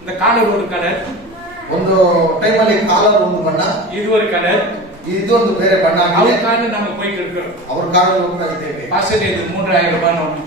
இந்த காலர் ஒரு கலர், ಒಂದು ಟೈಮಲ್ಲಿ ಕಾಲರ್ ಒಂದು ಬಣ್ಣ, இது ஒரு கலர், ಇದೊಂದು ಬೇರೆ ಬಣ್ಣ ಆಗಿದೆ. ಅವ್ರ ಕಾಲ நம்ம போயிட்டு இருக்கோம். ಅವ್ರ ಕಾರಲ್ಲಿ ಹೋಗ್ತಾ ಇದ್ದೇವೆ. பாஸ்டர் இது 3000 ரூபாய் ஒண்ணு.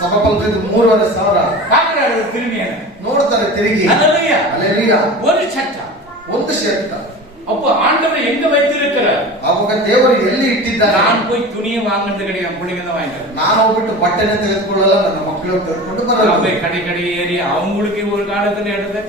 ಸಭಾಪತಿ ಇದು 3,500. பாக்குறாரு திரும்பி ನೋಡ್ತಾರೆ ತಿರುಗಿ. அல்லேலூயா. அல்லேಲೂಯಾ. ஒரு சட்டை. ಒಂದು ಶರ್ಟ್. அப்போ ஆண்டவர் எங்க வைத்திருக்கிறார்? ಅವಾಗ ದೇವರು ಎಲ್ಲಿ ಇಟ್ಟಿದ್ದಾರೆ? நான் போய் துணியை வாங்குறது கிடையாது, பிள்ளைங்க தான் வாங்கிட்டு. ನಾನು ಹೋಗ್ಬಿಟ್ಟು ಬಟ್ಟೆನ ತೆಗೆದುಕೊಳ್ಳಲ್ಲ, ನನ್ನ ಮಕ್ಕಳು ತೆಗೆದುಕೊಂಡು ಬರಲ್ಲ. கடை ஏறி அவங்களுக்கு ஒரு காலத்துல எடுத்து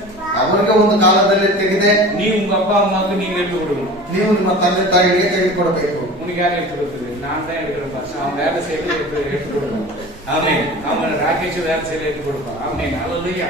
ಅವರಿಗೆ ಒಂದು ಕಾಲದಲ್ಲಿ ತೆಗೆದೆ. நீ உங்க அப்பா அம்மாவுக்கு நீங்க எடுத்து கொடுக்கணும். ನೀವು ನಿಮ್ಮ ತಂದೆ ತಾಯಿಗೆ ತೆಗೆದುಕೊಡಬೇಕು. உனக்கு யாரும் எடுத்து கொடுக்குது? நான் தான் எடுக்கிறேன் பாஸ். அவன் வேலை செய்து எடுத்து கொடுப்பான். ஆமென். அவன் ராகேஷ் வேலை செய்து எடுத்து கொடுப்பான். ஆமென். அல்லேலூயா.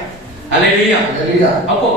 அல்லேலூயா. அல்லேலூயா. அப்போ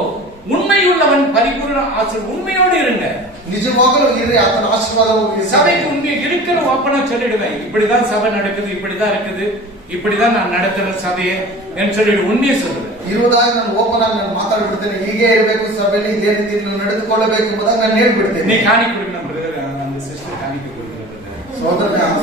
உண்மையுள்ளவன் பரிபூர்ண ஆசீர்வாதம். உண்மையோடு இருங்க. ನಿಜವಾಗಲೂ ಇರ್ರಿ, ಆತನ ಆಶೀರ್ವಾದವು சபைக்கு உண்மை இருக்கிற ஓப்பனா சொல்லிடுவேன். இப்படிதான் சபை நடக்குது, இப்படிதான் இருக்குது, இப்படிதான் நான் நடத்துறேன் சபையை என்று சொல்லிடு. உண்மையை சொல்லுவேன். ಇರುವುದಾಗಿ ನಾನು ಓಪನ್ ಆಗಿ ನಾನು ಮಾತಾಡ್ಬಿಡ್ತೇನೆ. ಹೀಗೆ ಇರಬೇಕು ಸಭೆಯಲ್ಲಿ, ಇದೇ ರೀತಿ ನಡೆದುಕೊಳ್ಳಬೇಕು ಎಂಬುದಾಗಿ ನಾನು ಹೇಳ್ಬಿಡ್ತೇನೆ. நீ காணிக்க கொடுக்கணும் பிரதர், அந்த சிஸ்டர் காணிக்க கொடுக்கணும்.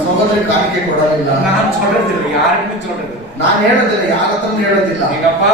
ಸಹೋದರಿ ಕಾಣಿಕೆ ಕೊಡಲಿಲ್ಲ. நான் சொல்றது இல்லை, யாருக்குமே சொல்றது. ನಾನು ಹೇಳೋದಿಲ್ಲ, ಯಾರ ಹತ್ರನೂ ಹೇಳೋದಿಲ್ಲ. எங்க அப்பா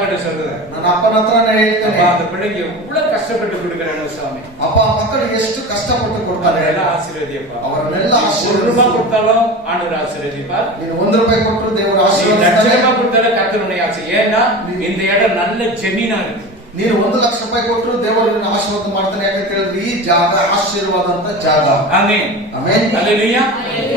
கிட்ட சொல்றேன். ನನ್ನ ಅಪ್ಪನ ಹತ್ರನೇ ಹೇಳ್ತೇನೆ. அந்த பிள்ளைக்கு எவ்வளவு கஷ்டப்பட்டு கொடுக்கறானோ சாமி. ಅಪ್ಪ ಮಕ್ಕಳು ಎಷ್ಟು ಕಷ್ಟಪಟ್ಟು ಕೊಡ್ತಾರೆ. ಎಲ್ಲ ಆಶೀರ್ವಾದಿಯಪ್ಪ. ಅವರನ್ನೆಲ್ಲ ₹1 ரூபாய் கொடுத்தாலும் ஆண்டவர் ஆசீர்வதிப்பார். ನೀನು ₹1 ಕೊಟ್ಟರು ದೇವರು நீ ಆಶೀರ್ವದಿಸ್ತಾನೆ. ₹1,00,000 கொடுத்தாலும் கர்த்தர் உன்னை ஆசீர்வதிப்பார். ஏன்னா இந்த இடம் நல்ல ஜமீனா இருக்கு. ನೀನು ₹1,00,000 ಕೊಟ್ಟರು ದೇವರು ನಿನ್ನ ಆಶೀರ್ವಾದ ಮಾಡ್ತಾನೆ. ಯಾಕಂತ ಹೇಳಿದ್ರೆ ಈ ಜಾಗ ಆಶೀರ್ವಾದ ಅಂತ ಜಾಗ. ஆமென். ಆಮೆನ್. அல்லேலூயா.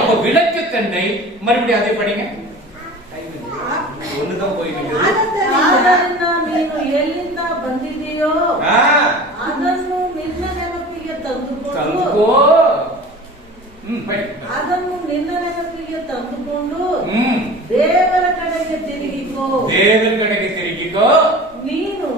அப்ப விளக்கு தண்டை மறுபடியும் அதே படிங்க. ஒண்ணுதான் போய் நிக்குது. ಆದ್ದರಿಂದ ನೀನು ಎಲ್ಲಿಂದ ಬಂದಿದೆಯೋ ಅದನ್ನು ನಿನ್ನ ನೆನಪಿಗೆ ತಂದುಕೊಂಡು ಅದನ್ನು ನಿನ್ನ ನೆನಪಿಗೆ ತಂದುಕೊಂಡು ದೇವರ ಕಡೆಗೆ ತಿರುಗಿಕೋ. ದೇವರ ಕಡೆಗೆ ತಿರುಗಿಕೋ. ನೀನು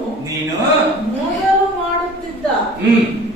ಮೊದಲು ಮಾಡುತ್ತಿದ್ದ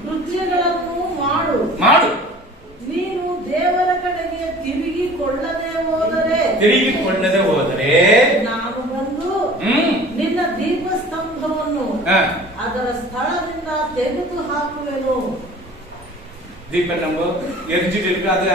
ಕೃತ್ಯಗಳನ್ನು ಮಾಡು. ನೀನು ದೇವರ ಕಡೆಗೆ ತಿರುಗಿಕೊಳ್ಳದೆ ಹೋದರೆ ನಾನು ಬಂದು ನಿನ್ನ ದೀಪಸ್ತಂಭವನ್ನು ಅದರ ಸ್ಥಳದಿಂದ ತೆಗೆದು ಹಾಕುವೆನು. தீப நம்ம எரிஞ்சிட்டு இருக்கு. அது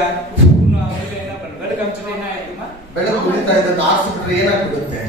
என்ன பண்றது? காமிச்சிட்டு என்ன ஆயிடுமா? ಬೆಳಕು ಉರಿತಾ ಇದ್ದದ್ದು ಆರಿಸಿಬಿಟ್ರೆ ಏನಾಗ್ಬಿಡುತ್ತೆ?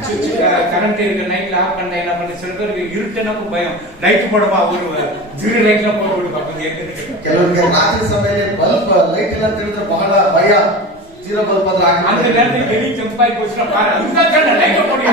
கரண்ட் இருக்கு, நைட்ல ஆஃப் பண்ண என்ன பண்ணி சில பேருக்கு இருட்டுனக்கு பயம். லைட் போடுமா, ஒரு ஜீரோ லைட்ல போட்டு விடுவாங்க. ಕೆಲವರಿಗೆ ರಾತ್ರಿ ಸಮಯದಲ್ಲಿ ಬಲ್ಬ್ ಲೈಟ್ ಇಲ್ಲ ಅಂತ ಹೇಳಿದ್ರೆ ಬಹಳ ಭಯ. ಜೀರೋ ಬಲ್ಬ್ ಆದ್ರೆ அந்த நேரத்துல எலி ஜம்பாய் போச்சுனா பாரு, அதுதான் லைட் போடுங்க.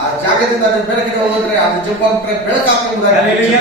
ಆ ಜಾಗದಿಂದ ಅದು ಬೆಳಕಿಗೆ ಹೋದ್ರೆ ಅದು ಜಂಪ್ ಆಗ್ಬಿಟ್ರೆ ಬೆಳಕು ಹಾಕಬಹುದಾಗಿದೆ.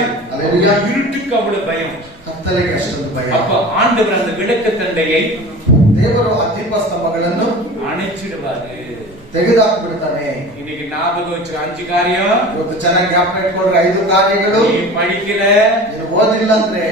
இருட்டுக்கு அவ்வளவு பயம், ಕತ್ತಲೆಗೆ ಅಷ್ಟೊಂದು ಭಯ. அப்ப ಆண்டவர் அந்த விளக்கு தண்டையை ದೇವರು ಆ ದೀಪಸ್ತಂಭಗಳನ್ನು அணைச்சிடுவாரு, ತೆಗೆದುಹಾಕಿಬಿಡ್ತಾನೆ. இன்னைக்கு ஞாபகம் வச்சு 5 காரியம். ಇವತ್ತು ಚೆನ್ನಾಗಿ ಜ್ಞಾಪಕ ಇಟ್ಕೊಂಡ್ರೆ 5 ಕಾರ್ಯಗಳು. நீ படிக்கல, ನೀನು ಓದಿಲ್ಲ ಅಂದ್ರೆ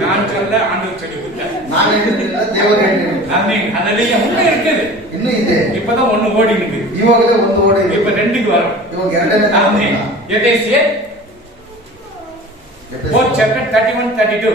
நான் சொல்ல ஆண்டவர் சொல்லி கொடுத்தார். ನಾನು ಹೇಳಿಲ್ಲ, ದೇವರು ಹೇಳಿದ್ರು. ஆமென். ஹல்லேலூயா. உண்மை இருக்குது. ಇನ್ನೂ ಇದೆ. இப்பதான் 1 ஓடி நிக்குது. ಇವಾಗಲೇ 1 ಓಡಿ ಇದೆ. இப்ப 2க்கு வரோம். ಇವಾಗ 2ನೇ. ஆமென். எபேசியர் 4 chapter 31 32.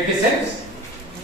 Ephesians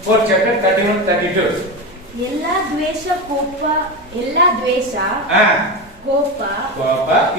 4 chapter 31 32. ಎಲ್ಲಾ ದ್ವೇಷ ಕೋಪ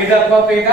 ಇದ ಕೋಪ ಇದ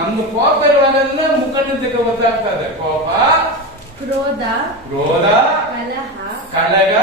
அந்த கோப ಇರುವಾಗಲ್ಲ ಮುಖಂಡಕ್ಕೆ ಗೊತ್ತಾಗ್ತದೆ. ಕೋಪ, ಕ್ರೋಧ, ಕಲಹ,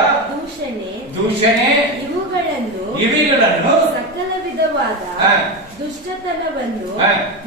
ದೂಷಣೆ ಇವುಗಳನ್ನು ಸಕಲ ವಿಧವಾದ ದುಷ್ಟತನವನ್ನು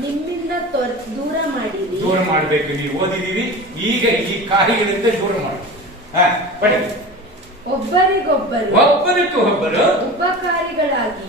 ನಿಮ್ಮಿಂದ ದೂರ ಮಾಡಬೇಕು. ನೀವು ಓದಿದೀವಿ. ಈಗ ಈ ಕಾರ್ಯಗಳಿಂದ ದೂರ ಮಾಡಿ ಪಡಿ. ಒಬ್ಬರಿಗೊಬ್ಬರು ಉಪಕಾರಿಗಳಾಗಿ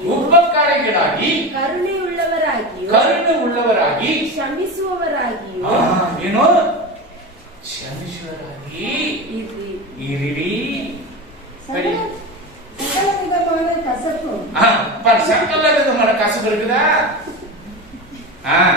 ಕರುಣೆಯುಳ್ಳವರಾಗಿ ಕ್ಷಮಿಸುವವರಾಗಿಯೂ ಏನೋ ಕ್ಷಮಿಸುವವರಾಗಿ ಇರಿರಿ. சகல விதமான கசப்பு சகல விதமான கசப்பு இருக்குதா?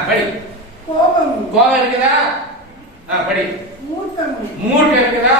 படி. கோபம் இருக்குதா? படி. மூர்க்கம் இருக்குதா?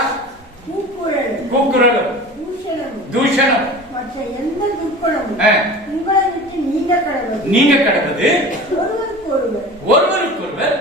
கூக்குரல், தூஷணம் மற்ற எந்த துர்க்குணமும் உங்களை விட்டு நீங்க கடவுது. ஒருவருக்கொருவர்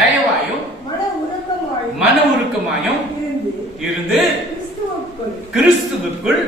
தயவாயும் மன உருக்கமாயும் இருந்து கிறிஸ்துவுக்குள்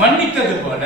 மன்னித்தது போல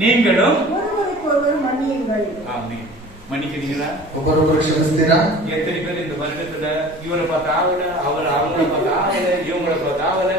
நீங்களும் ஒருவருக்கொருவர் மன்னியுங்கள். ஆமென். மன்னிக்கிறீங்களா? ಒಬ್ಬರೊಬ್ಬರು ಕ್ಷಮಿಸ್ತೀರಾ? எத்தனை பேர் இந்த வருடத்துல இவரை பார்த்தா ஆகல, அவங்கள பார்த்தா ஆகல, இவங்கள பார்த்தா ஆகல,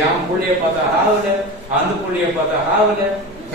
யாம் புள்ளிய பார்த்தா ஆகல, அந்த புள்ளிய பார்த்தா ஆகல.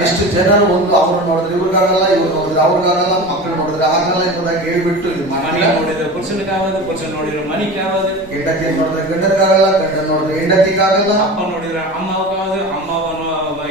ಎಷ್ಟು ಜನರು ಒಂದು ಅವ್ರನ್ನ ನೋಡಿದ್ರೆ ಇವ್ರಿಗಾಗಲ್ಲ, ಇವ್ರು ನೋಡಿದ್ರೆ ಅವ್ರಿಗಾಗಲ್ಲ, ಮಕ್ಕಳು ನೋಡಿದ್ರೆ ಆಗಲ್ಲ ಎಂಬುದಾಗಿ ಹೇಳ್ಬಿಟ್ಟು ಇದು ಮನೆ ಮಾಡ್ತಾರೆ. ನೋಡಿದ್ರೆ ಪುರುಷನಿಗಾಗದು, ಪುರುಷನ್ ನೋಡಿದ್ರೆ ಮನಿಗಾಗದು, ಹೆಂಡತಿ ನೋಡಿದ್ರೆ ಗಂಡನಿಗಾಗಲ್ಲ, ಗಂಡನ ನೋಡಿದ್ರೆ ಹೆಂಡತಿಗಾಗಲ್ಲ, ಅಪ್ಪ ನೋಡಿದ್ರೆ ಅಮ್ಮಗಾಗದು, ಅಮ್ಮವನ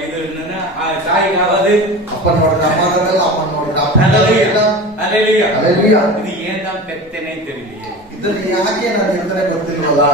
ಇದು ತಾಯಿಗಾಗದು, ಅಪ್ಪ ನೋಡಿದ್ರೆ ಅಮ್ಮಗಾಗಲ್ಲ, ಅಮ್ಮ ನೋಡಿದ್ರೆ ಅಪ್ಪನಿಗಾಗಲ್ಲ. ಅಲ್ಲೆಲೂಯಾ. ಅಲ್ಲೆಲೂಯಾ. ಇದು ಏನ್ ಪೆತ್ತನೆ தெரியலையே. ಇದನ್ನ ಯಾಕೆ ನಾನು ಹೇಳ್ತಾನೆ ಗೊತ್ತಿಲ್ವಲ್ಲ.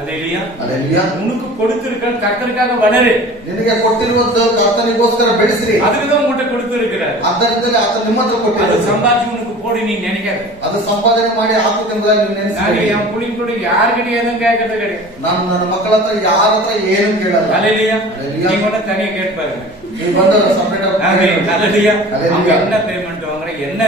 ಅಲ್ಲೆಲೂಯಾ. ಅಲ್ಲೆಲೂಯಾ. உனக்கு கொடுத்திருக்க கர்த்தருக்காக வளரு. ನಿನಗೆ ಕೊಟ್ಟಿರುವುದು ಕರ್ತನಿಗೋಸ್ಕರ ಬೆಳೆಸ್ರಿ. அதுக்குதான் உன்கிட்ட கொடுத்திருக்கிறார். ಅದರಿಂದಲೇ ಆತ ನಿಮ್ಮ ಹತ್ರ ಅದು ಕೊಟ್ಟಿರೋದು. சம்பாதிச்சு உனக்கு போடி நீ நினைக்காத. ಅದು ಸಂಪಾದನೆ ಮಾಡಿ ಹಾಕುತ್ತೆಂಬುದಾಗಿ ನೀವು ನಾನು ನೆನೆಸ್ಕೊಳ್ಳಿ. என் புள்ளிங்க கூட யார்கிட்ட எதுவும் கேட்கறது கிடையாது. ನಾನು ನನ್ನ ಮಕ್ಕಳ ಹತ್ರ ಯಾರ ಹತ್ರ ಏನು ಕೇಳಲ್ಲ. அல்லேலூயா. அல்லேலூயா. நீங்க கூட தனியா கேட்டு பாருங்க. ನೀವು ಬಂದವರು ಸಪರೇಟ್ ஆமென். அல்லேலூயா. அல்லேலூயா. அவங்க என்ன பேமெண்ட் வாங்குற, என்ன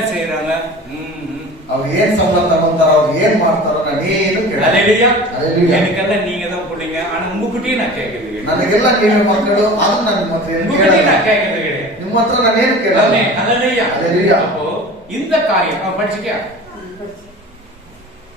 செய்யறாங்க, ಅವ್ರು ಏನ್ ಸಂಬಳ ತಗೊಂತಾರ, ಅವ್ರು ಏನ್ ಮಾಡ್ತಾರೋ ನಾನೇನು ಕೇಳಲ್ಲ. அல்லேலூயா. அல்லேலூயா. எனக்கெல்லாம் நீங்க தான் புள்ளிங்க. ஆனா உங்ககிட்டயும் நான் கேட்கறது கிடையாது. ನನಗೆಲ್ಲ ನೀವೇ ಮಕ್ಕಳು, ಅದು ನಾನು ನಿಮ್ಮ ಹತ್ರ ಏನು உங்ககிட்டயும் ಕೇಳಲ್ಲ. நான் கேட்கறது கிடையாது. ನಿಮ್ಮ ಹತ್ರ ನಾನೇನು ಕೇಳಲ್ಲ. ஆமென். அல்லேலூயா. அல்லேலூயா. அப்போ இந்த காரியம் படிச்சிட்டியா?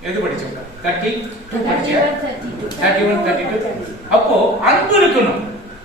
எது படிச்சோம்? 32 படிச்சியா? 31 32. அப்போ அன்பு இருக்கணும்.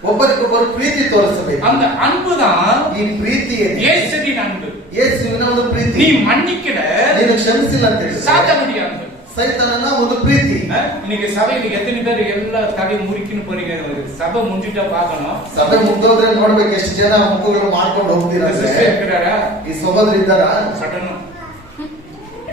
ಒಬ್ಬರಿಗೊಬ್ಬರು ಪ್ರೀತಿ ತೋರಿಸಬೇಕು. அந்த அன்பு தான் ಈ ಪ್ರೀತಿಯಲ್ಲಿ இயேசுவின் அன்பு. ಯೇಸುವಿನ ಒಂದು ಪ್ರೀತಿ. நீ மன்னிக்கல, ನೀನು ಕ್ಷಮಿಸಿಲ್ಲ ಅಂತ ಹೇಳಿ சாத்தானுடைய அன்பு. ಸೈತಾನನ ಒಂದು ಪ್ರೀತಿ. இன்னைக்கு சபையில எத்தனை பேர் எல்லா தடை முறிக்கின்னு போறீங்க? சபை முடிஞ்சிட்டா பாக்கணும். ಸಭೆ ಮುಗ್ದೋದ್ರೆ ನೋಡ್ಬೇಕು ಎಷ್ಟು ಜನ ಮುಖಗಳು ಮಾಡ್ಕೊಂಡು ಹೋಗ್ತೀರಾ. இருக்கிறாரா? ಈ ಸಹೋದರಿ ಇದ್ದಾರ சட்டணும்.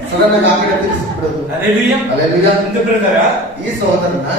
ಸಡನ್ ಆಗಿ ಆ ಕಡೆ ತಿರ್ಗಿಸ್ಬಿಡೋದು. அல்லேலூயா. ಅಲ್ಲೆಲೂಯಾ. இந்த பிரதரா ಈ ಸಹೋದರನ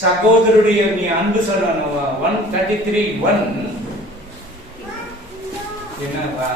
சகோதரருடைய நீ அன்பு சொல்லணும். 133:1 என்னப்பா?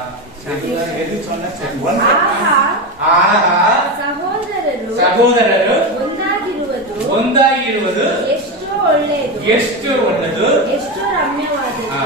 எது சொன்ன? ஆஹா ಸಹೋದರರು ಒಂದಾಗಿರುವುದು ಎಷ್ಟೋ ಒಳ್ಳೆಯದು, ಎಷ್ಟು ಒಳ್ಳೆದು, ಎಷ್ಟೋ ರಮ್ಯವಾದದ್ದು.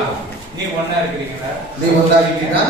ನೀವು ಒಂದಾ இருக்கிறீங்களா? ನೀವು ಒಂದಾಗಿದ್ದೀರಾ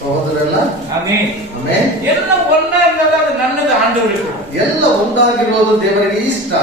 ಸಹೋದರಲ್ಲ? ಆಮೆನ್. ಆಮೆನ್. ಎಲ್ಲ ಒಂದಾ இருந்தால் அது நல்லது ஆண்டவருக்கு. ಎಲ್ಲ ಒಂದಾಗಿರೋದು ದೇವರಿಗೆ ಇಷ್ಟ.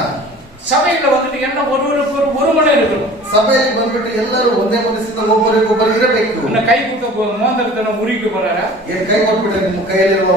சபையில வந்துட்டு என்ன ஒருவருக்கு ஒரு மணி இருக்கணும். ಸಭೆಯಲ್ಲಿ ಬಂದ್ಬಿಟ್ಟು ಎಲ್ಲರೂ ಒಂದೇ ಮನಸ್ಸಿಂದ ಒಬ್ಬರಿಗೊಬ್ಬರು ಇರಬೇಕು. உன்னை கை குத்த மோதிரத்தை முறிக்க போறாரா? ಏನ್ ಕೈ ಕೊಟ್ಬಿಟ್ರೆ ನಿಮ್ಮ ಕೈಯಲ್ಲಿರುವ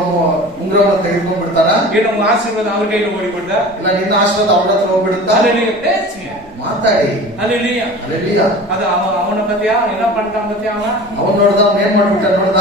ಉಂಗುರವನ್ನು ತೆಗೆದುಕೊಂಡ್ಬಿಡ್ತಾರ? ಏನು உங்க ஆசீர்வாதம் அவர் கையில ஓடிப்படுதா? ಇಲ್ಲ ನಿನ್ನ ಆಶೀರ್ವಾದ ಅವಳ ಹತ್ರ ಹೋಗ್ಬಿಡುತ್ತಾ? அல்லேலூயா. பேசுங்க. ಮಾತಾಡಿ. அல்லேலூயா. ಅಲ್ಲೆಲೂಯಾ. அது அவனை பத்தியா என்ன பண்ணிட்டான் பத்தியா? ಅವನ್ ನೋಡ್ದ, ಅವ್ನ್ ಏನ್ ಮಾಡ್ಬಿಟ್ಟ ನೋಡ್ದ?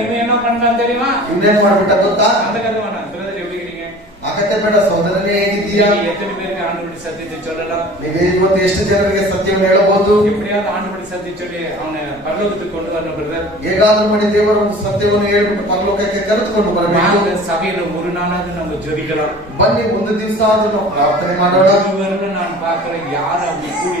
இவன் என்ன பண்ணிட்டான் தெரியுமா? ಇವ್ನೇನ್ ಮಾಡ್ಬಿಟ್ಟ ಗೊತ್ತಾ? அந்த கதை வேணாம். பிரதர் எப்படி இருக்கீங்க? ಆ ಕತೆ ಬೇಡ, ಸಹೋದರನೇ ಹೇಗಿದ್ದೀಯಾ? எத்தனை பேருக்கு ஆண்டவருடைய சத்தியத்தை சொல்லலாம்? ನೀವೇ ಇವತ್ತು ಎಷ್ಟು ಜನರಿಗೆ ಸತ್ಯವನ್ನು ಹೇಳಬಹುದು? எப்படியாவது ஆண்டவருடைய சத்தியம் சொல்லி அவனை பரலோகத்துக்கு கொண்டு வரணும் பிரதர். ಹೇಗಾದ್ರೂ ಮಾಡಿ ದೇವರ ಸತ್ಯವನ್ನು ಹೇಳ್ಬಿಟ್ಟು ಪರಲೋಕಕ್ಕೆ ಕರೆದುಕೊಂಡು ಬರಬೇಕು. சபையில ஒரு நாளாவது நம்ம ஜெபிக்கலாம். ಬನ್ನಿ, ಒಂದು ದಿವಸ ಆದ್ರೂ ನಾವು ಪ್ರಾರ್ಥನೆ ಮಾಡೋಣ. இவருக்கு நான் பார்க்கிறேன் யாரும் அப்படி கூடி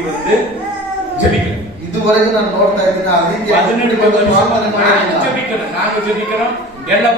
வந்து ஜெபிக்கணும். ಇದುವರೆಗೂ ನಾನು ನೋಡ್ತಾ ಇದ್ದೀನಿ ಆ ರೀತಿ 18 ಪ್ರಾರ್ಥನೆ ಮಾಡಿಲ್ಲ. ஜெபிக்கிறோம், நாங்க ஜெபிக்கிறோம். எல்லா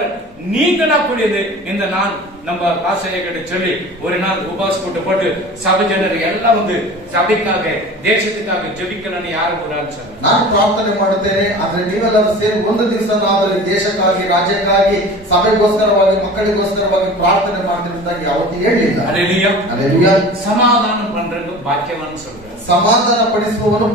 நீங்களா கூடியது இந்த நாள் நம்ம பாசையகிட்ட சொல்லி ஒரு நாள் உபாச கூட்ட போட்டு சபை ஜனர் எல்லாம் வந்து சபைக்காக தேசத்துக்காக ஜெபிக்கணும்னு யாரும் ஒரு ஆள் சொன்னாங்க. ನಾನು ಪ್ರಾರ್ಥನೆ ಮಾಡುತ್ತೇನೆ, ಆದ್ರೆ ನೀವೆಲ್ಲರೂ ಸೇರಿ ಒಂದು ದಿವಸ ನಾವು ದೇಶಕ್ಕಾಗಿ, ರಾಜ್ಯಕ್ಕಾಗಿ, ಸಭೆಗೋಸ್ಕರವಾಗಿ, ಮಕ್ಕಳಿಗೋಸ್ಕರವಾಗಿ ಪ್ರಾರ್ಥನೆ ಮಾಡ್ತಿರುವುದಾಗಿ ಯಾವತ್ತೂ ಹೇಳಿಲ್ಲ. அல்லேலூயா. அல்லேலூயா. சமாதானம் பண்றது பாக்கியவான்னு சொல்றாரு. ಸಮಾಧಾನ ಪಡಿಸುವವನು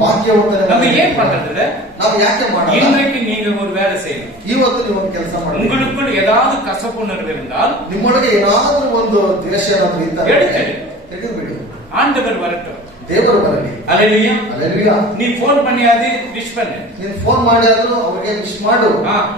ಭಾಗ್ಯವಂತನೇ. நம்ம ஏன் பண்றது இல்ல? ನಾವು ಯಾಕೆ ಮಾಡಲ್ಲ? இன்றைக்கு நீங்க ஒரு வேலை செய்யணும். ಇವತ್ತು ನೀವು ಒಂದು ಕೆಲಸ ಮಾಡಿ. உங்களுக்குள் ஏதாவது கசப்புணர்வு இருந்தால் ನಿಮ್ಮೊಳಗೆ ಏನಾದ್ರೂ ಒಂದು ದ್ವೇಷ ಏನಾದ್ರೂ ಇದ್ದರೆ ತೆಗೆದುಬಿಡಿ. ஆண்டவர் வரட்டும், ದೇವರು ಬರಲಿ. அல்லேலூயா. அல்லேಲೂಯಾ. நீ போன் பண்ணியாது விஷ் பண்ணு. ನೀನ್ ಫೋನ್ ಮಾಡಿದ್ರು ಅವ್ರಿಗೆ ವಿಶ್ ಮಾಡು.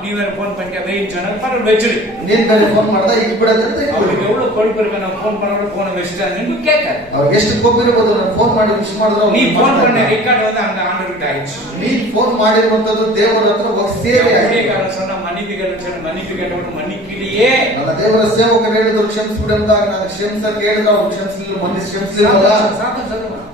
நீ வேற போன் பண்ணிக்க வெயிட் சொன்னா பரவாயில்ல வெச்சிரு. ನೀನ್ ಬೇರೆ ಫೋನ್ ಮಾಡ್ದ ಈಗ ಬಿಡತ್ತೆ. அவருக்கு எவ்வளவு கொழுப்பு இருக்கு, நான் போன் பண்ணோட போனை வச்சுட்டாங்க கேட்காது. ಅವ್ರಿಗೆ ಎಷ್ಟು ಕೊಬ್ಬಿರಬಹುದು, ನಾನು ಫೋನ್ ಮಾಡಿ ವಿಶ್ ಮಾಡಿದ್ರು. நீ போன் பண்ண ரெக்கார்ட் வந்து அந்த ஆண்டவர்கிட்ட ஆயிடுச்சு. ನೀನ್ ಫೋನ್ ಮಾಡಿರುವಂತದ್ದು ದೇವರ ಹತ್ರ ಹೋಗಿ ಸೇರಿ ஊழியக்காரன் சொன்னா மன்னிப்புகள் சொன்ன மன்னிப்பு கேட்டவನು மன்னிக்கலையே. ನನ್ನ ದೇವರ ಸೇವಕರು ಹೇಳಿದ್ರು ಕ್ಷಮಿಸ್ಬಿಡಂದಾಗ ನಾನು ಕ್ಷಮಿಸಕ್ಕೆ ಹೇಳಿದ್ರು, ಅವ್ರು ಕ್ಷಮಿಸಲಿಲ್ಲ, ಕ್ಷಮಿಸಲಿಲ್ಲ. சாத்தான் சொல்லுவான்,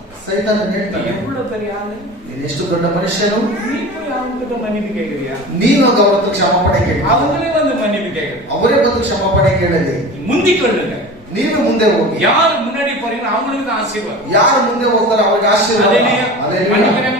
ಸೈತಾನ ಹೇಳ್ತಾನೆ, எவ்வளவு பெரிய ஆளு ನೀನ್ ಎಷ್ಟು ದೊಡ್ಡ ಮನುಷ್ಯನು, நீ போய் அவங்க கிட்ட மன்னிப்பு கேக்குறியா? ನೀನು ಅವ್ರ ಹತ್ರ ಕ್ಷಮಾಪಣೆ ಕೇಳಿ. அவங்களே வந்து மன்னிப்பு கேக்குறது. ಅವರೇ ಬಂದು ಕ್ಷಮಾಪಣೆ ಕೇಳಲಿ. முந்திக் கொள்ளுங்க. ನೀನು ಮುಂದೆ ಹೋಗಿ. யார் முன்னாடி போறீங்களோ அவங்களுக்கு தான் ஆசீர்வாதம். ಯಾರು ಮುಂದೆ ಹೋಗ್ತಾರೋ ಅವ್ರಿಗೆ ಆಶೀರ್ವಾದ.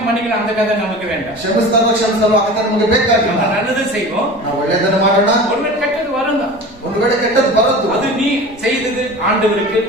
மன்னிக்கிறேன் அந்த கதை நமக்கு வேண்டாம். ಕ್ಷಮಿಸ್ತಾರೋ ಕ್ಷಮಿಸಲು ಆ ಕಥೆ ನಮಗೆ ಬೇಕಾಗಿಲ್ಲ. நம்ம நல்லது செய்வோம், ನಾವು ಒಳ್ಳೆಯದನ್ನು ಮಾಡೋಣ. ஒருவேளை கெட்டது வரும் தான், ಒಂದು ವೇಳೆ ಕೆಟ್ಟದ್ದು ಬರದ್ದು, அது நீ செய்தது ஆண்டவருக்கு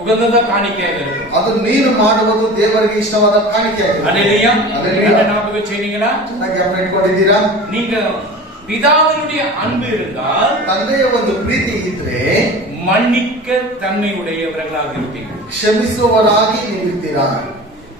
ಉಗಂದದ ಕಾಣಿಕೆಯಾಗಿರುತ್ತೆ. ಅದು ನೀನು ಮಾಡುವುದು ದೇವರಿಗೆ ಇಷ್ಟವಾದ ಕಾಣಿಕೆಯಾಗಿದೆ. அல்லேலூயா. அல்லேலூயா. என்ன ஞாபகம் செய்றீங்களா? ಚೆನ್ನಾಗಿ ಗಮನ ಇಟ್ಕೊಂಡಿದ್ದೀರಾ? நீங்க பிதாவினுடைய அன்பு இருந்தால் ತಂದೆಯ ಒಂದು ಪ್ರೀತಿ ಇದ್ರೆ மன்னிக்க தன்மை உடையவர்களாக இருப்பீர்கள். ಕ್ಷಮಿಸುವವರಾಗಿ ನೀವಿರ್ತೀರಾ.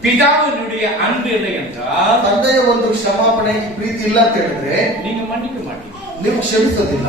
பிதாவினுடைய அன்பு இல்லை என்றால் ತಂದೆಯ ಒಂದು ಕ್ಷಮಾಪಣೆ ಪ್ರೀತಿ ಇಲ್ಲ ಅಂತ ಹೇಳಿದ್ರೆ நீங்க மன்னிக்க மாட்டீங்க. ನೀವು ಕ್ಷಮಿಸೋದಿಲ್ಲ.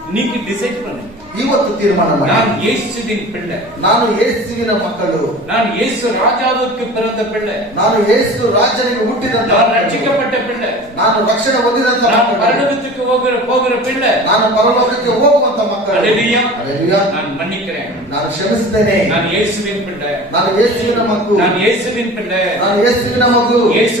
நீங்க டிசைட் பண்ணுங்க. ಇವತ್ತು ತೀರ್ಮಾನ ಮಾಡಿ, நான் இயேசுவின் பிள்ளை, ನಾನು ಯೇಸುವಿನ ಮಕ್ಕಳು, நான் இயேசு ராஜாவுக்கு பிறந்த பிள்ளை, ನಾನು ಯೇಸು ರಾಜನಿಗೆ ಹುಟ್ಟಿದಂತ நான் ಮಕ್ಕಳು, ரட்சிக்கப்பட்ட பிள்ளை, ನಾನು ರಕ್ಷಣೆ ಹೊಂದಿದಂತ நான் ಮಕ್ಕಳು, பரலோகத்துக்கு போகிற பிள்ளை. ನಾನು ಪರಲೋಕಕ್ಕೆ ಹೋಗುವಂತ ಮಕ್ಕಳು. அல்லேலூயா. ಹಲ್ಲೆಲೂಯಾ. நான் மன்னிக்கிறேன். ನಾನು ಕ್ಷಮಿಸುತ್ತೇನೆ. நான் இயேசுவின் பிள்ளை, ನಾನು ಯೇಸುವಿನ ಮಗು, நான் இயேசுவின் பிள்ளை. ನಾನು ಯೇಸುವಿನ ಮಗು. இயேசு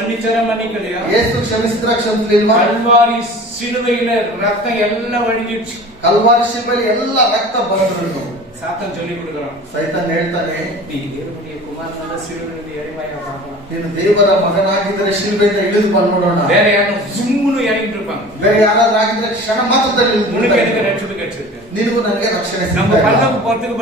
மன்னிச்சாரா மன்னிக்கலையா? ಯೇಸು ಕ್ಷಮಿಸಿದ್ರ ಕ್ಷಮಿಸಲಿಲ್ವಾ? கல்வாரி சிலுவையில ரத்தம் எல்லாம் வழிஞ்சிடுச்சு. ಕಲ್ವಾರಿ ಶಿಲುಬೆಯಲ್ಲಿ ಎಲ್ಲ ರಕ್ತ ಬಂದ್ರು. சாத்தான் சொல்லி கொடுக்குறான், ಸೈತಾನ್ ಹೇಳ್ತಾನೆ, நீ தேவனுடைய குமாரனால சிலுவையில இறைவாயா பார்க்கலாம். ನೀನು ದೇವರ ಮಗನಾಗಿದ್ದರೆ ಶಿಲುಬೆಯಿಂದ ಇಳಿದು ಬಂದು ನೋಡೋಣ. வேற யாரும் ஜும்முன்னு இறங்கிட்டு இருப்பாங்க. ಬೇರೆ ಯಾರಾದ್ರೂ ಆಗಿದ್ರೆ ಕ್ಷಣ ಮಾತ್ರದಲ್ಲಿ உனக்கு எனக்கு ரட்சிப்பு கிடைச்சிருக்கு. ನಿನಗೂ ನನಗೆ ರಕ್ಷಣೆ நம்ம ಸಿಗ್ತಾ ಇಲ್ಲ. பரலோக போறதுக்கு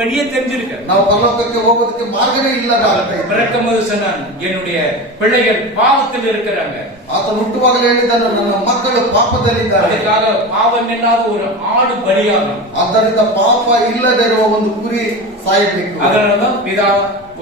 வழியே தெரிஞ்சிருக்கு. ನಾವು ಪರಲೋಕಕ್ಕೆ ಹೋಗೋದಕ್ಕೆ ಮಾರ್ಗವೇ ಇಲ್ಲದ பிறக்கும் போது சொன்னான், என்னுடைய பிள்ளைகள் பாவத்தில் இருக்கிறாங்க. ಆತ ಹುಟ್ಟುವಾಗಲೇ ಹೇಳಿದನು, ನನ್ನ ಮಕ್ಕಳು ಪಾಪದಲ್ಲಿದ್ದಾರೆ. அதுக்காக பாவம் இல்லாத ஒரு ஆடு பலியாகும். ಆದ್ದರಿಂದ ಪಾಪ ಇಲ್ಲದೆ ಇರುವ ಒಂದು ಕುರಿ ಸಾಯಬೇಕು. அதனாலதான் பிதா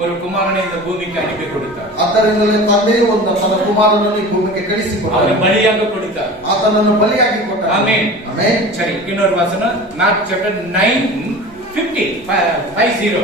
ஒரு குமாரனை இந்த பூமிக்கு அனுப்பி கொடுத்தார். ಆದ್ದರಿಂದಲೇ ತಂದೆಯು ಒಂದು ತನ್ನ ಕುಮಾರನನ್ನು ಈ ಭೂಮಿಗೆ அவரை ಕಳಿಸಿಕೊಟ್ಟನು. பலியாக கொடுத்தார். ಆತನನ್ನು ಬಲಿಯಾಗಿ ಕೊಟ್ಟನು. ஆமென். ಆಮೆನ್. சரி, இன்னொரு வசனம் மார்க் சாப்டர் 9:50 50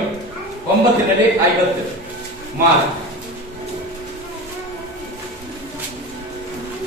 9:50 மார்க்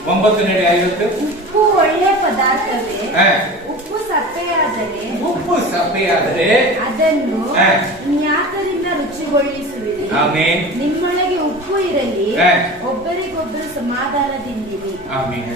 9:50. ಉಪ್ಪು ಒಳ್ಳೆ ಪದಾರ್ಥವೇ, ஆ. ಉಪ್ಪು ಸಪ್ಪೆಯಾದರೆ உப்பு சப்பையாದರೆ ಅದನ್ನು ಆ. ಇನ್ಯಾತರಿಂದ ರುಚಿಗೊಳಿಸುವಿರಿ? ஆமென். ನಿಮ್ಮೊಳಗೆ ಉಪ್ಪು ಇರಲಿ, ಆ. ಒಬ್ಬರಿಗೊಬ್ಬರು ಸಮಾಧಾನದಿಂದಿರಿ. ஆமென்.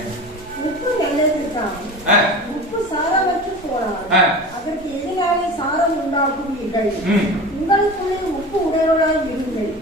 உப்பு நல்லதுதான். ஆ. உப்பு சாரமற்று போனால் ஆ. அதற்கு எதிராக சாரம் உண்டாக்குவீர்கள். ம். உங்களுக்குள்ளே உப்பு உடையவர்களாய் இருங்கள்,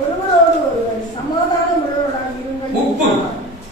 ஒருவரோடு ஒருவர் சமாதானம் உள்ளவர்களாய் இருங்கள். உப்பு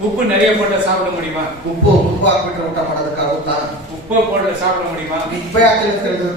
உப்பு நிறைய போட்டு சாப்பிட முடியுமா? ಉಪ್ಪು ಉಪ್ಪು ಹಾಕ್ಬಿಟ್ರೆ ಊಟ ಮಾಡೋದಕ್ಕಾಗುತ್ತಾ? உப்பு போட்டு சாப்பிட முடியுமா? ಉಪ್ಪೇ ಹಾಕಿ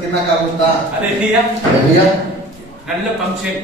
ತಿನ್ನಕ್ಕಾಗುತ್ತಾ? அது இல்லையா? ಹಲ್ಲೆಲೂಯಾ. நல்ல ஃபங்க்ஷன்,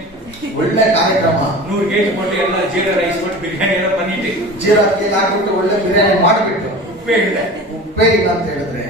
ಒಳ್ಳೆ ಕಾರ್ಯಕ್ರಮ, 100 கேட் போட்டு எல்லாம் ஜீரா ரைஸ் போட்டு பிரியாணி எல்லாம் பண்ணிட்டு ಜೀರಾ ಅಕ್ಕಿ ಹಾಕ್ಬಿಟ್ಟು ಒಳ್ಳೆ ಬಿರಿಯಾನಿ ಮಾಡಿಬಿಟ್ಟು உப்பே இல்லை. ಉಪ್ಪೇ ಇಲ್ಲ ಅಂತ ಹೇಳಿದ್ರೆ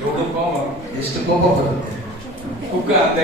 எவ்வளவு கோவம். ಎಷ್ಟು ಕೋಪ ಬರುತ್ತೆ. குக்கு அந்த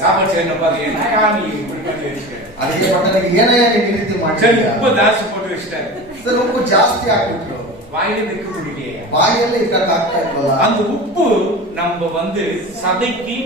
சாப்பாடு செய்யணும் பாத்தீங்கன்னா நீ இப்படி பண்ணி வச்சுக்க. ಅಡಿಗೆ ಭಟ್ಟನಿಗೆ ಏನಯ್ಯ ನೀನು ಈ ರೀತಿ சரி, ಮಾಡ್ತೀಯ? உப்பு ஜாஸ்தி போட்டு வச்சுட்டாரு. ಸರ್ ಉಪ್ಪು ಜಾಸ್ತಿ ಹಾಕ್ಬಿಟ್ರು, வாயில நிக்க முடியலையே. ಬಾಯಲ್ಲಿ ಇಕ್ಕಕ್ಕೆ ಆಗ್ತಾ ಇಲ್ವಲ್ಲ. அந்த உப்பு நம்ம சபைக்கு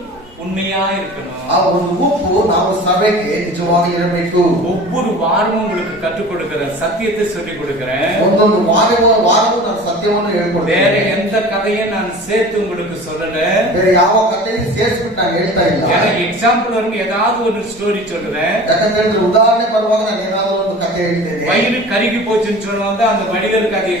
உண்மையா இருக்கணும். ಆ ಒಂದು ಉಪ್ಪು ನಾವು ಸಭೆಗೆ ನಿಜವಾಗಿ ಇರಬೇಕು. ஒவ்வொரு வாரமும் உங்களுக்கு கற்றுக் கொடுக்கிறேன், சத்தியத்தை சொல்லிக் கொடுக்கிறேன். ಒಂದೊಂದು ವಾರವೂ ನಾನು ಸತ್ಯವನ್ನು வேற ಹೇಳ್ಕೊಡ್ತೇನೆ. எந்த கதையும் நான் சேர்த்து உங்களுக்கு சொல்லல. ಬೇರೆ ಯಾವ ಕಥೆயும் ಸೇರಿಸ್ಬಿಟ್ಟು ನಾನು ಹೇಳ್ತಾ ಇಲ್ಲ. எனக்கு எக்ஸாம்பிள் வரும் ஏதாவது ஒரு ஸ்டோரி சொல்றேன். ಯಾಕಂತ ಹೇಳಿದ್ರೆ ಉದಾಹರಣೆ ಬರುವಾಗ ನಾನು ಏನಾದರೂ ಒಂದು ಕಥೆ ಹೇಳ್ತೇನೆ. வயிறு கருகி போச்சுன்னு சொல்லுவாங்க, அந்த வடிவேல் கதையை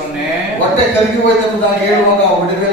சொன்னேன். ಹೊಟ್ಟೆ ಕರಗಿ ಹೋಯ್ತು ಅಂತ ನಾನು ಹೇಳುವಾಗ ಒಡವೆ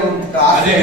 அதே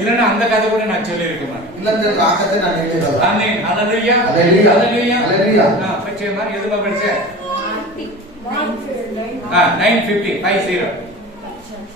இல்லைன்னா அந்த கதை கூட நான் சொல்லி இருக்க மாட்டேன். ಇಲ್ಲಂದ್ರೆ ಆ ಕಥೆ ನಾನು ಹೇಳಿರಲ್ಲ. ஆமென். ஹல்லேலூயா. ஹல்லேலூயா. ஹல்லேலூயா. ஹல்லேலூயா. படிச்சே மாதிரி எதுமா படிச்சேன்? 9:50 9:50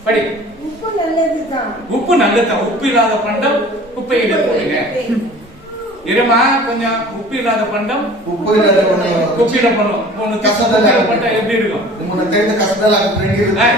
படி. உப்பு நல்லதுதான். உப்பு நல்லதுதான். உப்பு இல்லாத பண்டம் குப்பையில போடுங்க. இருமா கொஞ்சம். உப்பு இல்லாத பண்டம் ಉಪ್ಪು ಇಲ್ಲದೆ குப்பையில போடும். கசத்துல பண்டம் எப்படி இருக்கும்? ನಿಮ್ಮನ್ನ ತೆಗೆದು ಕಸದಲ್ಲಿ ಹಾಕಿದ್ರೆ ಹೆಂಗಿರುತ್ತೆ?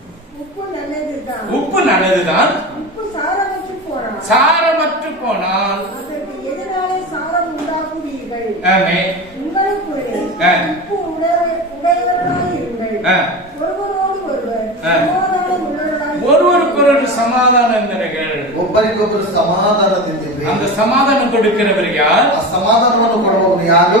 உப்பு நல்லதுதான். உப்பு நல்லதுதான். உப்பு சாரமற்று போனால் சாரமற்று போனால் அதற்கு எதிராக சாரம் உண்டாக்குவீர்கள். ஆமென். உங்களுக்குள்ளே ஆ. உப்பு உடையவர்களாய் இருங்கள், ஆ. ஒருவரோடு ஒருவர் ஆ. சமாதானம் உள்ளவர்களாய் ஒருவருக்கொரு சமாதானம் தருங்கள். ಒಬ್ಬರಿಗೊಬ್ಬರು ಸಮಾಧಾನದಿಂದಿರಿ. அந்த சமாதானம் கொடுக்கிறவர் யார்? ಆ ಸಮಾಧಾನವನ್ನು ಕೊಡುವವನು ಯಾರು?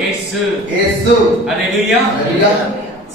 இயேசு. ಯೇಸು. அல்லேலூயா. ಹಲ್ಲೆಲೂಯಾ.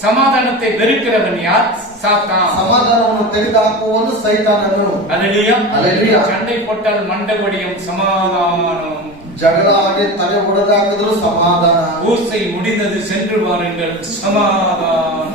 சமாதானத்தை வெறுக்கிறவன் யார்? சாத்தான். ಸಮಾಧಾನವನ್ನು ತೆಗೆದುಹಾಕುವವನು ಸೈತಾನನು. அல்லேலூயா. ಹಲ್ಲೆಲೂಯಾ. சண்டை போட்டால் மண்டபடியும் சமாதானம். ಜಗಳ ಆಡಿ ತಲೆ ಹೊಡೆದಾಕಿದ್ರು ಸಮಾಧಾನ. பூசை முடிந்தது சென்று வாருங்கள் சமாதானம்.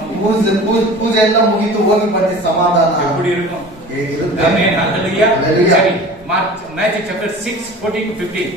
ಪೂಜೆ ಎಲ್ಲ ಮುಗಿತು ಹೋಗಿ ಬನ್ನಿ ಸಮಾಧಾನ. எப்படி இருக்கும்? ಹೇಗಿರುತ್ತೆ? ஆமென். அல்லேலூயா. ஹல்லேலூயா. சரி, Matthew chapter 6:14-15.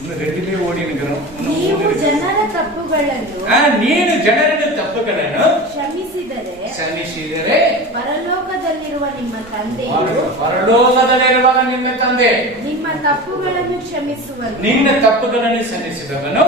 இன்னும் ரெண்டுலயே ஓடி நிக்கிறோம். ನೀವು ಜನರ ತಪ್ಪುಗಳನ್ನು ನೀನು ಜನರ ತಪ್ಪುಗಳನ್ನು ಕ್ಷಮಿಸಿದರೆ ಕ್ಷಮಿಸಿದರೆ ಪರಲೋಕದಲ್ಲಿರುವ ನಿಮ್ಮ ತಂದೆಯು ಪರಲೋಕದಲ್ಲಿರುವಾಗ ನಿಮ್ಮ ತಂದೆ ನಿಮ್ಮ ತಪ್ಪುಗಳನ್ನು ಕ್ಷಮಿಸುವನು. ನಿನ್ನ ತಪ್ಪುಗಳನ್ನು ಕ್ಷಮಿಸಿದವನು.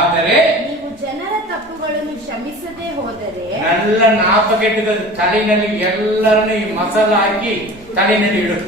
ಆದರೆ ನೀವು ಜನರ ತಪ್ಪುಗಳನ್ನು ಕ್ಷಮಿಸದೆ ಹೋದರೆ ಎಲ್ಲ ನಾಪಕೆಟ್ಟದ ತಲೆನಲ್ಲಿ ಎಲ್ಲರನ್ನು ಈ ಮಸಾಲ ಹಾಕಿ ತಲೆನಲ್ಲಿ ಇಡು.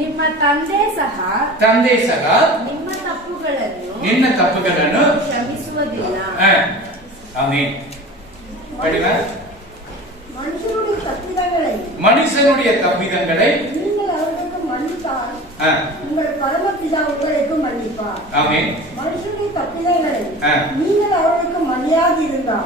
ನಿಮ್ಮ ತಂದೆ ಸಹ ನಿನ್ನ ತಪ್ಪುಗಳನ್ನು ಕ್ಷಮಿಸುವುದಿಲ್ಲ. ಆಮೆನ್. படிங்க. மனுஷனுடைய தப்பிதங்களை மனுஷனுடைய தப்பிதங்களை நீங்கள் அவர்களுக்கு மன்னித்தால் உங்கள் பரமபிதா உங்களுக்கு மன்னிப்பார். ஆமென். மனுஷனுடைய தப்பிதங்களை நீங்கள் அவர்களுக்கு மன்னியாதிருந்தால்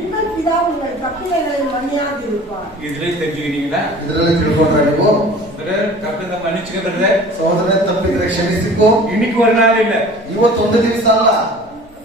உங்கள் பிதா உங்கள் தப்பிதங்களை மன்னியாதிருப்பார். இதுல தெரிஞ்சுக்கிறீங்களா? ಇದರಲ್ಲಿ ತಿಳ್ಕೊಂಡ್ರೆ ನೀವು ತಪ್ಪಿದ ಮನ್ನಿಸಿಕೊಂಡ್ರೆ ಸಹೋದರನೇ ತಪ್ಪಿದ್ರೆ ಕ್ಷಮಿಸಿಕೋ. இன்னைக்கு ஒரு நாள் இல்ல, ಇವತ್ತೊಂದು ದಿವಸ ಅಲ್ಲ.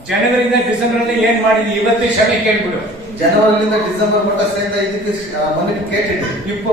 ಜನವರಿಯಿಂದ ಡಿಸೆಂಬರ್ ಅಲ್ಲಿ ಏನ್ ಮಾಡಿದ್ವಿ ಇವತ್ತೇ ಕ್ಷಮೆ ಕೇಳ್ಬಿಡು. ಜನವರಿಯಿಂದ ಡಿಸೆಂಬರ್ ಮಟ್ಟ ಸೇರಿದ ಇದಕ್ಕೆ ಮನೆ ಕೇಟಿದ್ದೆ. ಇಪ್ಪ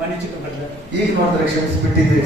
ಮನ್ನಿಸಿಕೊಂಡ್ರೆ ಈಗ ನೋಡಿದ್ರೆ ಕ್ಷಮಿಸಿಬಿಟ್ಟಿದ್ದೆ.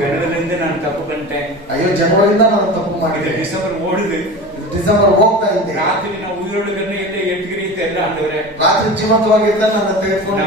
ಜನವರಿಯಿಂದ ನಾನು ತಪ್ಪು ಕಂಡೆ. ಅಯ್ಯೋ ಜನವರಿಯಿಂದ ನಾನು ತಪ್ಪು ಮಾಡಿದೆ. ಡಿಸೆಂಬರ್ ಓಡಿದೆ, ಡಿಸೆಂಬರ್ ಹೋಗ್ತಾ ಇದ್ದೆ. ರಾತ್ರಿ ನಾವು ಉಯಿರೊಳಗನ್ನ ಎಲ್ಲ ಎದ್ಗಿರಿಯುತ್ತೆ ಎಲ್ಲ ಆಂಡವ್ರೆ. ರಾತ್ರಿ ಜೀವಂತವಾಗಿದ್ದ ನನ್ನ ತೆಗೆದುಕೊಂಡು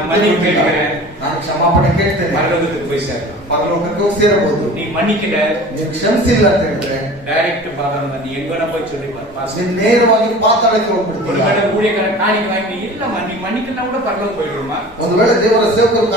ನಾನು ಕ್ಷಮಾಪಣೆ ಕೇಳ್ತೇನೆ. ಪರಲೋಕಕ್ಕೆ ಬಯಸ್ತಾರೆ, ಪರಲೋಕಕ್ಕೆ ಹೋಗಿ ಸೇರಬಹುದು. ನೀ ಮನ್ನಿಕಿಲ್ಲ, ನೀವು ಕ್ಷಮಿಸಿಲ್ಲ ಅಂತ ಹೇಳಿದ್ರೆ ಡೈರೆಕ್ಟ್ ಪಾದನ ನೀ ಎಂಗನ போய் சொல்லி ನೀನು ನೇರವಾಗಿ ಪಾತಾಳಕ್ಕೆ ಹೋಗ್ಬಿಡ್ತೀಯ. ஒருவேளை ஊழியக்கார காணிக்கை வாங்கி இல்லம்மா நீ மன்னிக்கனா கூட பரலோகம் போயிடுமா. ಒಂದು ವೇಳೆ ದೇವರ ಸೇವಕರು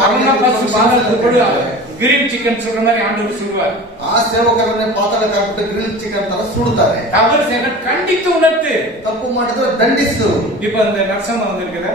கிரில் சிக்கன் சுடுற மாதிரி ஆண்டவர் சொல்லுவார். ಆ ಸೇವಕರನ್ನೇ ಪಾತಾಳಕ್ಕೆ ಹಾಕ್ಬಿಟ್ಟು ಗ್ರಿಲ್ ಚಿಕನ್ ತರ ಸುಡುತ್ತಾರೆ. தவறு செய்த கண்டித்து உணர்த்து. ತಪ್ಪು ಮಾಡಿದ್ರೆ ದಂಡಿಸು. இப்ப அந்த நர்சம்மா வந்திருக்குதா?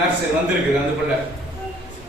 நர்ஸ் வந்திருக்குது. அதுக்குள்ள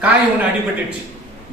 காய் ஒண்ணு அடிபட்டுச்சு,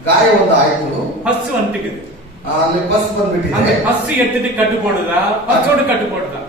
ಗಾಯ ಒಂದು ಆಯ್ತು, பஸ் வந்துட்டுக்குது. ಅಲ್ಲಿ ಬಸ್ ಬಂದ್ಬಿಟ್ಟಿದೆ. அந்த பஸ் எடுத்துட்டு கட்டு போடுதா, பஸ்ஸோட கட்டு போடுதா?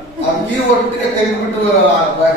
ಈ ಒಟ್ಟಿಗೆ ತೆಗೆದ್ಬಿಟ್ಟು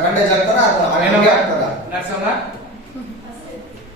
ಕಂಡೇಜ್ ಆಗ್ತಾರ, ಆಗ್ತಾರ. நர்சம்மா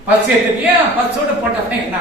பஸ் எடுத்துட்டு பஸ்ஸோட போட்டாங்க என்ன?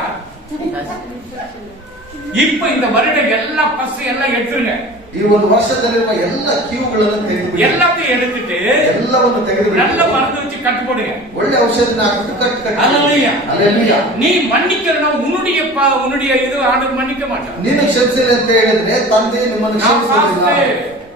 இப்ப இந்த வருடம் எல்லா பஸ் எல்லாம் எடுத்துருங்க. ಈ ಒಂದು ವರ್ಷದಲ್ಲಿರುವ ಎಲ್ಲ ಕ್ಯೂಗಳನ್ನು ತೆಗೆದುಬಿಡಿ. எல்லாத்தையும் எடுத்துட்டு ಎಲ್ಲವನ್ನು ತೆಗೆದುಬಿಡಿ. நல்ல மருந்து வச்சு கட்டு போடுங்க. ಒಳ್ಳೆ ಔಷಧಿನ ಹಾಕ್ಬಿಟ್ಟು ಕಟ್ಟು. அல்லேலூயா. அல்லேலூயா. நீ மன்னிக்கிறனா உன்னுடைய இது ஆண்டவர் மன்னிக்க மாட்டார். ನೀನು ಕ್ಷಮಿಸಿಲ್ಲ ಅಂತ ಹೇಳಿದ್ರೆ ತಂದೆ ನಿಮ್ಮನ್ನು ಕ್ಷಮಿಸುವುದಿಲ್ಲ.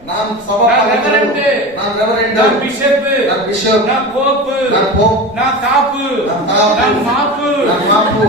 ನಾನು ಸಭಾಪಾಲಕರು, ನಾನು ರೆವರೆಂಡ್, நான் பிஷப், ನಾನು ಬಿಷಪ್, நான் போப், ನಾನು ಪೋಪ್, நான் தாப்பு, நான் மாப்பு.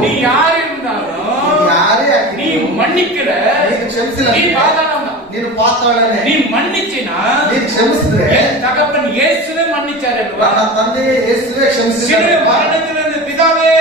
நீ யார் இருந்தாலும் ಯಾರೇ நீ மன்னிக்கிற, ನೀನು ಕ್ಷಮಿಸಿಲ್ಲ, நீ பாதாளம். ನೀನು ಪಾತಾಳನೇ. நீ மன்னிச்சினா ನೀನು ಕ್ಷಮಿಸಿದ್ರೆ என் தகப்பன் இயேசுவே மன்னிச்சார் அல்லவா? ನನ್ನ ತಂದೆ ಯೇಸುವೇ ಕ್ಷಮಿಸಿದ್ದಾರೆ. சிறு மரணத்திலிருந்து பிதாவே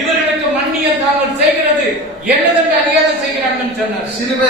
இவர்களுக்கு மன்னிய தாங்கள் செய்கிறது என்னதென்று அறியாத செய்கிறாங்கன்னு சொன்னார். ಶಿಲುಬೆ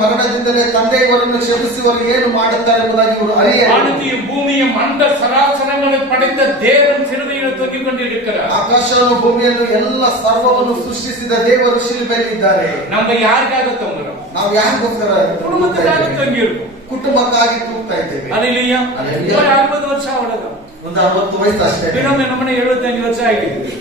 ಮರಣದಿಂದಲೇ ತಂದೆ ಇವರನ್ನು ಕ್ಷಮಿಸುವರು ಏನು ಮಾಡುತ್ತಾರೆ ಎಂಬುದಾಗಿ ಇವರು ಅರಿಯರು. வானத்தையும் பூமியும் அந்த சராசரங்களை படைத்த தேவன் சிலுவையில் தொங்கிக் கொண்டிருக்கிறார். ಆಕಾಶವನ್ನು ಭೂಮಿಯನ್ನು ಎಲ್ಲ ಸರ್ವವನ್ನು ಸೃಷ್ಟಿಸಿದ ದೇವರು ಶಿಲುಬೆಯಲ್ಲಿ ಇದ್ದಾರೆ. நம்ம யாருக்காக தொங்குறோம்? ನಾವು ಯಾರಿಗೋಸ್ಕರ குடும்பத்துக்காக தொங்கி இருக்கோம், ಕುಟುಂಬಕ್ಕಾಗಿ ತೂಗ್ತಾ ಇದ್ದೇವೆ. அல்லேலூயா. அல்லேலூயா. ஒரு 60 வருஷம் அவ்வளவுதான். ಒಂದು 60 ವಯಸ್ಸು ಅಷ್ಟೇ. இன்னொன்னு நம்ம 75 வருஷம் ஆகிடுது.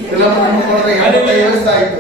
ಕೆಲವೊಮ್ಮೆ ನಮ್ಮ ನೋಡಿದ್ರೆ 75 ವಯಸ್ಸು ಆಯ್ತು.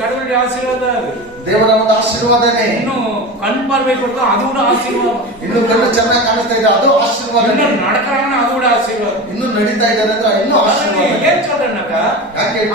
கடவுளுடைய ஆசீர்வாதம் அது. ದೇವರ ಒಂದು ಆಶೀರ್ವಾದನೇ. ಇನ್ನು ಕಣ್ பார்வை ಕೊಡ್ತಾ ಅದು ಕೂಡ ಆಶೀರ್ವಾದ. ಇನ್ನು ಕಣ್ಣು ಚೆನ್ನಾಗಿ ಕಾಣಿಸ್ತಾ ಇದೆ, ಅದು ಆಶೀರ್ವಾದ. ಇನ್ನು நடக்கறாங்க ಅದು ಕೂಡ ಆಶೀರ್ವಾದ. ಇನ್ನು ನಡೀತಾ ಇದ್ದಾರೆ ಅಂದ್ರೆ ಇನ್ನೂ ಆಶೀರ್ವಾದ. ಏನ್ சொல்றேன்னாக்கா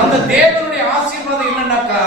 அந்த தேவனுடைய ஆசீர்வாதம் இல்லன்னாக்கா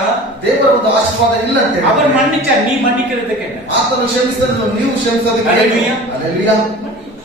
ದೇವರ ಒಂದು ಆಶೀರ್ವಾದ ಇಲ್ಲ ಅಂತ அவர் மன்னிச்சார், நீ மன்னிக்கிறதுக்கு என்ன? ಆತನು ಕ್ಷಮಿಸಿದ್ರು, ನೀವು ಕ್ಷಮಿಸೋದಕ್ಕೆ அல்லேலூயா. அல்லேಲೂಯಾ.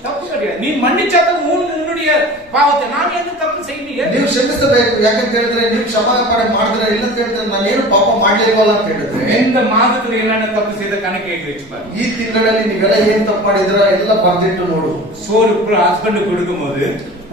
தப்பு கிடையாது. நீ மன்னிச்சாதான் உன்னுடைய பாவத்தை நான் எந்த தப்பு செய்யலையே. ನೀವು ಕ್ಷಮಿಸಬೇಕು. ಯಾಕಂತ ಹೇಳಿದ್ರೆ ನೀವು ಕ್ಷಮಾಪಣೆ ಮಾಡಿದ್ರೆ, ಇಲ್ಲ ಅಂತ ಹೇಳಿದ್ರೆ ನಾನೇನು ಪಾಪ ಮಾಡ್ಲಿಲ್ವಲ್ಲ ಅಂತ ಹೇಳಿದ್ರೆ, இந்த ಮಾದத்துல என்னென்ன தப்பு செய்த கணக்கு எழுதி வச்சுப்பாரு. ಈ ತಿಂಗಳಲ್ಲಿ ನೀವೆಲ್ಲ ಏನ್ ತಪ್ಪು ಮಾಡಿದ್ರ ಎಲ್ಲ ಬರ್ದಿಟ್ಟು ನೋಡು. சோறு ஹஸ்பண்ட் கொடுக்கும்போது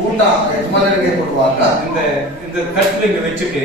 ಊಟ ಯಜಮಾನರಿಗೆ ಕೊಡುವಾಗ இந்த தட்டுல இங்க வச்சுட்டு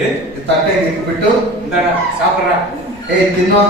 ತಟ್ಟೆಗೆ ಇಟ್ಬಿಟ್ಟು இந்த சாப்பிடுறா ತಿನ್ನೋ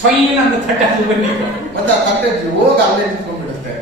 ಸ್ವಯಂ அந்த தட்டை அது பண்ணிக்கோ. ಮತ್ತೆ ಆ ತಟ್ಟೆ ಹೋಗಿ ಅಲ್ಲೇ ನಿಂತ್ಕೊಂಡ್ಬಿಡುತ್ತೆ.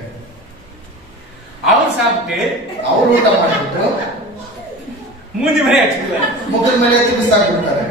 அவர் சாப்பிட்டு ಅವ್ರು ಊಟ ಮಾಡಿಬಿಟ್ಟು மூஞ்சி மாதிரி அடிச்சுக்கல, ಮುಖದ ಮೇಲೆ ಎತ್ತಿ ಬಿಸಾಕ್ಬಿಡ್ತಾರೆ.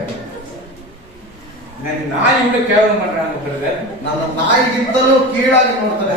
நான் நாய் கூட கேவலம் பண்றாங்க பிரதர். ನನ್ನ ನಾಯಿಗಿಂತಲೂ ಕೀಳಾಗಿ ನೋಡ್ತಾರೆ.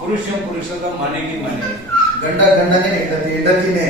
புருஷன் தான் மனைவி, ಗಂಡ ಗಂಡನೇ, ಹೆಂಡತಿನೇ.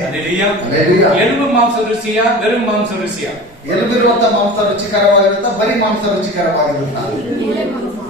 எலும்பு மாംச ருசியா வெறும் மாಂಸ ருசியா? ಎಲುಬಿರುವಂತ ಮಾಂಸ ರುಚಿಕರವಾಗಿರುತ್ತ, ಬರೀ ಮಾಂಸ ರುಚಿಕರವಾಗಿರುತ್ತ?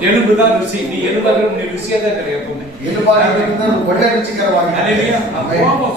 எலும்பு தான் ருசி. நீ எலும்பாக நீ ருசியா தான் கிடையாது. ಎಲುಬಾಗಿರೋದ್ರಿಂದ ಒಳ್ಳೆ ರುಚಿಕರವಾಗಿರುತ್ತೆ. கோபம்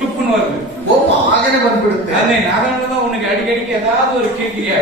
டுப்புன்னு வருது. கோபம் ஆகவே ಬಂದ್ಬಿಡುತ್ತೆ. அதனாலதான் உனக்கு அடிக்கடிக்கு ஏதாவது ஒரு கேட்கிறியா?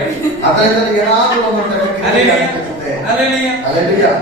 ಅದರಿಂದ ಏನಾದರೂ ಒಂದು அல்லேலூயா.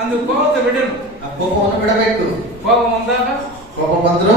அந்த கோபத்தை விடணும். ಕೋಪವನ್ನು ಬಿಡಬೇಕು. கோபம் வந்தாಗ ಕೋಪ ಬಂದ್ರು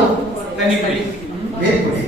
தண்ணி குடி, ನೀರು ಕುಡಿ.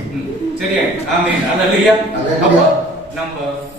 சரியா? ஆமென். அல்லேலூயா. அப்ப நம்ம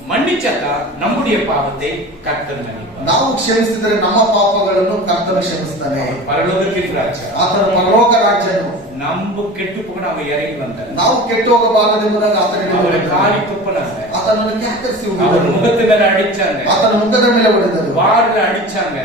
மன்னிச்சாக்கா நம்முடைய பாவத்தை கர்த்தர் மன்னிப்பார். ನಾವು ಕ್ಷಮಿಸಿದರೆ ನಮ್ಮ ಪಾಪಗಳನ್ನು ಕರ್ತನು ಕ್ಷಮಿಸ್ತಾನೆ. பரலோகத்தின் ராஜா, ಆತನ ಪರಲೋಕ ರಾಜ್ಯನು நம்ம கெட்டு போக அவ இறங்கி வந்தார். ನಾವು ಕೆಟ್ಟು ಹೋಗಬಾರದೆಂಬುದಾಗಿ ಆತನಿಗೆ காலி துப்பனாங்க, ಆತನನ್ನು ಕ್ಯಾಕರಿಸಿ அவர் முகத்து மேல அடிச்சாங்க, ಆತನ ಮುಖದ ಮೇಲೆ ಹೊಡೆದರು, வாரில அடிச்சாங்க,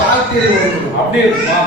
ಚಾಲ್ತಿಯಲ್ಲಿ ಹೊಡೆದರು, அப்படியே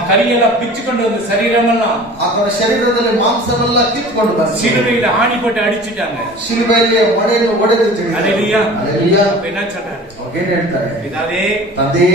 கரியெல்லாம் பிச்சு கொண்டு வந்து சரீரமெல்லாம் ಆತನ ಶರೀರದಲ್ಲಿ ಮಾಂಸವೆಲ್ಲ ಕಿತ್ತುಕೊಂಡು ಬಂತು. சிலுவையில ஆணி போட்டு அடிச்சிட்டாங்க. ಶಿಲುಬೆಯಲ್ಲಿ ಮೊಳೆಯನ್ನು ಹೊಡೆದು அல்லேலூயா. அல்லேலூயா. அப்ப என்ன சொல்றாரு? ಏನು ಹೇಳ್ತಾರೆ? பிதாவே ತಂದೆ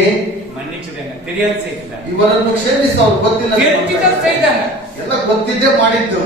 மன்னிச்சுடுங்க, தெரியாது செய்தாங்க, ಇವರನ್ನು ಕ್ಷಮಿಸಿ, ಅವ್ರು ಗೊತ್ತಿಲ್ಲ தெரிஞ்சுதான் செய்தாங்க, ಎಲ್ಲ ಗೊತ್ತಿದ್ದೇ ಮಾಡಿದ್ದು.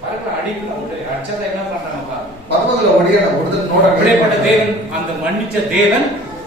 பரவாயில்ல, அடிக்கலாம், அடிச்சதை என்ன பண்றாங்கப்பா? ಪರವಾಗಿಲ್ಲ, ಹೊಡೆಯೋಣ, ಹೊಡೆದ್ರೆ ನೋಡೋಣ. அப்படிப்பட்ட தேவன், அந்த மன்னிச்ச தேவன்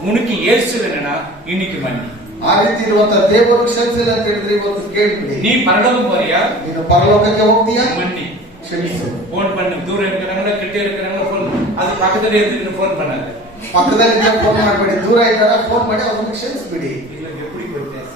உனக்கு இயேசு வேணும்னா இன்னைக்கு மன்னி. ಆ ರೀತಿ ಇರುವಂತ ದೇವರು ಕ್ಷಮಿಸಿಲ್ಲ ಅಂತ ಹೇಳಿದ್ರೆ ಇವತ್ತು ಕೇಳ್ಬಿಡಿ. நீ பரலோகம் போறியா? ನೀನು ಪರಲೋಕಕ್ಕೆ ಹೋಗ್ತೀಯಾ? மன்னி, ಕ್ಷಮಿಸು. போன் பண்ணு. தூரம் இருக்கிறவங்கள கிட்ட இருக்கிறவங்கள போன், அது பக்கத்துல இருந்து போன் பண்ணாங்க. ಪಕ್ಕದಲ್ಲಿ ಫೋನ್ ಮಾಡಬೇಡಿ, ದೂರ ಇದ್ದಾರ ಫೋನ್ ಮಾಡಿ ಅವ್ರನ್ನ ಕ್ಷಮಿಸ್ಬಿಡಿ. இல்ல எப்படி போய் பேச?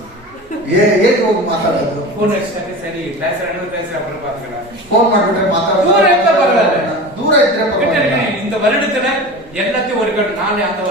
ಹೇಗೆ ಹೋಗಿ ಮಾತಾಡೋದು? போன் அடிச்சாங்க, சரி பேசுறாங்க, பேசுற அப்புறம் பாத்துக்கலாம். ಫೋನ್ ಮಾಡ್ಬಿಟ್ರೆ ಮಾತಾಡೋದು. ದೂರ ಇದ್ರೆ ಪರವಾಗಿಲ್ಲ. ದೂರ ಇದ್ರೆ கிட்ட ಪರವಾಗಿಲ್ಲ. இருக்க இந்த வருடத்துல எல்லாத்தையும் ஒரு நாளை அந்த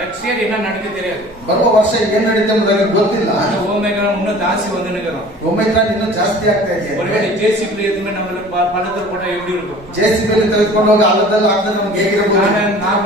நெக்ஸ்ட் இயர் என்ன நடக்க தெரியாது. ಬರುವ ವರ್ಷ ಏನ್ ನಡೀತೆ ಅನ್ನೋದು ಗೊತ್ತಿಲ್ಲ. ஓமேகா இன்னும் தாசி வந்து நிக்கிறோம். ಒಮ್ಮೆತ್ರ ಇನ್ನೂ ಜಾಸ್ತಿ ಆಗ್ತಾ ಇದೆ. ஒருவேளை ஜேசிபி எதுவுமே நம்மளுக்கு பணத்தில் போட்டா எப்படி இருக்கும்? ಜೆಸಿಬಿಯಲ್ಲಿ ತೆಗೆದುಕೊಂಡು ಹೋಗಿ ಅಲ್ಲದಲ್ಲಿ ಹಾಕಿದ್ರೆ ನಮ್ಗೆ ಹೇಗಿರಬಹುದು? நான்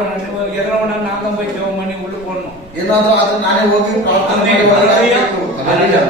போய் ஜெபம் பண்ணி உள்ள போடணும். ಏನಾದ್ರೂ ಅದನ್ನ ನಾನೇ ಹೋಗಿ ಪ್ರಾರ್ಥನೆ ಮಾಡಿ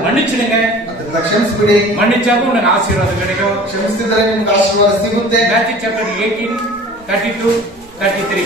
மன்னிச்சிடுங்க, ಅದನ್ನ ಕ್ಷಮಿಸ್ಬಿಡಿ. மன்னிச்சாக்கும் உனக்கு ஆசீர்வாதம் கிடைக்கும். ಕ್ಷಮಿಸಿದ್ರೆ ನಿಮ್ಗೆ ಆಶೀರ್ವಾದ ಸಿಗುತ್ತೆ. மேத்யூ சாப்டர் 18:32-33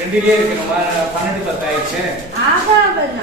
ரெண்டிலே இருக்கு. நம்ம 12:10 ஆயிடுச்சு. ಆಗ ಅವನ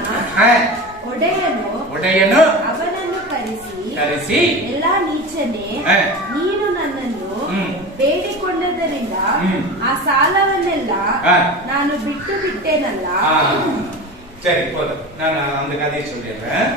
ಒಡೆಯನು ಅವನನ್ನು ಕರೆಸಿ ಎಲ್ಲಾ ನೀಚನೇ, ನೀನು ನನ್ನನ್ನು ಬೇಡಿಕೊಂಡದರಿಂದ ಆ ಸಾಲವನ್ನೆಲ್ಲ ನಾನು ಬಿಟ್ಟು ಬಿಟ್ಟೇನಲ್ಲ. சரி போதும், நான் அந்த கதையை சொல்லிடுறேன்.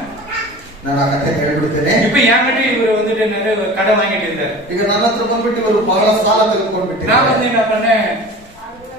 ನಾನು ಆ ಕಥೆ ಹೇಳ್ಬಿಡ್ತೇನೆ. இப்ப என்கிட்ட இவர் வந்துட்டு நிறைய கடன் வாங்கிட்டு இருந்தாரு. ಈಗ ನನ್ನ ಹತ್ರ ಬಂದ್ಬಿಟ್ಟು ಇವರು ಬಹಳ ಸಾಲ ತೆಗೆದುಕೊಂಡ್ಬಿಟ್ಟು நான் வந்து என்ன பண்ணேன்,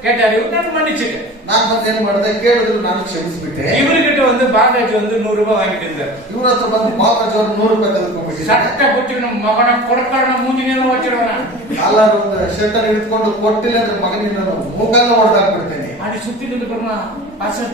கேட்டாரு, நான் மன்னிச்சிட்டேன். ನಾನು ಬಂದು ಏನ್ ಮಾಡಿದೆ, ಕೇಳಿದ್ರು, ನಾನು ಕ್ಷಮಿಸ್ಬಿಟ್ಟೆ. இவர்கிட்ட வந்து பாலாஜி வந்து 100 ரூபாய் வாங்கிட்டு இருந்தாரு. ಇವ್ರ ಹತ್ರ ಬಂದು ಬಾಬಾಜಿ ಅವರು 100 ರೂಪಾಯಿ ತೆಗೆದುಕೊಂಡ್ಬಿಟ್ಟಿದ್ದಾರೆ. சட்டை போட்டு நம்ம மகனை கொடுக்கற மூஞ்சினேல வச்சிருவான். ಎಲ್ಲರೂ ಒಂದು ಶರ್ಟ್ ಅನ್ನು ಹಿಡಿದುಕೊಂಡು ಕೊಟ್ಟಿಲ್ಲ ಅಂದ್ರೆ ಮಗನಿನ ಮೂಗನ್ನ ಹೊಡೆದಾಕ್ಬಿಡ್ತೇನೆ. அது சுத்தி நின்னுக்கறமா பாஸ்டர்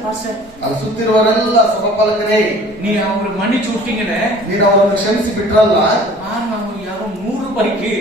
ಅಲ್ಲಿ ಸುತ್ತಿರುವವರೆಲ್ಲ ಸಭಾಪಾಲಕರೇ, நீ அவரை மன்னிச்சு விட்டீங்கனே, ನೀನು ಅವರನ್ನು ಕ್ಷಮಿಸಿ ಬಿಟ್ರಲ್ಲ, ನಾವು ಯಾರೋ 100 ರೂಪಾಯಿಗೆ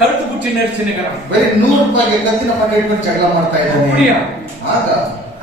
ಕழுத்து ಕುಚ್ಚಿ ನರ್ಸಿನಿಗರ ಬರೀ 100 ರೂಪಾಯಿಗೆ ಕತ್ತಿನ ಮಗ ಇಟ್ಕೊಂಡು ಜಗಳ ಮಾಡ್ತಾ ಇದ್ದಾನೆ. ಆಗ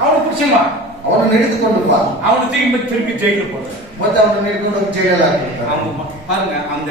ಅವನು ಕುಡ್ಸಿಲ್ವಾ, ಅವನು ಹಿಡಿದುಕೊಂಡು ಬಾ, அவனை திருப்பி ஜெயிலுக்கு போற, ಮತ್ತೆ ಅವನು ಹಿಡ್ಕೊಂಡು ಹೋಗಿ ಜೈಲಲ್ಲಿ ಹಾಕ್ಬಿಡ್ತಾರೆ. பாருங்க, அந்த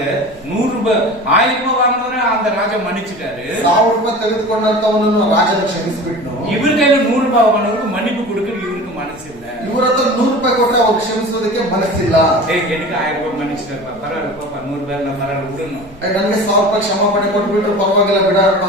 100 ரூபாய் 1000 ரூபாய் வாங்கினவரை அந்த ராஜா மன்னிச்சிட்டாரு. 1000 ರೂಪಾಯಿ ತೆಗೆದುಕೊಂಡಂತವನನ್ನು ರಾಜನ ಕ್ಷಮಿಸಿಬಿಟ್ನು. இவர் கையில 100 ரூபாய் வாங்கினவருக்கு மன்னிப்பு கொடுக்க இவருக்கு மனசு இல்ல. ಇವ್ರ ಹತ್ರ 100 ರೂಪಾಯಿ ಕೊಟ್ಟರೆ ಅವ್ರು ಕ್ಷಮಿಸೋದಕ್ಕೆ ಮನಸ್ಸಿಲ್ಲ. எனக்கு 1000 ரூபாய் மன்னிச்சிட்டாரு, பரவாயில்லப்பா, 100 ரூபாய் பரவாயில்ல விடணும். ನನಗೆ 1000 ರೂಪಾಯಿ ಕ್ಷಮಾಪಣೆ ಕೊಟ್ಬಿಟ್ರು, ಪರವಾಗಿಲ್ಲ ಬಿಡಪ್ಪ.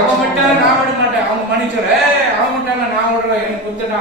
அவன் மட்டும் நான் விட மாட்டேன், அவன் மன்னிச்சாரு. அவன் மட்டும் நான் விடுறேன், எனக்கு கொடுத்துட்டா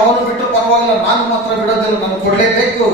ಅವನು ಬಿಟ್ಟರು ಪರವಾಗಿಲ್ಲ, ನಾನು ಮಾತ್ರ ಬಿಡೋದಿಲ್ಲ, ನಾನು ಕೊಡ್ಲೇಬೇಕು.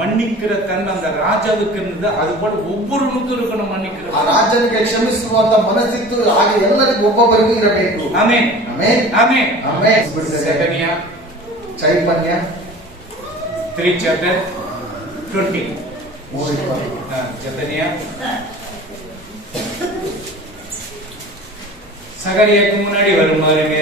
மன்னிக்கிற தன்மை அந்த ராஜாவுக்கு இருந்தது. அது போல ஒவ்வொருவனுக்கும் இருக்கணும் மன்னிக்கிற. ಆ ರಾಜನಿಗೆ ಕ್ಷಮಿಸುವಂತ ಮನಸ್ಸಿತ್ತು, ಹಾಗೆ ಎಲ್ಲರಿಗೂ ಒಬ್ಬೊಬ್ಬರಿಗೂ ಇರಬೇಕು. ಆಮೆನ್ ಆಮೆನ್ ಆಮೆನ್ ಆಮೆನ್. ಸೆಫನ್ಯ ಚೈತನ್ಯ 3 chapter 20. சகரியா சகரியாக்கு முன்னாடி வரும் பாருங்க.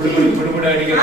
ಬಿಡುಬಿಡು ಅಡಿಗೆ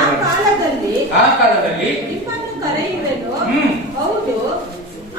ಆ ಕಾಲದಲ್ಲಿ ನಿಮ್ಮನ್ನು ಕರೆಯುವೆನು. ಹ್ಮ್. ಹೌದು,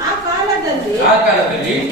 ಆ ಕಾಲದಲ್ಲಿ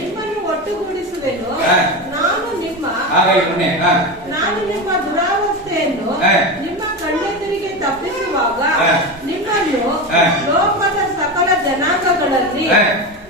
ನಿಮ್ಮನ್ನು ಒಟ್ಟುಗೂಡಿಸುವೆನು. ನಾನು ನಿಮ್ಮ ದುರಾವಸ್ಥೆಯನ್ನು ನಿಮ್ಮ ಕಣ್ಣೆದುರಿಗೆ ತಪ್ಪಿಸುವಾಗ ನಿಮ್ಮನ್ನು ಲೋಕದ ಸಕಲ ಜನಾಂಗಗಳಲ್ಲಿ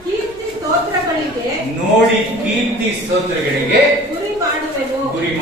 ಕೀರ್ತಿ ಸ್ತೋತ್ರಗಳಿಗೆ ನೋಡಿ, ಕೀರ್ತಿ ಸ್ತೋತ್ರಗಳಿಗೆ ಗುರಿ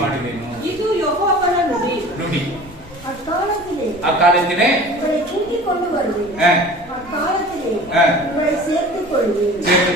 ಮಾಡುವೆನು. ಇದು ಯೆಹೋವನ ನುಡಿ. அக்காலத்திலே உங்களை கூட்டிக் கொண்டு வருவேன். அக்காலத்திலே உங்களை சேர்த்துக்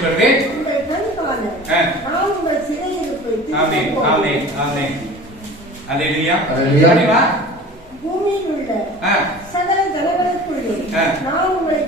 கொள்வேன். உங்கள் கண்காண நான் உங்கள் சிறையிருப்பை பூமியில் உள்ள சகல ஜனங்களுக்குள்ளே நான் உங்களை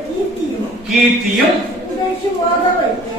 கீர்த்தியும்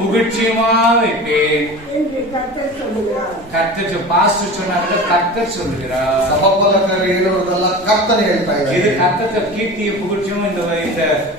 புகழ்ச்சியுமாக வைப்பேன் என்று கர்த்தர் சொல்லுகிறார். கர்த்தர் பாஸ்டர் சொன்னாங்க, கர்த்தர் சொல்லுகிறார். ಸಭಾಪಾಲಕರು ಹೇಳುವುದಲ್ಲ, ಕರ್ತನೆ ಹೇಳ್ತಾ இது ಇದ್ದಾರೆ. கர்த்தர் கீர்த்திய புகழ்ச்சியும் இந்த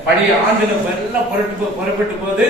பழைய ஆண்டுல எல்லாம் புறப்பட்டு போது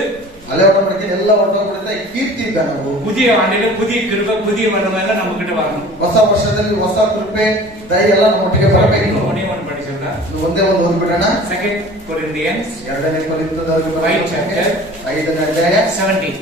ಹಳೆ ಒಡಂಬಡಿಕೆ ಎಲ್ಲ ಹೊರಟೋಗ್ಬಿಡುತ್ತೆ, ಕೀರ್ತಿ ಇದ್ದ ನಾವು. புதிய ஆண்டில புதிய கிருபை புதிய வல்லமை எல்லாம் நம்ம கிட்ட வரணும். ಹೊಸ ವರ್ಷದಲ್ಲಿ ಹೊಸ ಕೃಪೆ ದಯ ಎಲ್ಲ ನಮ್ಮೊಟ್ಟಿಗೆ ಬರಬೇಕು. ஒண்ணே ஒண்ணு படிச்சோம்னா ಒಂದೇ ಒಂದು ಓದ್ಬಿಡೋಣ. 2 Corinthians 2ನೇ ಕೊರಿಂಥದವರಿಗೆ ಬರೆದ 5 chapter 5ನೇ ಅಧ್ಯಾಯ 17.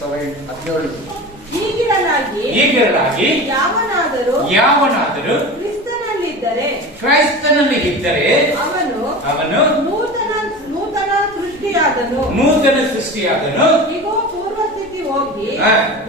17. ಈಗಿರಲಾಗಿ ಯಾವನಾದರೂ ಕ್ರೈಸ್ತನಲ್ಲಿ ಇದ್ದರೆ ಅವನು ನೂತನ ಸೃಷ್ಟಿಯಾದನು. ಈಗ ಪೂರ್ವ ಸ್ಥಿತಿ ಹೋಗಿ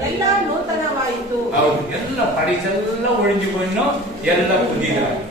ಎಲ್ಲ ನೂತನವಾಯಿತು. ಹೌದು, ಎಲ್ಲ ಪಡಿಸೆಲ್ಲ ஒழிஞ்சு போயிடும், எல்லாம் புதியதாகும்.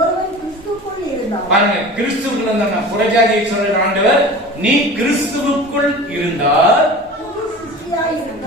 ஒருவன் கிறிஸ்துவுக்குள் இருந்தால், பாருங்க, கிறிஸ்துவுக்குள் இருந்தா புறஜாதியை சொல்ற ஆண்டவர், நீ கிறிஸ்துவுக்குள் இருந்தால்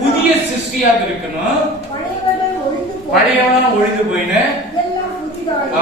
புதிய சிருஷ்டியாக இருக்கணும். பழையவன் ஒழிந்து போயின.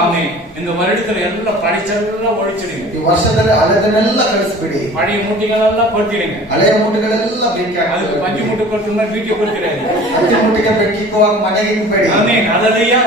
ஆமே, இந்த வருடத்துல எல்லாம் படைச்செல்லாம் ஒழிச்சிடுங்க. ಈ ವರ್ಷದಲ್ಲಿ ಹಳೆದನ್ನೆಲ್ಲ ಕಳಿಸ್ಬಿಡಿ. பழைய மூட்டைகளெல்லாம் ಕೊಡ್ತಿடுங்க. ಹಳೆಯ ಮೂಟೆಗಳೆಲ್ಲ ಬೆಂಕಿ அதுக்கு ಹಾಕಿ பஞ்சு மூட்டை ಕೊಡ್ತಾ வீட்டுக்கு ಕೊಡ್ತಿರಾங்க. ಹತ್ತಿ ಮೂಟೆಗೆ ಬೆಂಕಿ ಇಕ್ಕುವಾಗ ಮನೆಗೆ ಇಕ್ಬೇಡಿ. ஆமென், ஹல்லேலூயா.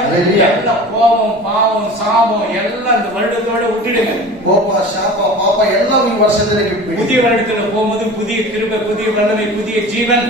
எல்லாம் கோபம் பாவம் சாபம் எல்லாம் இந்த வருடத்தோட விட்டுடுங்க. ಕೋಪ ಶಾಪ ಪಾಪ ಎಲ್ಲವೂ ಈ ವರ್ಷದಲ್ಲಿ ಬಿಟ್ಬಿಡಿ. புதிய வருடத்துல போகும்போது புதிய கிருபை புதிய வல்லமை புதிய ஜீவன்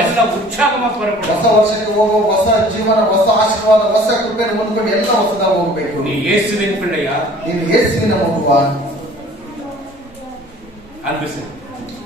எல்லாம் உற்சாகமா ಹೊಸ புறப்படும். ವರ್ಷಕ್ಕೆ ಹೋಗೋ ಹೊಸ ಜೀವನ, ಹೊಸ ಆಶೀರ್ವಾದ, ಹೊಸ ಕೃಪೆಯನ್ನು ಹೊಂದ್ಕೊಂಡು ಎಲ್ಲ ಹೊಸದಾಗಿ ಹೋಗ್ಬೇಕು. நீ இயேசுவின் பிள்ளையா? ನೀನು ಯೇಸುವಿನ ಮಗುವ, அன்பு செய்,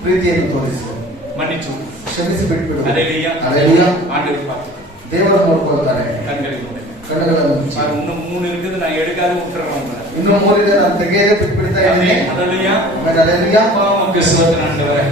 ಪ್ರೀತಿಯನ್ನು ತೋರಿಸು, மன்னிச்சு, ಕ್ಷಮಿಸಿ ಬಿಟ್ಬಿಡು. ஹல்லேலூயா. ಹಲ್ಲೆಲೂಯಾ. ஆண்டவர் பார்த்து ದೇವರು ನೋಡ್ಕೊಳ್ತಾರೆ. கண்களை மூடு. ಕಣ್ಣುಗಳನ್ನು ಮುಚ್ಚಿ. பாரு, இன்னும் 3 இருக்குது, நான் எடுக்காத விட்டுறேன் உங்களை. ಇನ್ನು 3 ಇದೆ, ನಾನು ತೆಗೆಯದೆ ಬಿಟ್ಬಿಡ್ತಾ ಇದ್ದೀನಿ. ஆமென், ஹல்லேலூயா. ಹಲ್ಲೆಲೂಯಾ. உமக்கு ஸ்தோத்திரம் ஆண்டவரே.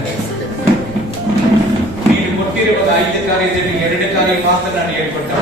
ನೀನು ಕೊಟ್ಟಿರುವ 5 ಕಾರ್ಯದಲ್ಲಿ 2 ಕಾರ್ಯ ಮಾತ್ರ ನಾನು ಹೇಳ್ಕೊಟ್ಟ.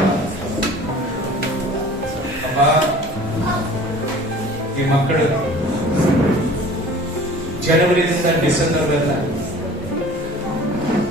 ಅಪ್ಪ, ಈ ಮಕ್ಕಳು ಜನವರಿಯಿಂದ ಡಿಸೆಂಬರ್ ಎಲ್ಲ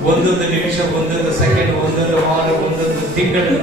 ಒಂದೊಂದು ನಿಮಿಷ, ಒಂದೊಂದು ಸೆಕೆಂಡ್, ಒಂದೊಂದು ವಾರ, ಒಂದೊಂದು ತಿಂಗಳು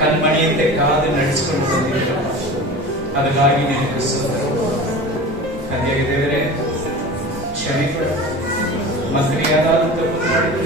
ಕಣ್ಮಣಿಯಂತೆ ಕಾದು ನಡೆಸಿಕೊಂಡು ಬಂದಿದ್ದರು. ಅದಕ್ಕಾಗಿ ನಿನಗೆ ಸ್ತೋತ್ರ. ತಂದೆಯಾಗಿ ದೇವರೇ, ಕ್ಷಮಿಗಳು ಮಕ್ಕಳಿಗೆ ಯಾರಾದ್ರೂ ತಪ್ಪು ಮಾಡಿದ್ರು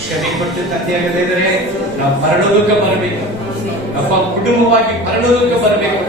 ಕ್ಷಮಿಪಟ್ಟು ತಂದೆಯಾಗಿ ದೇವರೇ, ನಾವು ಪರಲೋಕಕ್ಕೆ ಬರಬೇಕು. ಅಪ್ಪ, ಕುಟುಂಬವಾಗಿ ಪರಲೋಕಕ್ಕೆ ಬರಬೇಕು.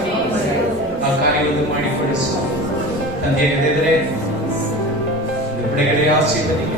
ಆ ಕಾರ್ಯವನ್ನು ಮಾಡಿಕೊಡಿಸು ತಂದೆಯಾಗಿ ದೇವರೇ. பிள்ளைகளை ஆசீர்வதிங்க.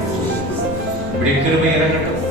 இப்படி கிருபை இறங்கட்டும்,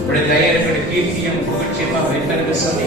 இப்படி தயை இறங்கட்டும், கீர்த்தியும் புகழ்ச்சியுமா வைப்பென்று சொல்லி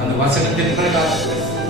அந்த வசனத்தின் பிரகாரம்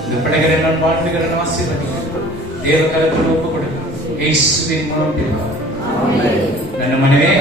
இந்த பிள்ளைகளை நான் வாழ்ந்துகிறேன். ஆசீர்வதிங்க. தேவ கரத்தில் ஒப்பு கொடுங்க. இயேசுவின் மூலம் பிதாவே. ನನ್ನ ಮನೆಯೇ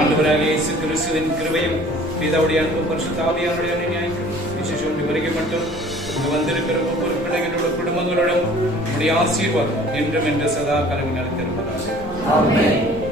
ஆண்டவராகிய இயேசு கிறிஸ்துவின் கிருபையும் பிதாவுடைய அன்பும் பரிசுத்த ஆவியானவருடைய நியாயங்களும் விசேஷம் வரைக்கும் மட்டும் இங்கு வந்திருக்கிற ஒவ்வொரு பிள்ளைகளோட குடும்பங்களோடும் நம்முடைய ஆசீர்வாதம் என்றும் என்ற சதா கலவி நடத்திருப்பதாக.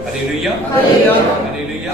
அல்லேலூயா. அல்லேலூயா.